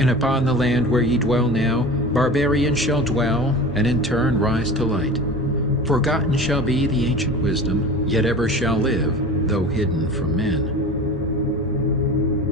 And upon the land where ye dwell now, barbarians shall dwell, and in turn rise to light. Forgotten shall be the ancient wisdom, yet ever shall live, though hidden from men.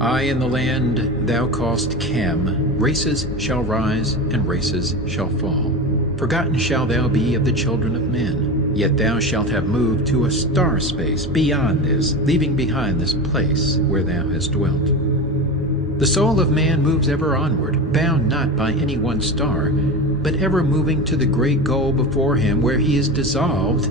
I in the land thou call'st Cam, races shall rise, and races shall fall. Forgotten shall thou be of the children of men, Yet thou shalt have moved to a star space beyond this, leaving behind this place where thou hast dwelt. The soul of man moves ever onward, bound not by any one star, but ever moving to the great goal before him, where he is dissolved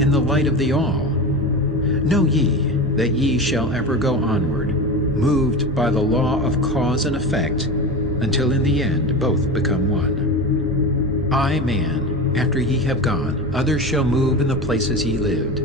in the light of the all. Know ye that ye shall ever go onward, moved by the law of cause and effect, until in the end both become one. I, man, after ye have gone, others shall move in the places ye lived.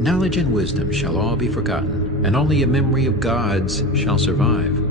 Knowledge and wisdom shall all be forgotten, and only a memory of gods shall survive.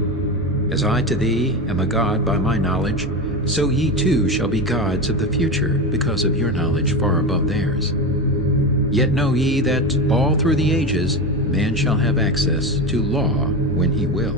As I to thee am a god by my knowledge, so ye too shall be gods of the future, because of your knowledge far above theirs. Yet know ye that all through the ages man shall have access to law when he will.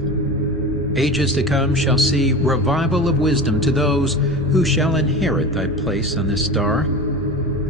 Ages to come shall see revival of wisdom to those who shall inherit thy place on this star.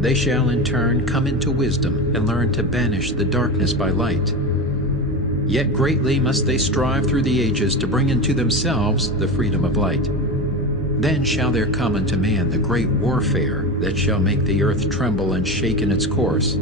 They shall in turn come into wisdom and learn to banish the darkness by light. Yet greatly must they strive through the ages to bring into themselves the freedom of light. Then shall there come unto man the great warfare that shall make the earth tremble and shake in its course.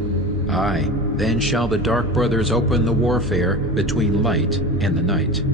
Aye, then shall the dark brothers open the warfare between light and the night.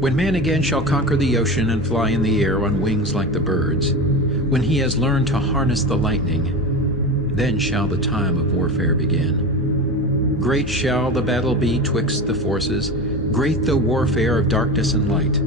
When man again shall conquer the ocean and fly in the air on wings like the birds, when he has learned to harness the lightning, then shall the time of warfare begin. Great shall the battle be twixt the forces, great the warfare of darkness and light.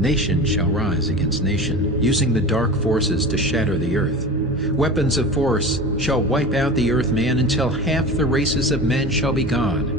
Nation shall rise against nation, using the dark forces to shatter the earth. Weapons of force shall wipe out the earth man until half the races of men shall be gone.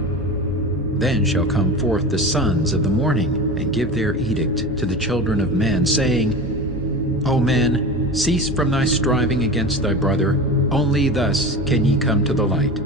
Then shall come forth the sons of the morning, and give their edict to the children of men, saying, O men, cease from thy striving against thy brother, only thus can ye come to the light.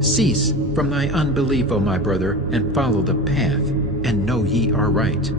Cease from thy unbelief, O my brother, and follow the path, and know ye are right.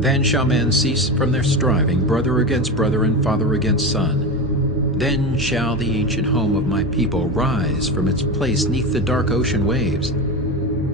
Then shall men cease from their striving, brother against brother, and father against son. Then shall the ancient home of my people rise from its place neath the dark ocean waves.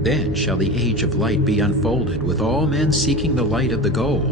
Then shall the age of light be unfolded, with all men seeking the light of the goal.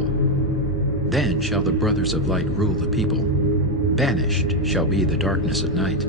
Then shall the brothers of light rule the people. Banished shall be the darkness of night.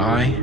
Aye,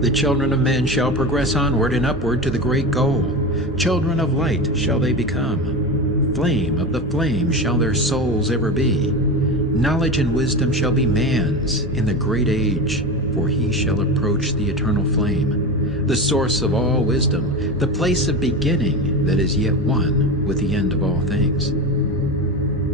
the children of men shall progress onward and upward to the great goal. Children of light shall they become. Flame of the flame shall their souls ever be. Knowledge and wisdom shall be man's in the great age, for he shall approach the eternal flame, the source of all wisdom, the place of beginning that is yet one with the end of all things.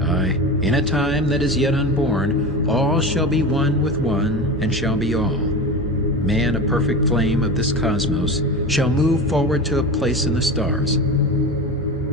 Aye, in a time that is yet unborn, all shall be one with one, and shall be all. Man, a perfect flame of this cosmos, shall move forward to a place in the stars.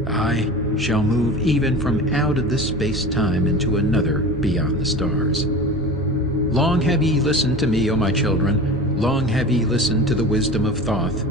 I shall move even from out of this space-time into another beyond the stars. Long have ye listened to me, O my children, long have ye listened to the wisdom of Thoth.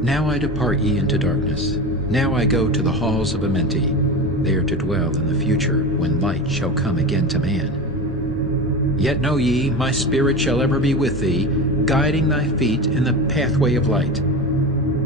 Now I depart ye into darkness. Now I go to the halls of Amenti, there to dwell in the future, when light shall come again to man. Yet know ye, my spirit shall ever be with thee, guiding thy feet in the pathway of light.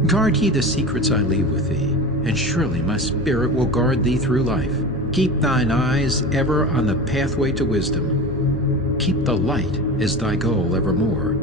Guard ye the secrets I leave with thee, and surely my spirit will guard thee through life. Keep thine eyes ever on the pathway to wisdom. Keep the light as thy goal evermore.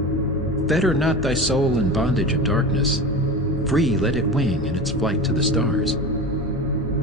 Fetter not thy soul in bondage of darkness. Free let it wing in its flight to the stars.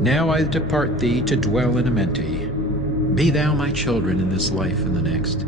Now I depart thee to dwell in Amenti. Be thou my children in this life and the next.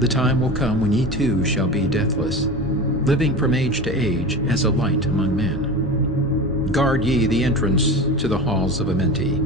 The time will come when ye too shall be deathless, living from age to age as a light among men. Guard ye the entrance to the halls of Amenti.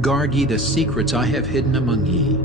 Guard ye the secrets I have hidden among ye.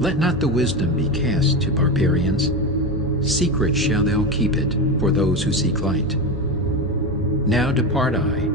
Let not the wisdom be cast to barbarians. Secret shall thou keep it for those who seek light. Now depart I.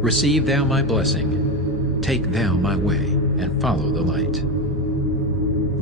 Receive thou my blessing. Take thou my way, and follow the light.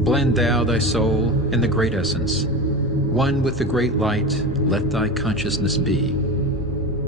Blend thou thy soul in the great essence. One with the great light, let thy consciousness be.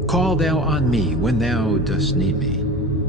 Call thou on me when thou dost need me.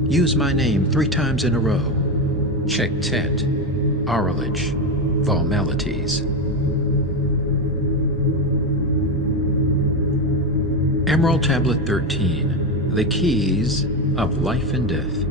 Use my name 3 times in a row. Chektet, Aralich, Formalities. Emerald Tablet 13, The Keys of Life and Death.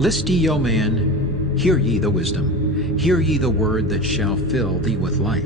List ye, O man, hear ye the wisdom, hear ye the word that shall fill thee with life.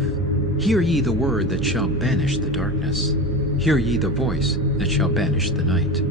Hear ye the word that shall banish the darkness. Hear ye the voice that shall banish the night.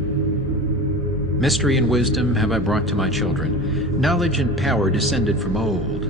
Mystery and wisdom have I brought to my children, knowledge and power descended from old.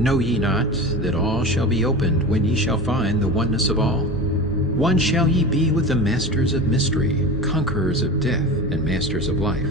Know ye not that all shall be opened when ye shall find the oneness of all? One shall ye be with the masters of mystery, conquerors of death, and masters of life.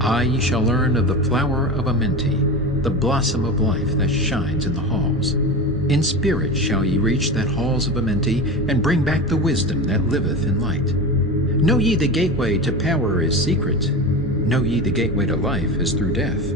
Aye, ye shall learn of the flower of Amenti, the blossom of life that shines in the halls. In spirit shall ye reach that halls of Amenti, and bring back the wisdom that liveth in light. Know ye the gateway to power is secret. Know ye the gateway to life is through death.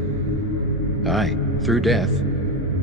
Aye, through death,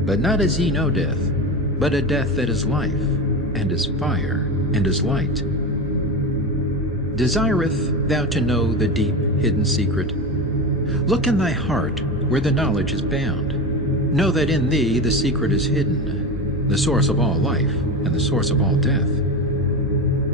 but not as ye know death, but a death that is life, and is fire, and is light. Desireth thou to know the deep hidden secret? Look in thy heart where the knowledge is bound. Know that in thee the secret is hidden, the source of all life, and the source of all death.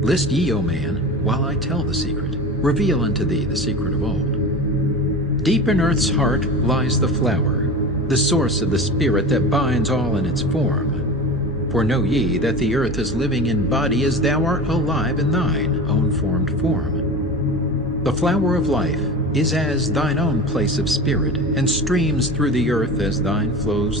List ye, O man, while I tell the secret, reveal unto thee the secret of old. Deep in earth's heart lies the flower, the source of the spirit that binds all in its form. For know ye that the earth is living in body as thou art alive in thine own formed form. The flower of life is as thine own place of spirit, and streams through the earth as thine flows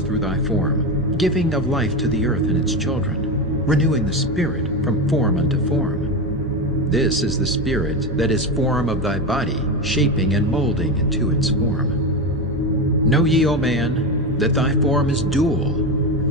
through thy form, giving of life to the earth and its children, renewing the spirit from form unto form. This is the spirit that is form of thy body, shaping and molding into its form. Know ye, O man, that thy form is dual,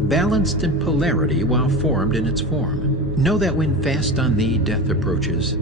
balanced in polarity while formed in its form. Know that when fast on thee death approaches,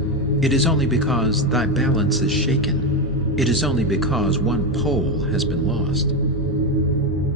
it is only because thy balance is shaken. It is only because one pole has been lost.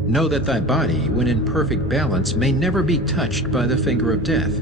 Know that thy body, when in perfect balance, may never be touched by the finger of death.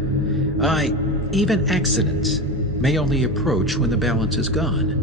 Aye, even accidents may only approach when the balance is gone.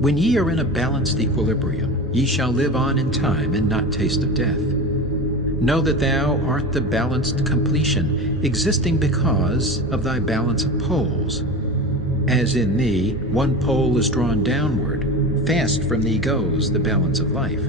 When ye are in a balanced equilibrium, ye shall live on in time and not taste of death. Know that thou art the balanced completion, existing because of thy balance of poles. As in thee one pole is drawn downward, fast from thee goes the balance of life.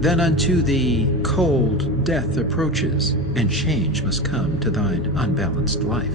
Then unto thee cold death approaches, and change must come to thine unbalanced life.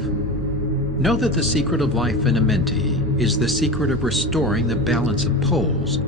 Know that the secret of life in Amenti is the secret of restoring the balance of poles.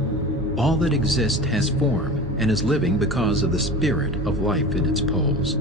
All that exists has form, and is living because of the spirit of life in its poles.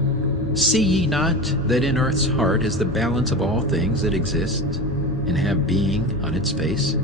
See ye not that in earth's heart is the balance of all things that exist, and have being on its face?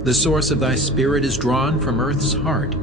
The source of thy spirit is drawn from earth's heart,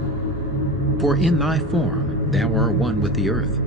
for in thy form thou art one with the earth.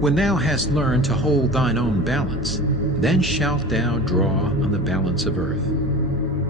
When thou hast learned to hold thine own balance, then shalt thou draw on the balance of earth.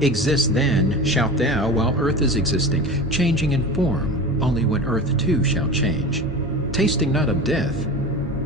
Exist then shalt thou while earth is existing, changing in form only when earth too shall change, tasting not of death,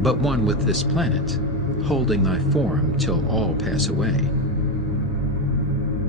but one with this planet, holding thy form till all pass away.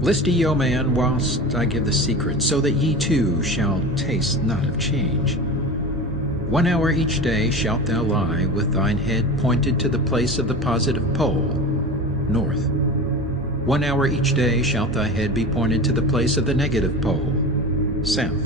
List ye, O man, whilst I give the secret, so that ye too shall taste not of change. 1 hour each day shalt thou lie with thine head pointed to the place of the positive pole, north. 1 hour each day shalt thy head be pointed to the place of the negative pole, south.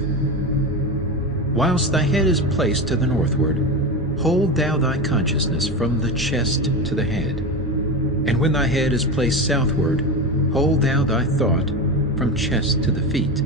Whilst thy head is placed to the northward, hold thou thy consciousness from the chest to the head. And when thy head is placed southward, hold thou thy thought from chest to the feet.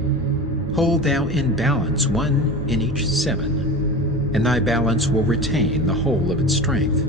Hold thou in balance 1 in each 7, and thy balance will retain the whole of its strength.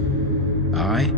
Aye,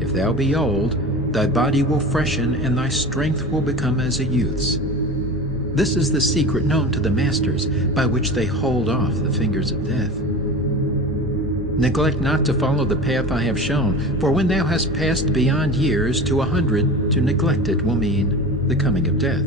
if thou be old, thy body will freshen, and thy strength will become as a youth's. This is the secret known to the masters, by which they hold off the fingers of death. Neglect not to follow the path I have shown, for when thou hast passed beyond years to 100, to neglect it will mean the coming of death.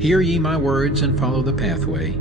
Hear ye my words and follow the pathway.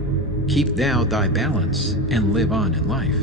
Keep thou thy balance, and live on in life.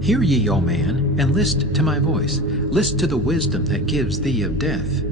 Hear ye, O man, and list to my voice. List to the wisdom that gives thee of death.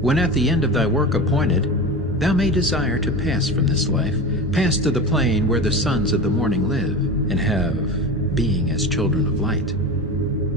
When at the end of thy work appointed, thou may desire to pass from this life, pass to the plane where the sons of the morning live, and have being as children of light.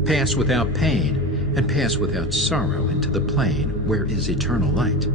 Pass without pain, and pass without sorrow into the plane where is eternal light.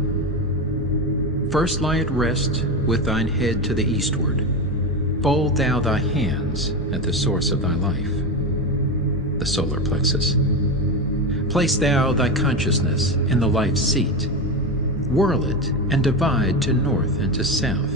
First lie at rest with thine head to the eastward. Fold thou thy hands at the source of thy life. the solar plexus. Place thou thy consciousness in the life seat. Whirl it and divide to north and to south.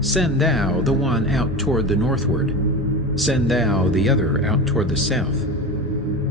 Send thou the one out toward the northward. Send thou the other out toward the south.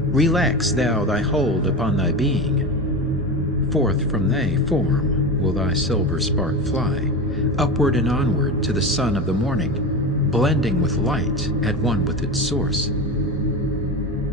Relax thou thy hold upon thy being. Forth from thy form will thy silver spark fly, upward and onward to the sun of the morning, blending with light at one with its source.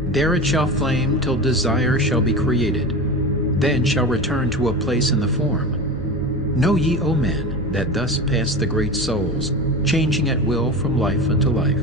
There it shall flame till desire shall be created, then shall return to a place in the form. Know ye, O men, that thus pass the great souls, changing at will from life unto life.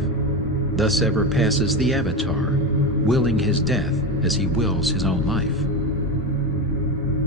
Thus ever passes the Avatar, willing his death as he wills his own life.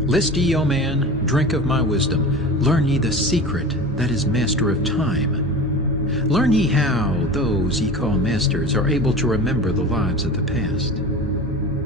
List ye, O man, drink of my wisdom, learn ye the secret that is master of time. Learn ye how those ye call masters are able to remember the lives of the past.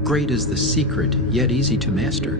Great is the secret, yet easy to master,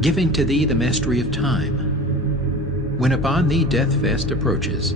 giving to thee the mastery of time. When upon thee death fast approaches,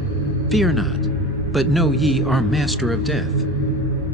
fear not, but know ye are master of death.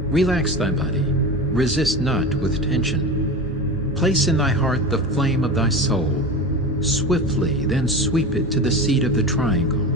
Relax thy body, resist not with tension. Place in thy heart the flame of thy soul. Swiftly then sweep it to the seat of the triangle.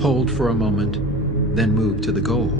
Hold for a moment, then move to the goal.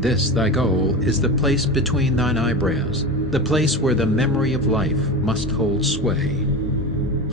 This thy goal is the place between thine eyebrows, the place where the memory of life must hold sway.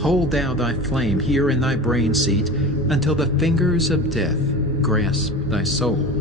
Hold thou thy flame here in thy brain seat until the fingers of death grasp thy soul.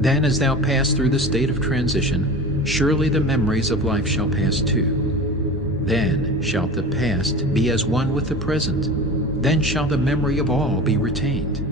Then as thou pass through the state of transition, surely the memories of life shall pass too. Then shall the past be as one with the present. Then shall the memory of all be retained.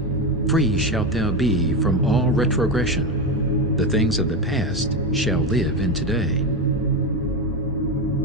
Free shalt thou be from all retrogression. The things of the past shall live in today.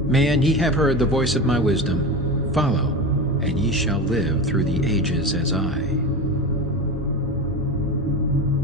Man, ye have heard the voice of my wisdom. Follow, and ye shall live through the ages as I.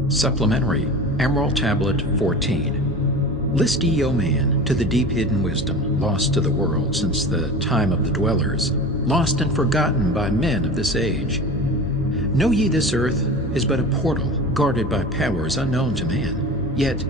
Supplementary Emerald Tablet 14. List ye, O man, to the deep hidden wisdom, lost to the world since the time of the dwellers, lost and forgotten by men of this age. Know ye this earth is but a portal guarded by powers unknown to man, yet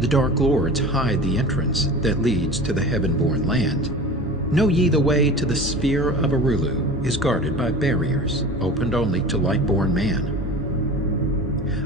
the dark lords hide the entrance that leads to the heaven-born land. Know ye the way to the sphere of Arulu is guarded by barriers opened only to light-born man.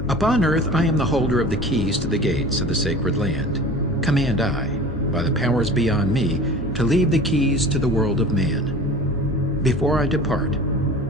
Upon earth I am the holder of the keys to the gates of the sacred land. Command I, by the powers beyond me, to leave the keys to the world of man. Before I depart,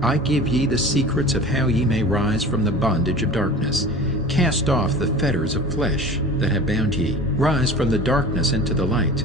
I give ye the secrets of how ye may rise from the bondage of darkness, cast off the fetters of flesh that have bound ye, rise from the darkness into the light.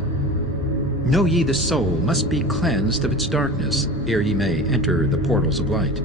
Know ye the soul must be cleansed of its darkness, ere ye may enter the portals of light.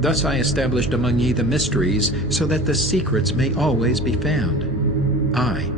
Thus I established among ye the mysteries, so that the secrets may always be found. I,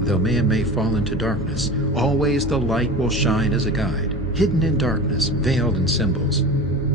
though man may fall into darkness, always the light will shine as a guide, hidden in darkness, veiled in symbols.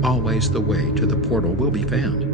Always the way to the portal will be found.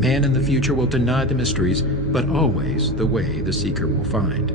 Man in the future will deny the mysteries, but always the way the seeker will find.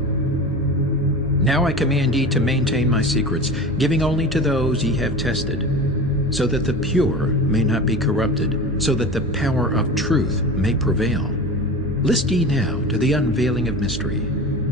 Now I command ye to maintain my secrets, giving only to those ye have tested, so that the pure may not be corrupted, so that the power of truth may prevail. List ye now to the unveiling of mystery.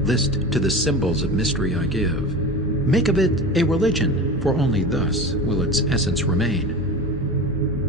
List to the symbols of mystery I give. Make of it a religion, for only thus will its essence remain.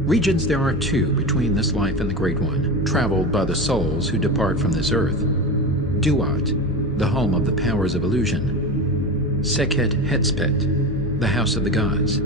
Regions there are two between this life and the Great One, traveled by the souls who depart from this earth. Duat, the home of the powers of illusion. Sekhet Hetspet, the house of the gods.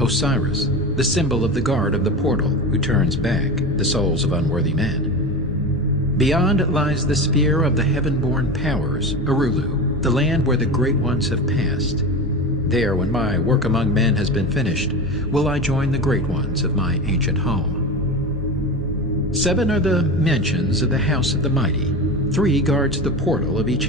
Osiris, the symbol of the guard of the portal who turns back the souls of unworthy men. Beyond lies the sphere of the heaven-born powers, Arulu, the land where the Great Ones have passed. There, when my work among men has been finished, will I join the Great Ones of my ancient home. 7 are the mansions of the House of the Mighty. 3 guards the portal of each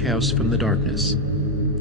house from the darkness.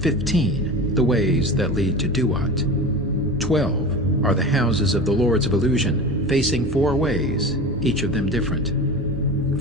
15, the ways that lead to Duat. 12 are the houses of the Lords of Illusion, facing 4 ways, each of them different.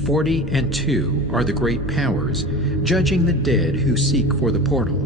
42 are the great powers, judging the dead who seek for the portal.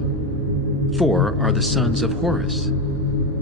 4 are the sons of Horus.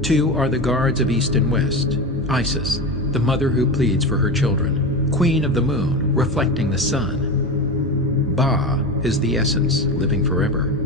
2 are the guards of East and West. Isis, the mother who pleads for her children, queen of the moon, reflecting the sun. Ba is the essence, living forever.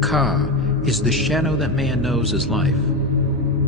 Ka is the shadow that man knows as life.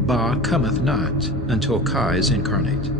Ba cometh not until Ka is incarnate.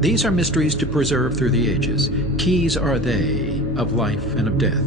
These are mysteries to preserve through the ages. Keys are they of life and of death.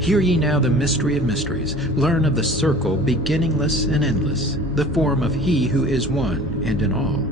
Hear ye now the mystery of mysteries. Learn of the circle beginningless and endless, the form of He who is one and in all.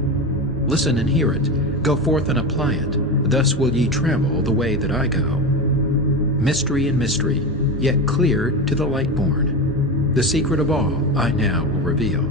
Listen and hear it. Go forth and apply it. Thus will ye travel the way that I go. Mystery and mystery, yet clear to the light-born. The secret of all I now will reveal.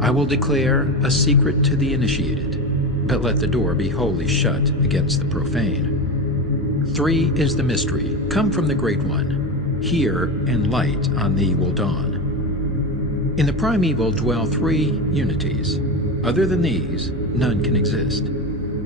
I will declare a secret to the initiated, but let the door be wholly shut against the profane. 3 is the mystery, come from the Great One. Hear, and light on thee will dawn. In the primeval dwell 3 unities. Other than these, none can exist.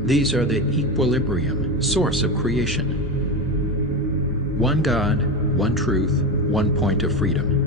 These are the equilibrium, source of creation. One God, one truth, one point of freedom.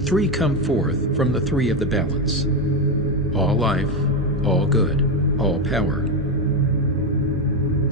3 come forth from the 3 of the balance. All life, all good, all power.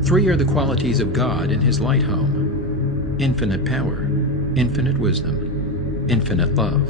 3 are the qualities of God in His light home. Infinite power, infinite wisdom, infinite love.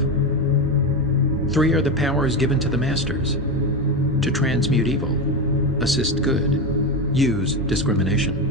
3 are the powers given to the masters. To transmute evil, assist good, use discrimination.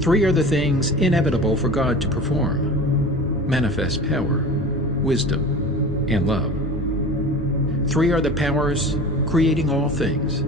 3 are the things inevitable for God to perform. Manifest power, wisdom, and love. 3 are the powers creating all things.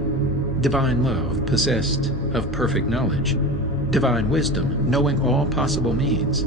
Divine love possessed of perfect knowledge. Divine wisdom knowing all possible means.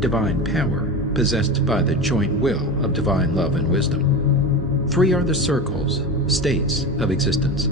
Divine power possessed by the joint will of divine love and wisdom. 3 are the circles, states of existence.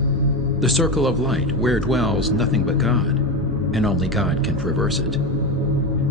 The circle of light where dwells nothing but God, and only God can traverse it.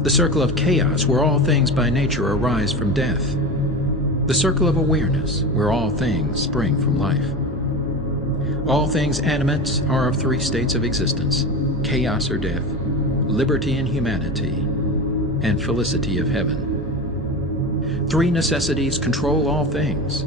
The circle of chaos where all things by nature arise from death. The circle of awareness where all things spring from life. All things animate are of 3 states of existence: chaos or death, liberty and humanity, and felicity of heaven. 3 necessities control all things,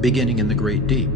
beginning in the great deep,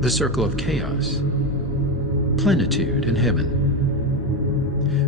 the circle of chaos, plenitude in heaven.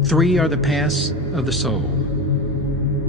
3 are the paths of the soul: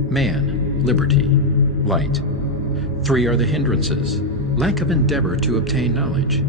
man, liberty, light. 3 are the hindrances: lack of endeavor to obtain knowledge,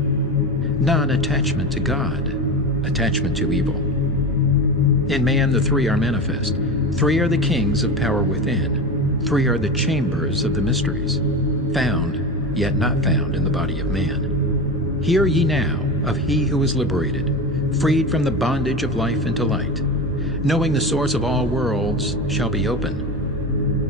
non-attachment to God, attachment to evil. In man the 3 are manifest. 3 are the kings of power within. 3 are the chambers of the mysteries, found, yet not found in the body of man. Hear ye now of He who is liberated, freed from the bondage of life into light, knowing the source of all worlds shall be open.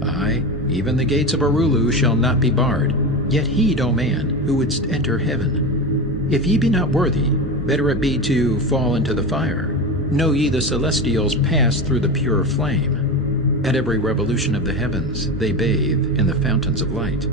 Aye, even the gates of Arulu shall not be barred, yet heed, O man, who wouldst enter heaven. If ye be not worthy, better it be to fall into the fire. Know ye the celestials pass through the pure flame. At every revolution of the heavens they bathe in the fountains of light.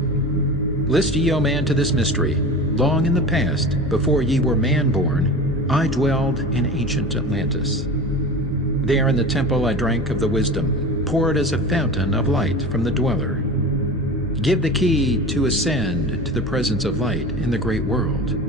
List ye, O man, to this mystery. Long in the past, before ye were man-born, I dwelled in ancient Atlantis. There in the temple I drank of the wisdom, poured as a fountain of light from the dweller. Give the key to ascend to the presence of light in the great world.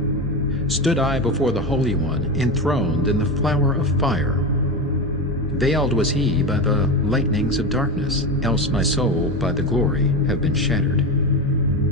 Stood I before the Holy One, enthroned in the flower of fire. Veiled was He by the lightnings of darkness, else my soul by the glory have been shattered.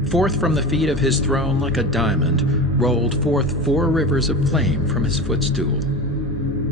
Forth from the feet of His throne like a diamond rolled forth 4 rivers of flame from His footstool.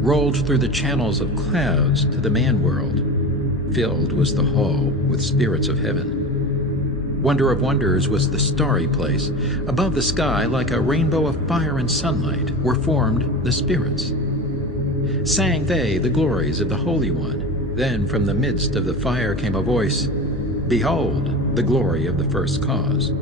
Rolled through the channels of clouds to the man-world. Filled was the hall with spirits of heaven. Wonder of wonders was the starry place. Above the sky, like a rainbow of fire and sunlight, were formed the spirits. Sang they the glories of the Holy One. Then from the midst of the fire came a voice, Behold, the glory of the first cause.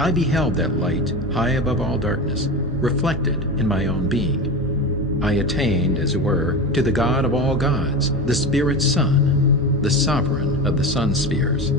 I beheld that light, high above all darkness, reflected in my own being. I attained, as it were, to the God of all gods, the Spirit's Son, the sovereign of the sun spheres.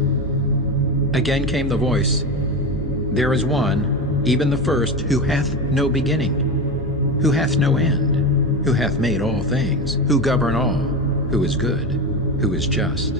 Again came the voice, There is one, even the first, who hath no beginning, who hath no end, who hath made all things, who govern all, who is good, who is just,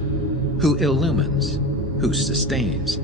who illumines, who sustains.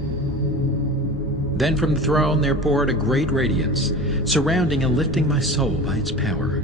Then from the throne there poured a great radiance, surrounding and lifting my soul by its power.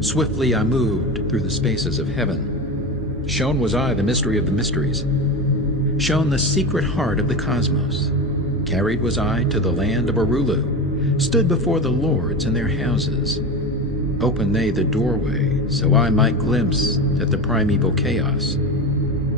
Swiftly I moved through the spaces of heaven. Shown was I the mystery of the mysteries, shown the secret heart of the cosmos, Carried was I to the land of Arulu, stood before the lords in their houses. Opened they the doorway, so I might glimpse at the primeval chaos.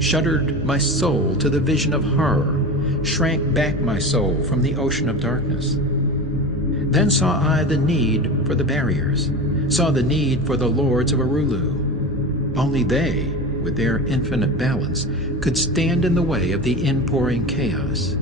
Shuddered my soul to the vision of horror, shrank back my soul from the ocean of darkness. Then saw I the need for the barriers, saw the need for the lords of Arulu. Only they, with their infinite balance, could stand in the way of the inpouring chaos.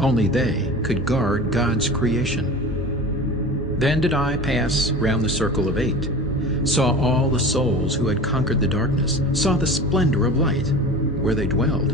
Only they could guard God's creation. Then did I pass round the circle of 8, saw all the souls who had conquered the darkness, saw the splendor of light where they dwelled.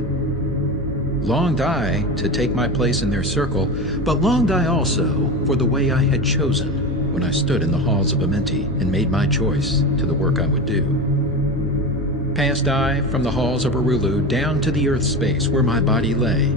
Longed I to take my place in their circle, but longed I also for the way I had chosen when I stood in the halls of Amenti and made my choice to the work I would do. Passed I from the halls of Arulu down to the earth space where my body lay.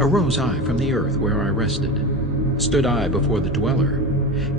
Arose I from the earth where I rested. Stood I before the dweller,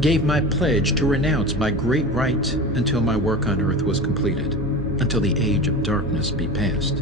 gave my pledge to renounce my great right until my work on earth was completed, until the age of darkness be past.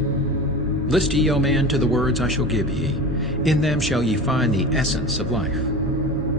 List ye, O man, to the words I shall give ye. In them shall ye find the essence of life.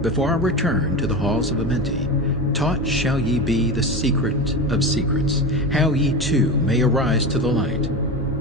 Before I return to the halls of Amenti, taught shall ye be the secret of secrets, how ye too may arise to the light.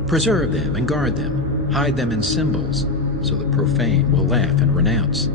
Preserve them and guard them, hide them in symbols, so the profane will laugh and renounce.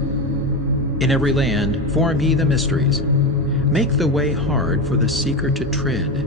In every land form ye the mysteries. Make the way hard for the seeker to tread.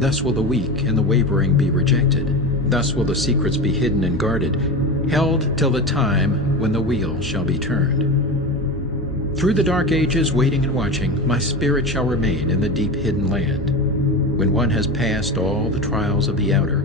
Thus will the weak and the wavering be rejected. Thus will the secrets be hidden and guarded, held till the time when the wheel shall be turned. Through the dark ages, waiting and watching, my spirit shall remain in the deep hidden land. When one has passed all the trials of the outer,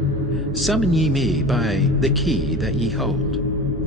summon ye me by the key that ye hold.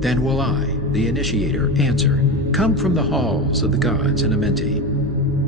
Then will I, the initiator, answer, come from the halls of the gods in Amenti.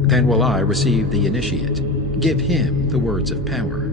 Then will I receive the initiate, give him the words of power.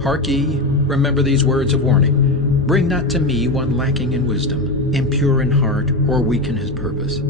Hark ye, remember these words of warning. Bring not to me one lacking in wisdom, impure in heart, or weak in his purpose.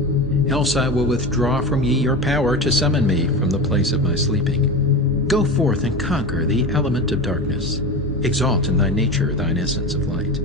Else I will withdraw from ye your power to summon me from the place of my sleeping. Go forth and conquer the element of darkness. Exalt in thy nature thine essence of light.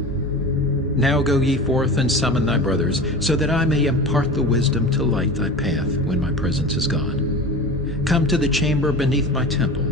Now go ye forth and summon thy brothers, so that I may impart the wisdom to light thy path when my presence is gone. Come to the chamber beneath my temple.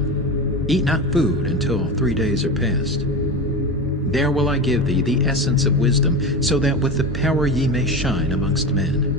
Eat not food until 3 days are past. There will I give thee the essence of wisdom, so that with the power ye may shine amongst men.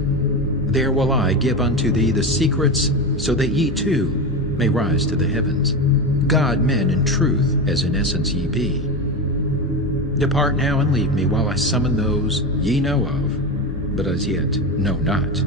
There will I give unto thee the secrets, so that ye too may rise to the heavens. God men in truth, as in essence ye be. Depart now and leave me while I summon those ye know of, but as yet know not.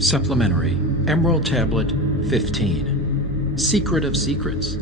Supplementary Emerald Tablet 15. Secret of Secrets.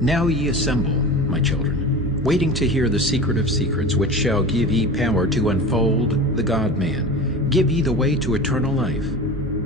Now ye assemble, my children, waiting to hear the secret of secrets, which shall give ye power to unfold the God-man, give ye the way to eternal life.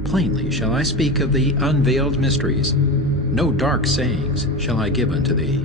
Plainly shall I speak of the unveiled mysteries. No dark sayings shall I give unto thee.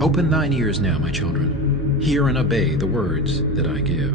Open thine ears now, my children. Hear and obey the words that I give.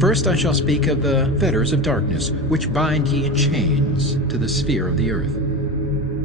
First I shall speak of the fetters of darkness, which bind ye in chains to the sphere of the earth.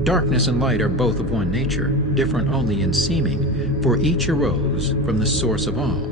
Darkness and light are both of one nature, different only in seeming, for each arose from the source of all.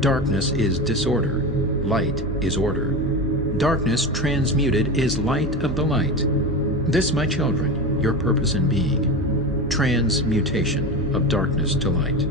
Darkness is disorder, light is order. Darkness transmuted is light of the light. This, my children, your purpose in being, transmutation of darkness to light.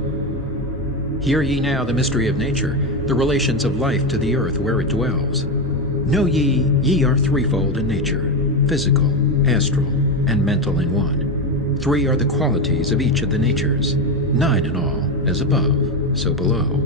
Hear ye now the mystery of nature, the relations of life to the earth where it dwells. Know ye are threefold in nature, physical, astral, and mental in one. 3 are the qualities of each of the natures, 9 in all, as above, so below.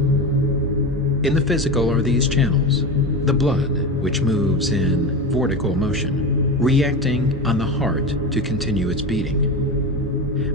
In the physical are these channels: the blood, which moves in vortical motion, reacting on the heart to continue its beating.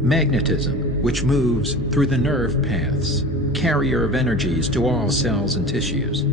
Magnetism, which moves through the nerve paths, carrier of energies to all cells and tissues.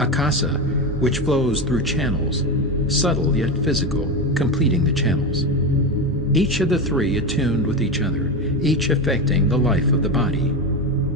Akasa, which flows through channels, subtle yet physical, completing the channels. Each of the 3 attuned with each other, each affecting the life of the body.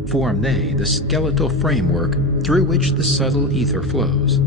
Form they the skeletal framework through which the subtle ether flows.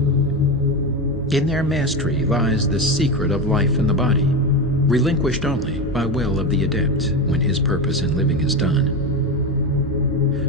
In their mastery lies the secret of life in the body, relinquished only by will of the adept when his purpose in living is done.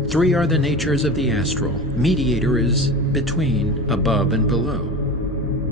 3 are the natures of the astral. Mediator is between, above, and below.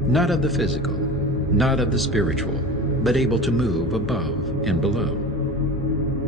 Not of the physical, not of the spiritual, but able to move above and below.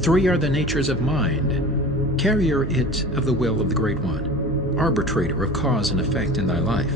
3 are the natures of mind. Carrier it of the will of the Great One, arbitrator of cause and effect in thy life.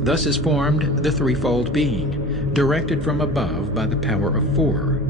Thus is formed the threefold being, directed from above by the power of 4.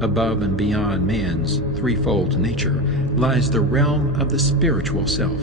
Above and beyond man's threefold nature lies the realm of the spiritual self.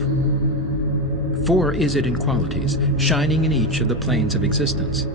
4 is it in qualities, shining in each of the planes of existence,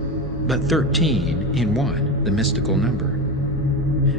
but 13 in 1, the mystical number.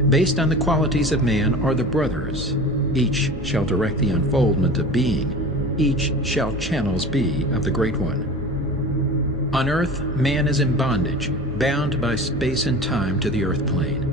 Based on the qualities of man are the brothers. Each shall direct the unfoldment of being. Each shall channels be of the Great One. On earth, man is in bondage, bound by space and time to the earth plane.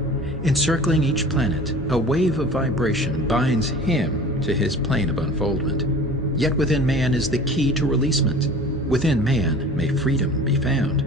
Encircling each planet, a wave of vibration binds him to his plane of unfoldment. Yet within man is the key to releasement. Within man may freedom be found.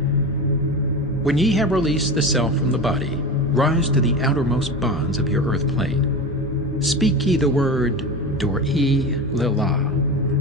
When ye have released the self from the body, rise to the outermost bonds of your earth plane. Speak ye the word Dor-e Lila.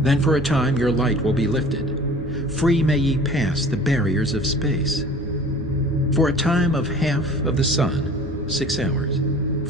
Then for a time your light will be lifted. Free may ye pass the barriers of space. For a time of half of the sun, 6 hours,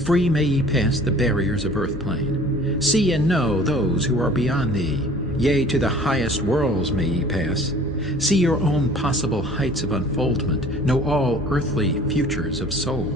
free may ye pass the barriers of earth plane. See and know those who are beyond thee. Yea, to the highest worlds may ye pass. See your own possible heights of unfoldment. Know all earthly futures of soul.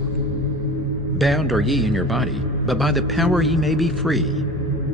Bound are ye in your body, but by the power ye may be free.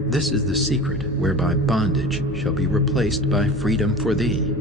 This is the secret whereby bondage shall be replaced by freedom for thee.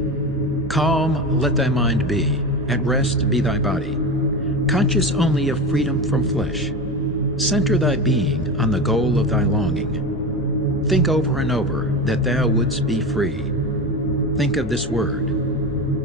Calm let thy mind be, at rest be thy body. Conscious only of freedom from flesh. Center thy being on the goal of thy longing. Think over and over that thou wouldst be free. Think of this word,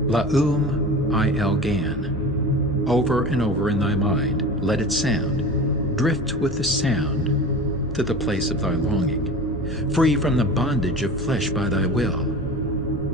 La'um Il Gan. Over and over in thy mind, let it sound. Drift with the sound to the place of thy longing, free from the bondage of flesh by thy will.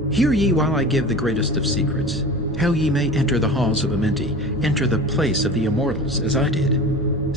Hear ye while I give the greatest of secrets, how ye may enter the halls of Amenti, enter the place of the immortals, as I did.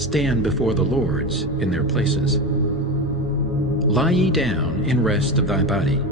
Stand before the lords in their places. Lie ye down in rest of thy body.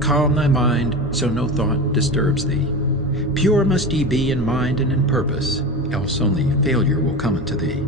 Calm thy mind, so no thought disturbs thee. Pure must ye be in mind and in purpose, else only failure will come unto thee.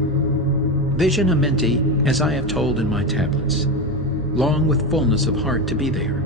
Vision Amenti, as I have told in my tablets. Long with fullness of heart to be there.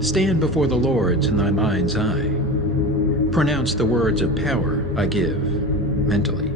Stand before the lords in thy mind's eye. Pronounce the words of power I give mentally.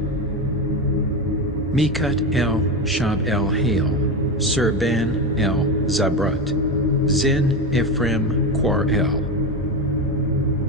Mikut el Shab el Hail, Sir Ben el Zabrat, Zin Ephraim Quar el.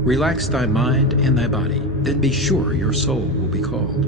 Relax thy mind and thy body, then be sure your soul will be called.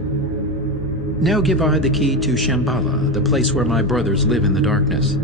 Now give I the key to Shambhala, the place where my brothers live in the darkness.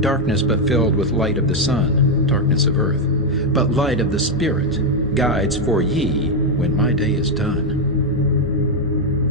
Darkness but filled with light of the sun, darkness of earth, but light of the Spirit, guides for ye when my day is done.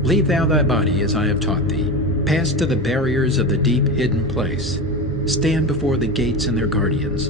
Leave thou thy body as I have taught thee. Pass to the barriers of the deep hidden place. Stand before the gates and their guardians.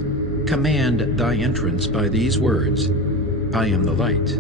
Command thy entrance by these words, I am the light.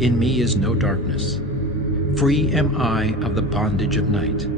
In me is no darkness. Free am I of the bondage of night.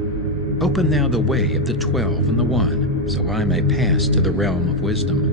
Open thou the way of the 12 and the 1, so I may pass to the realm of wisdom.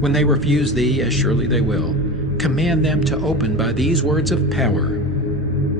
When they refuse thee, as surely they will, command them to open by these words of power.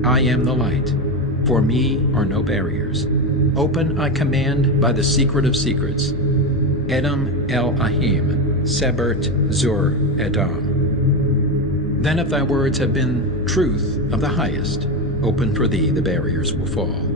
I am the light. For me are no barriers. Open I command by the secret of secrets. Edom el Ahim, Sebert Zur Edom. Then if thy words have been truth of the highest, open for thee the barriers will fall.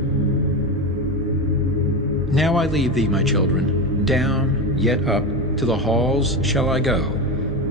Now I leave thee, my children, down, yet up, to the halls shall I go.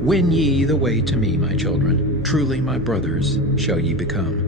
Win ye the way to me, my children, truly my brothers shall ye become.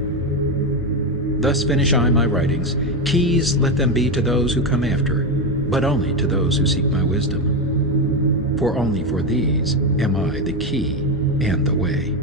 Thus finish I my writings. Keys let them be to those who come after, but only to those who seek my wisdom. For only for these am I the key and the way.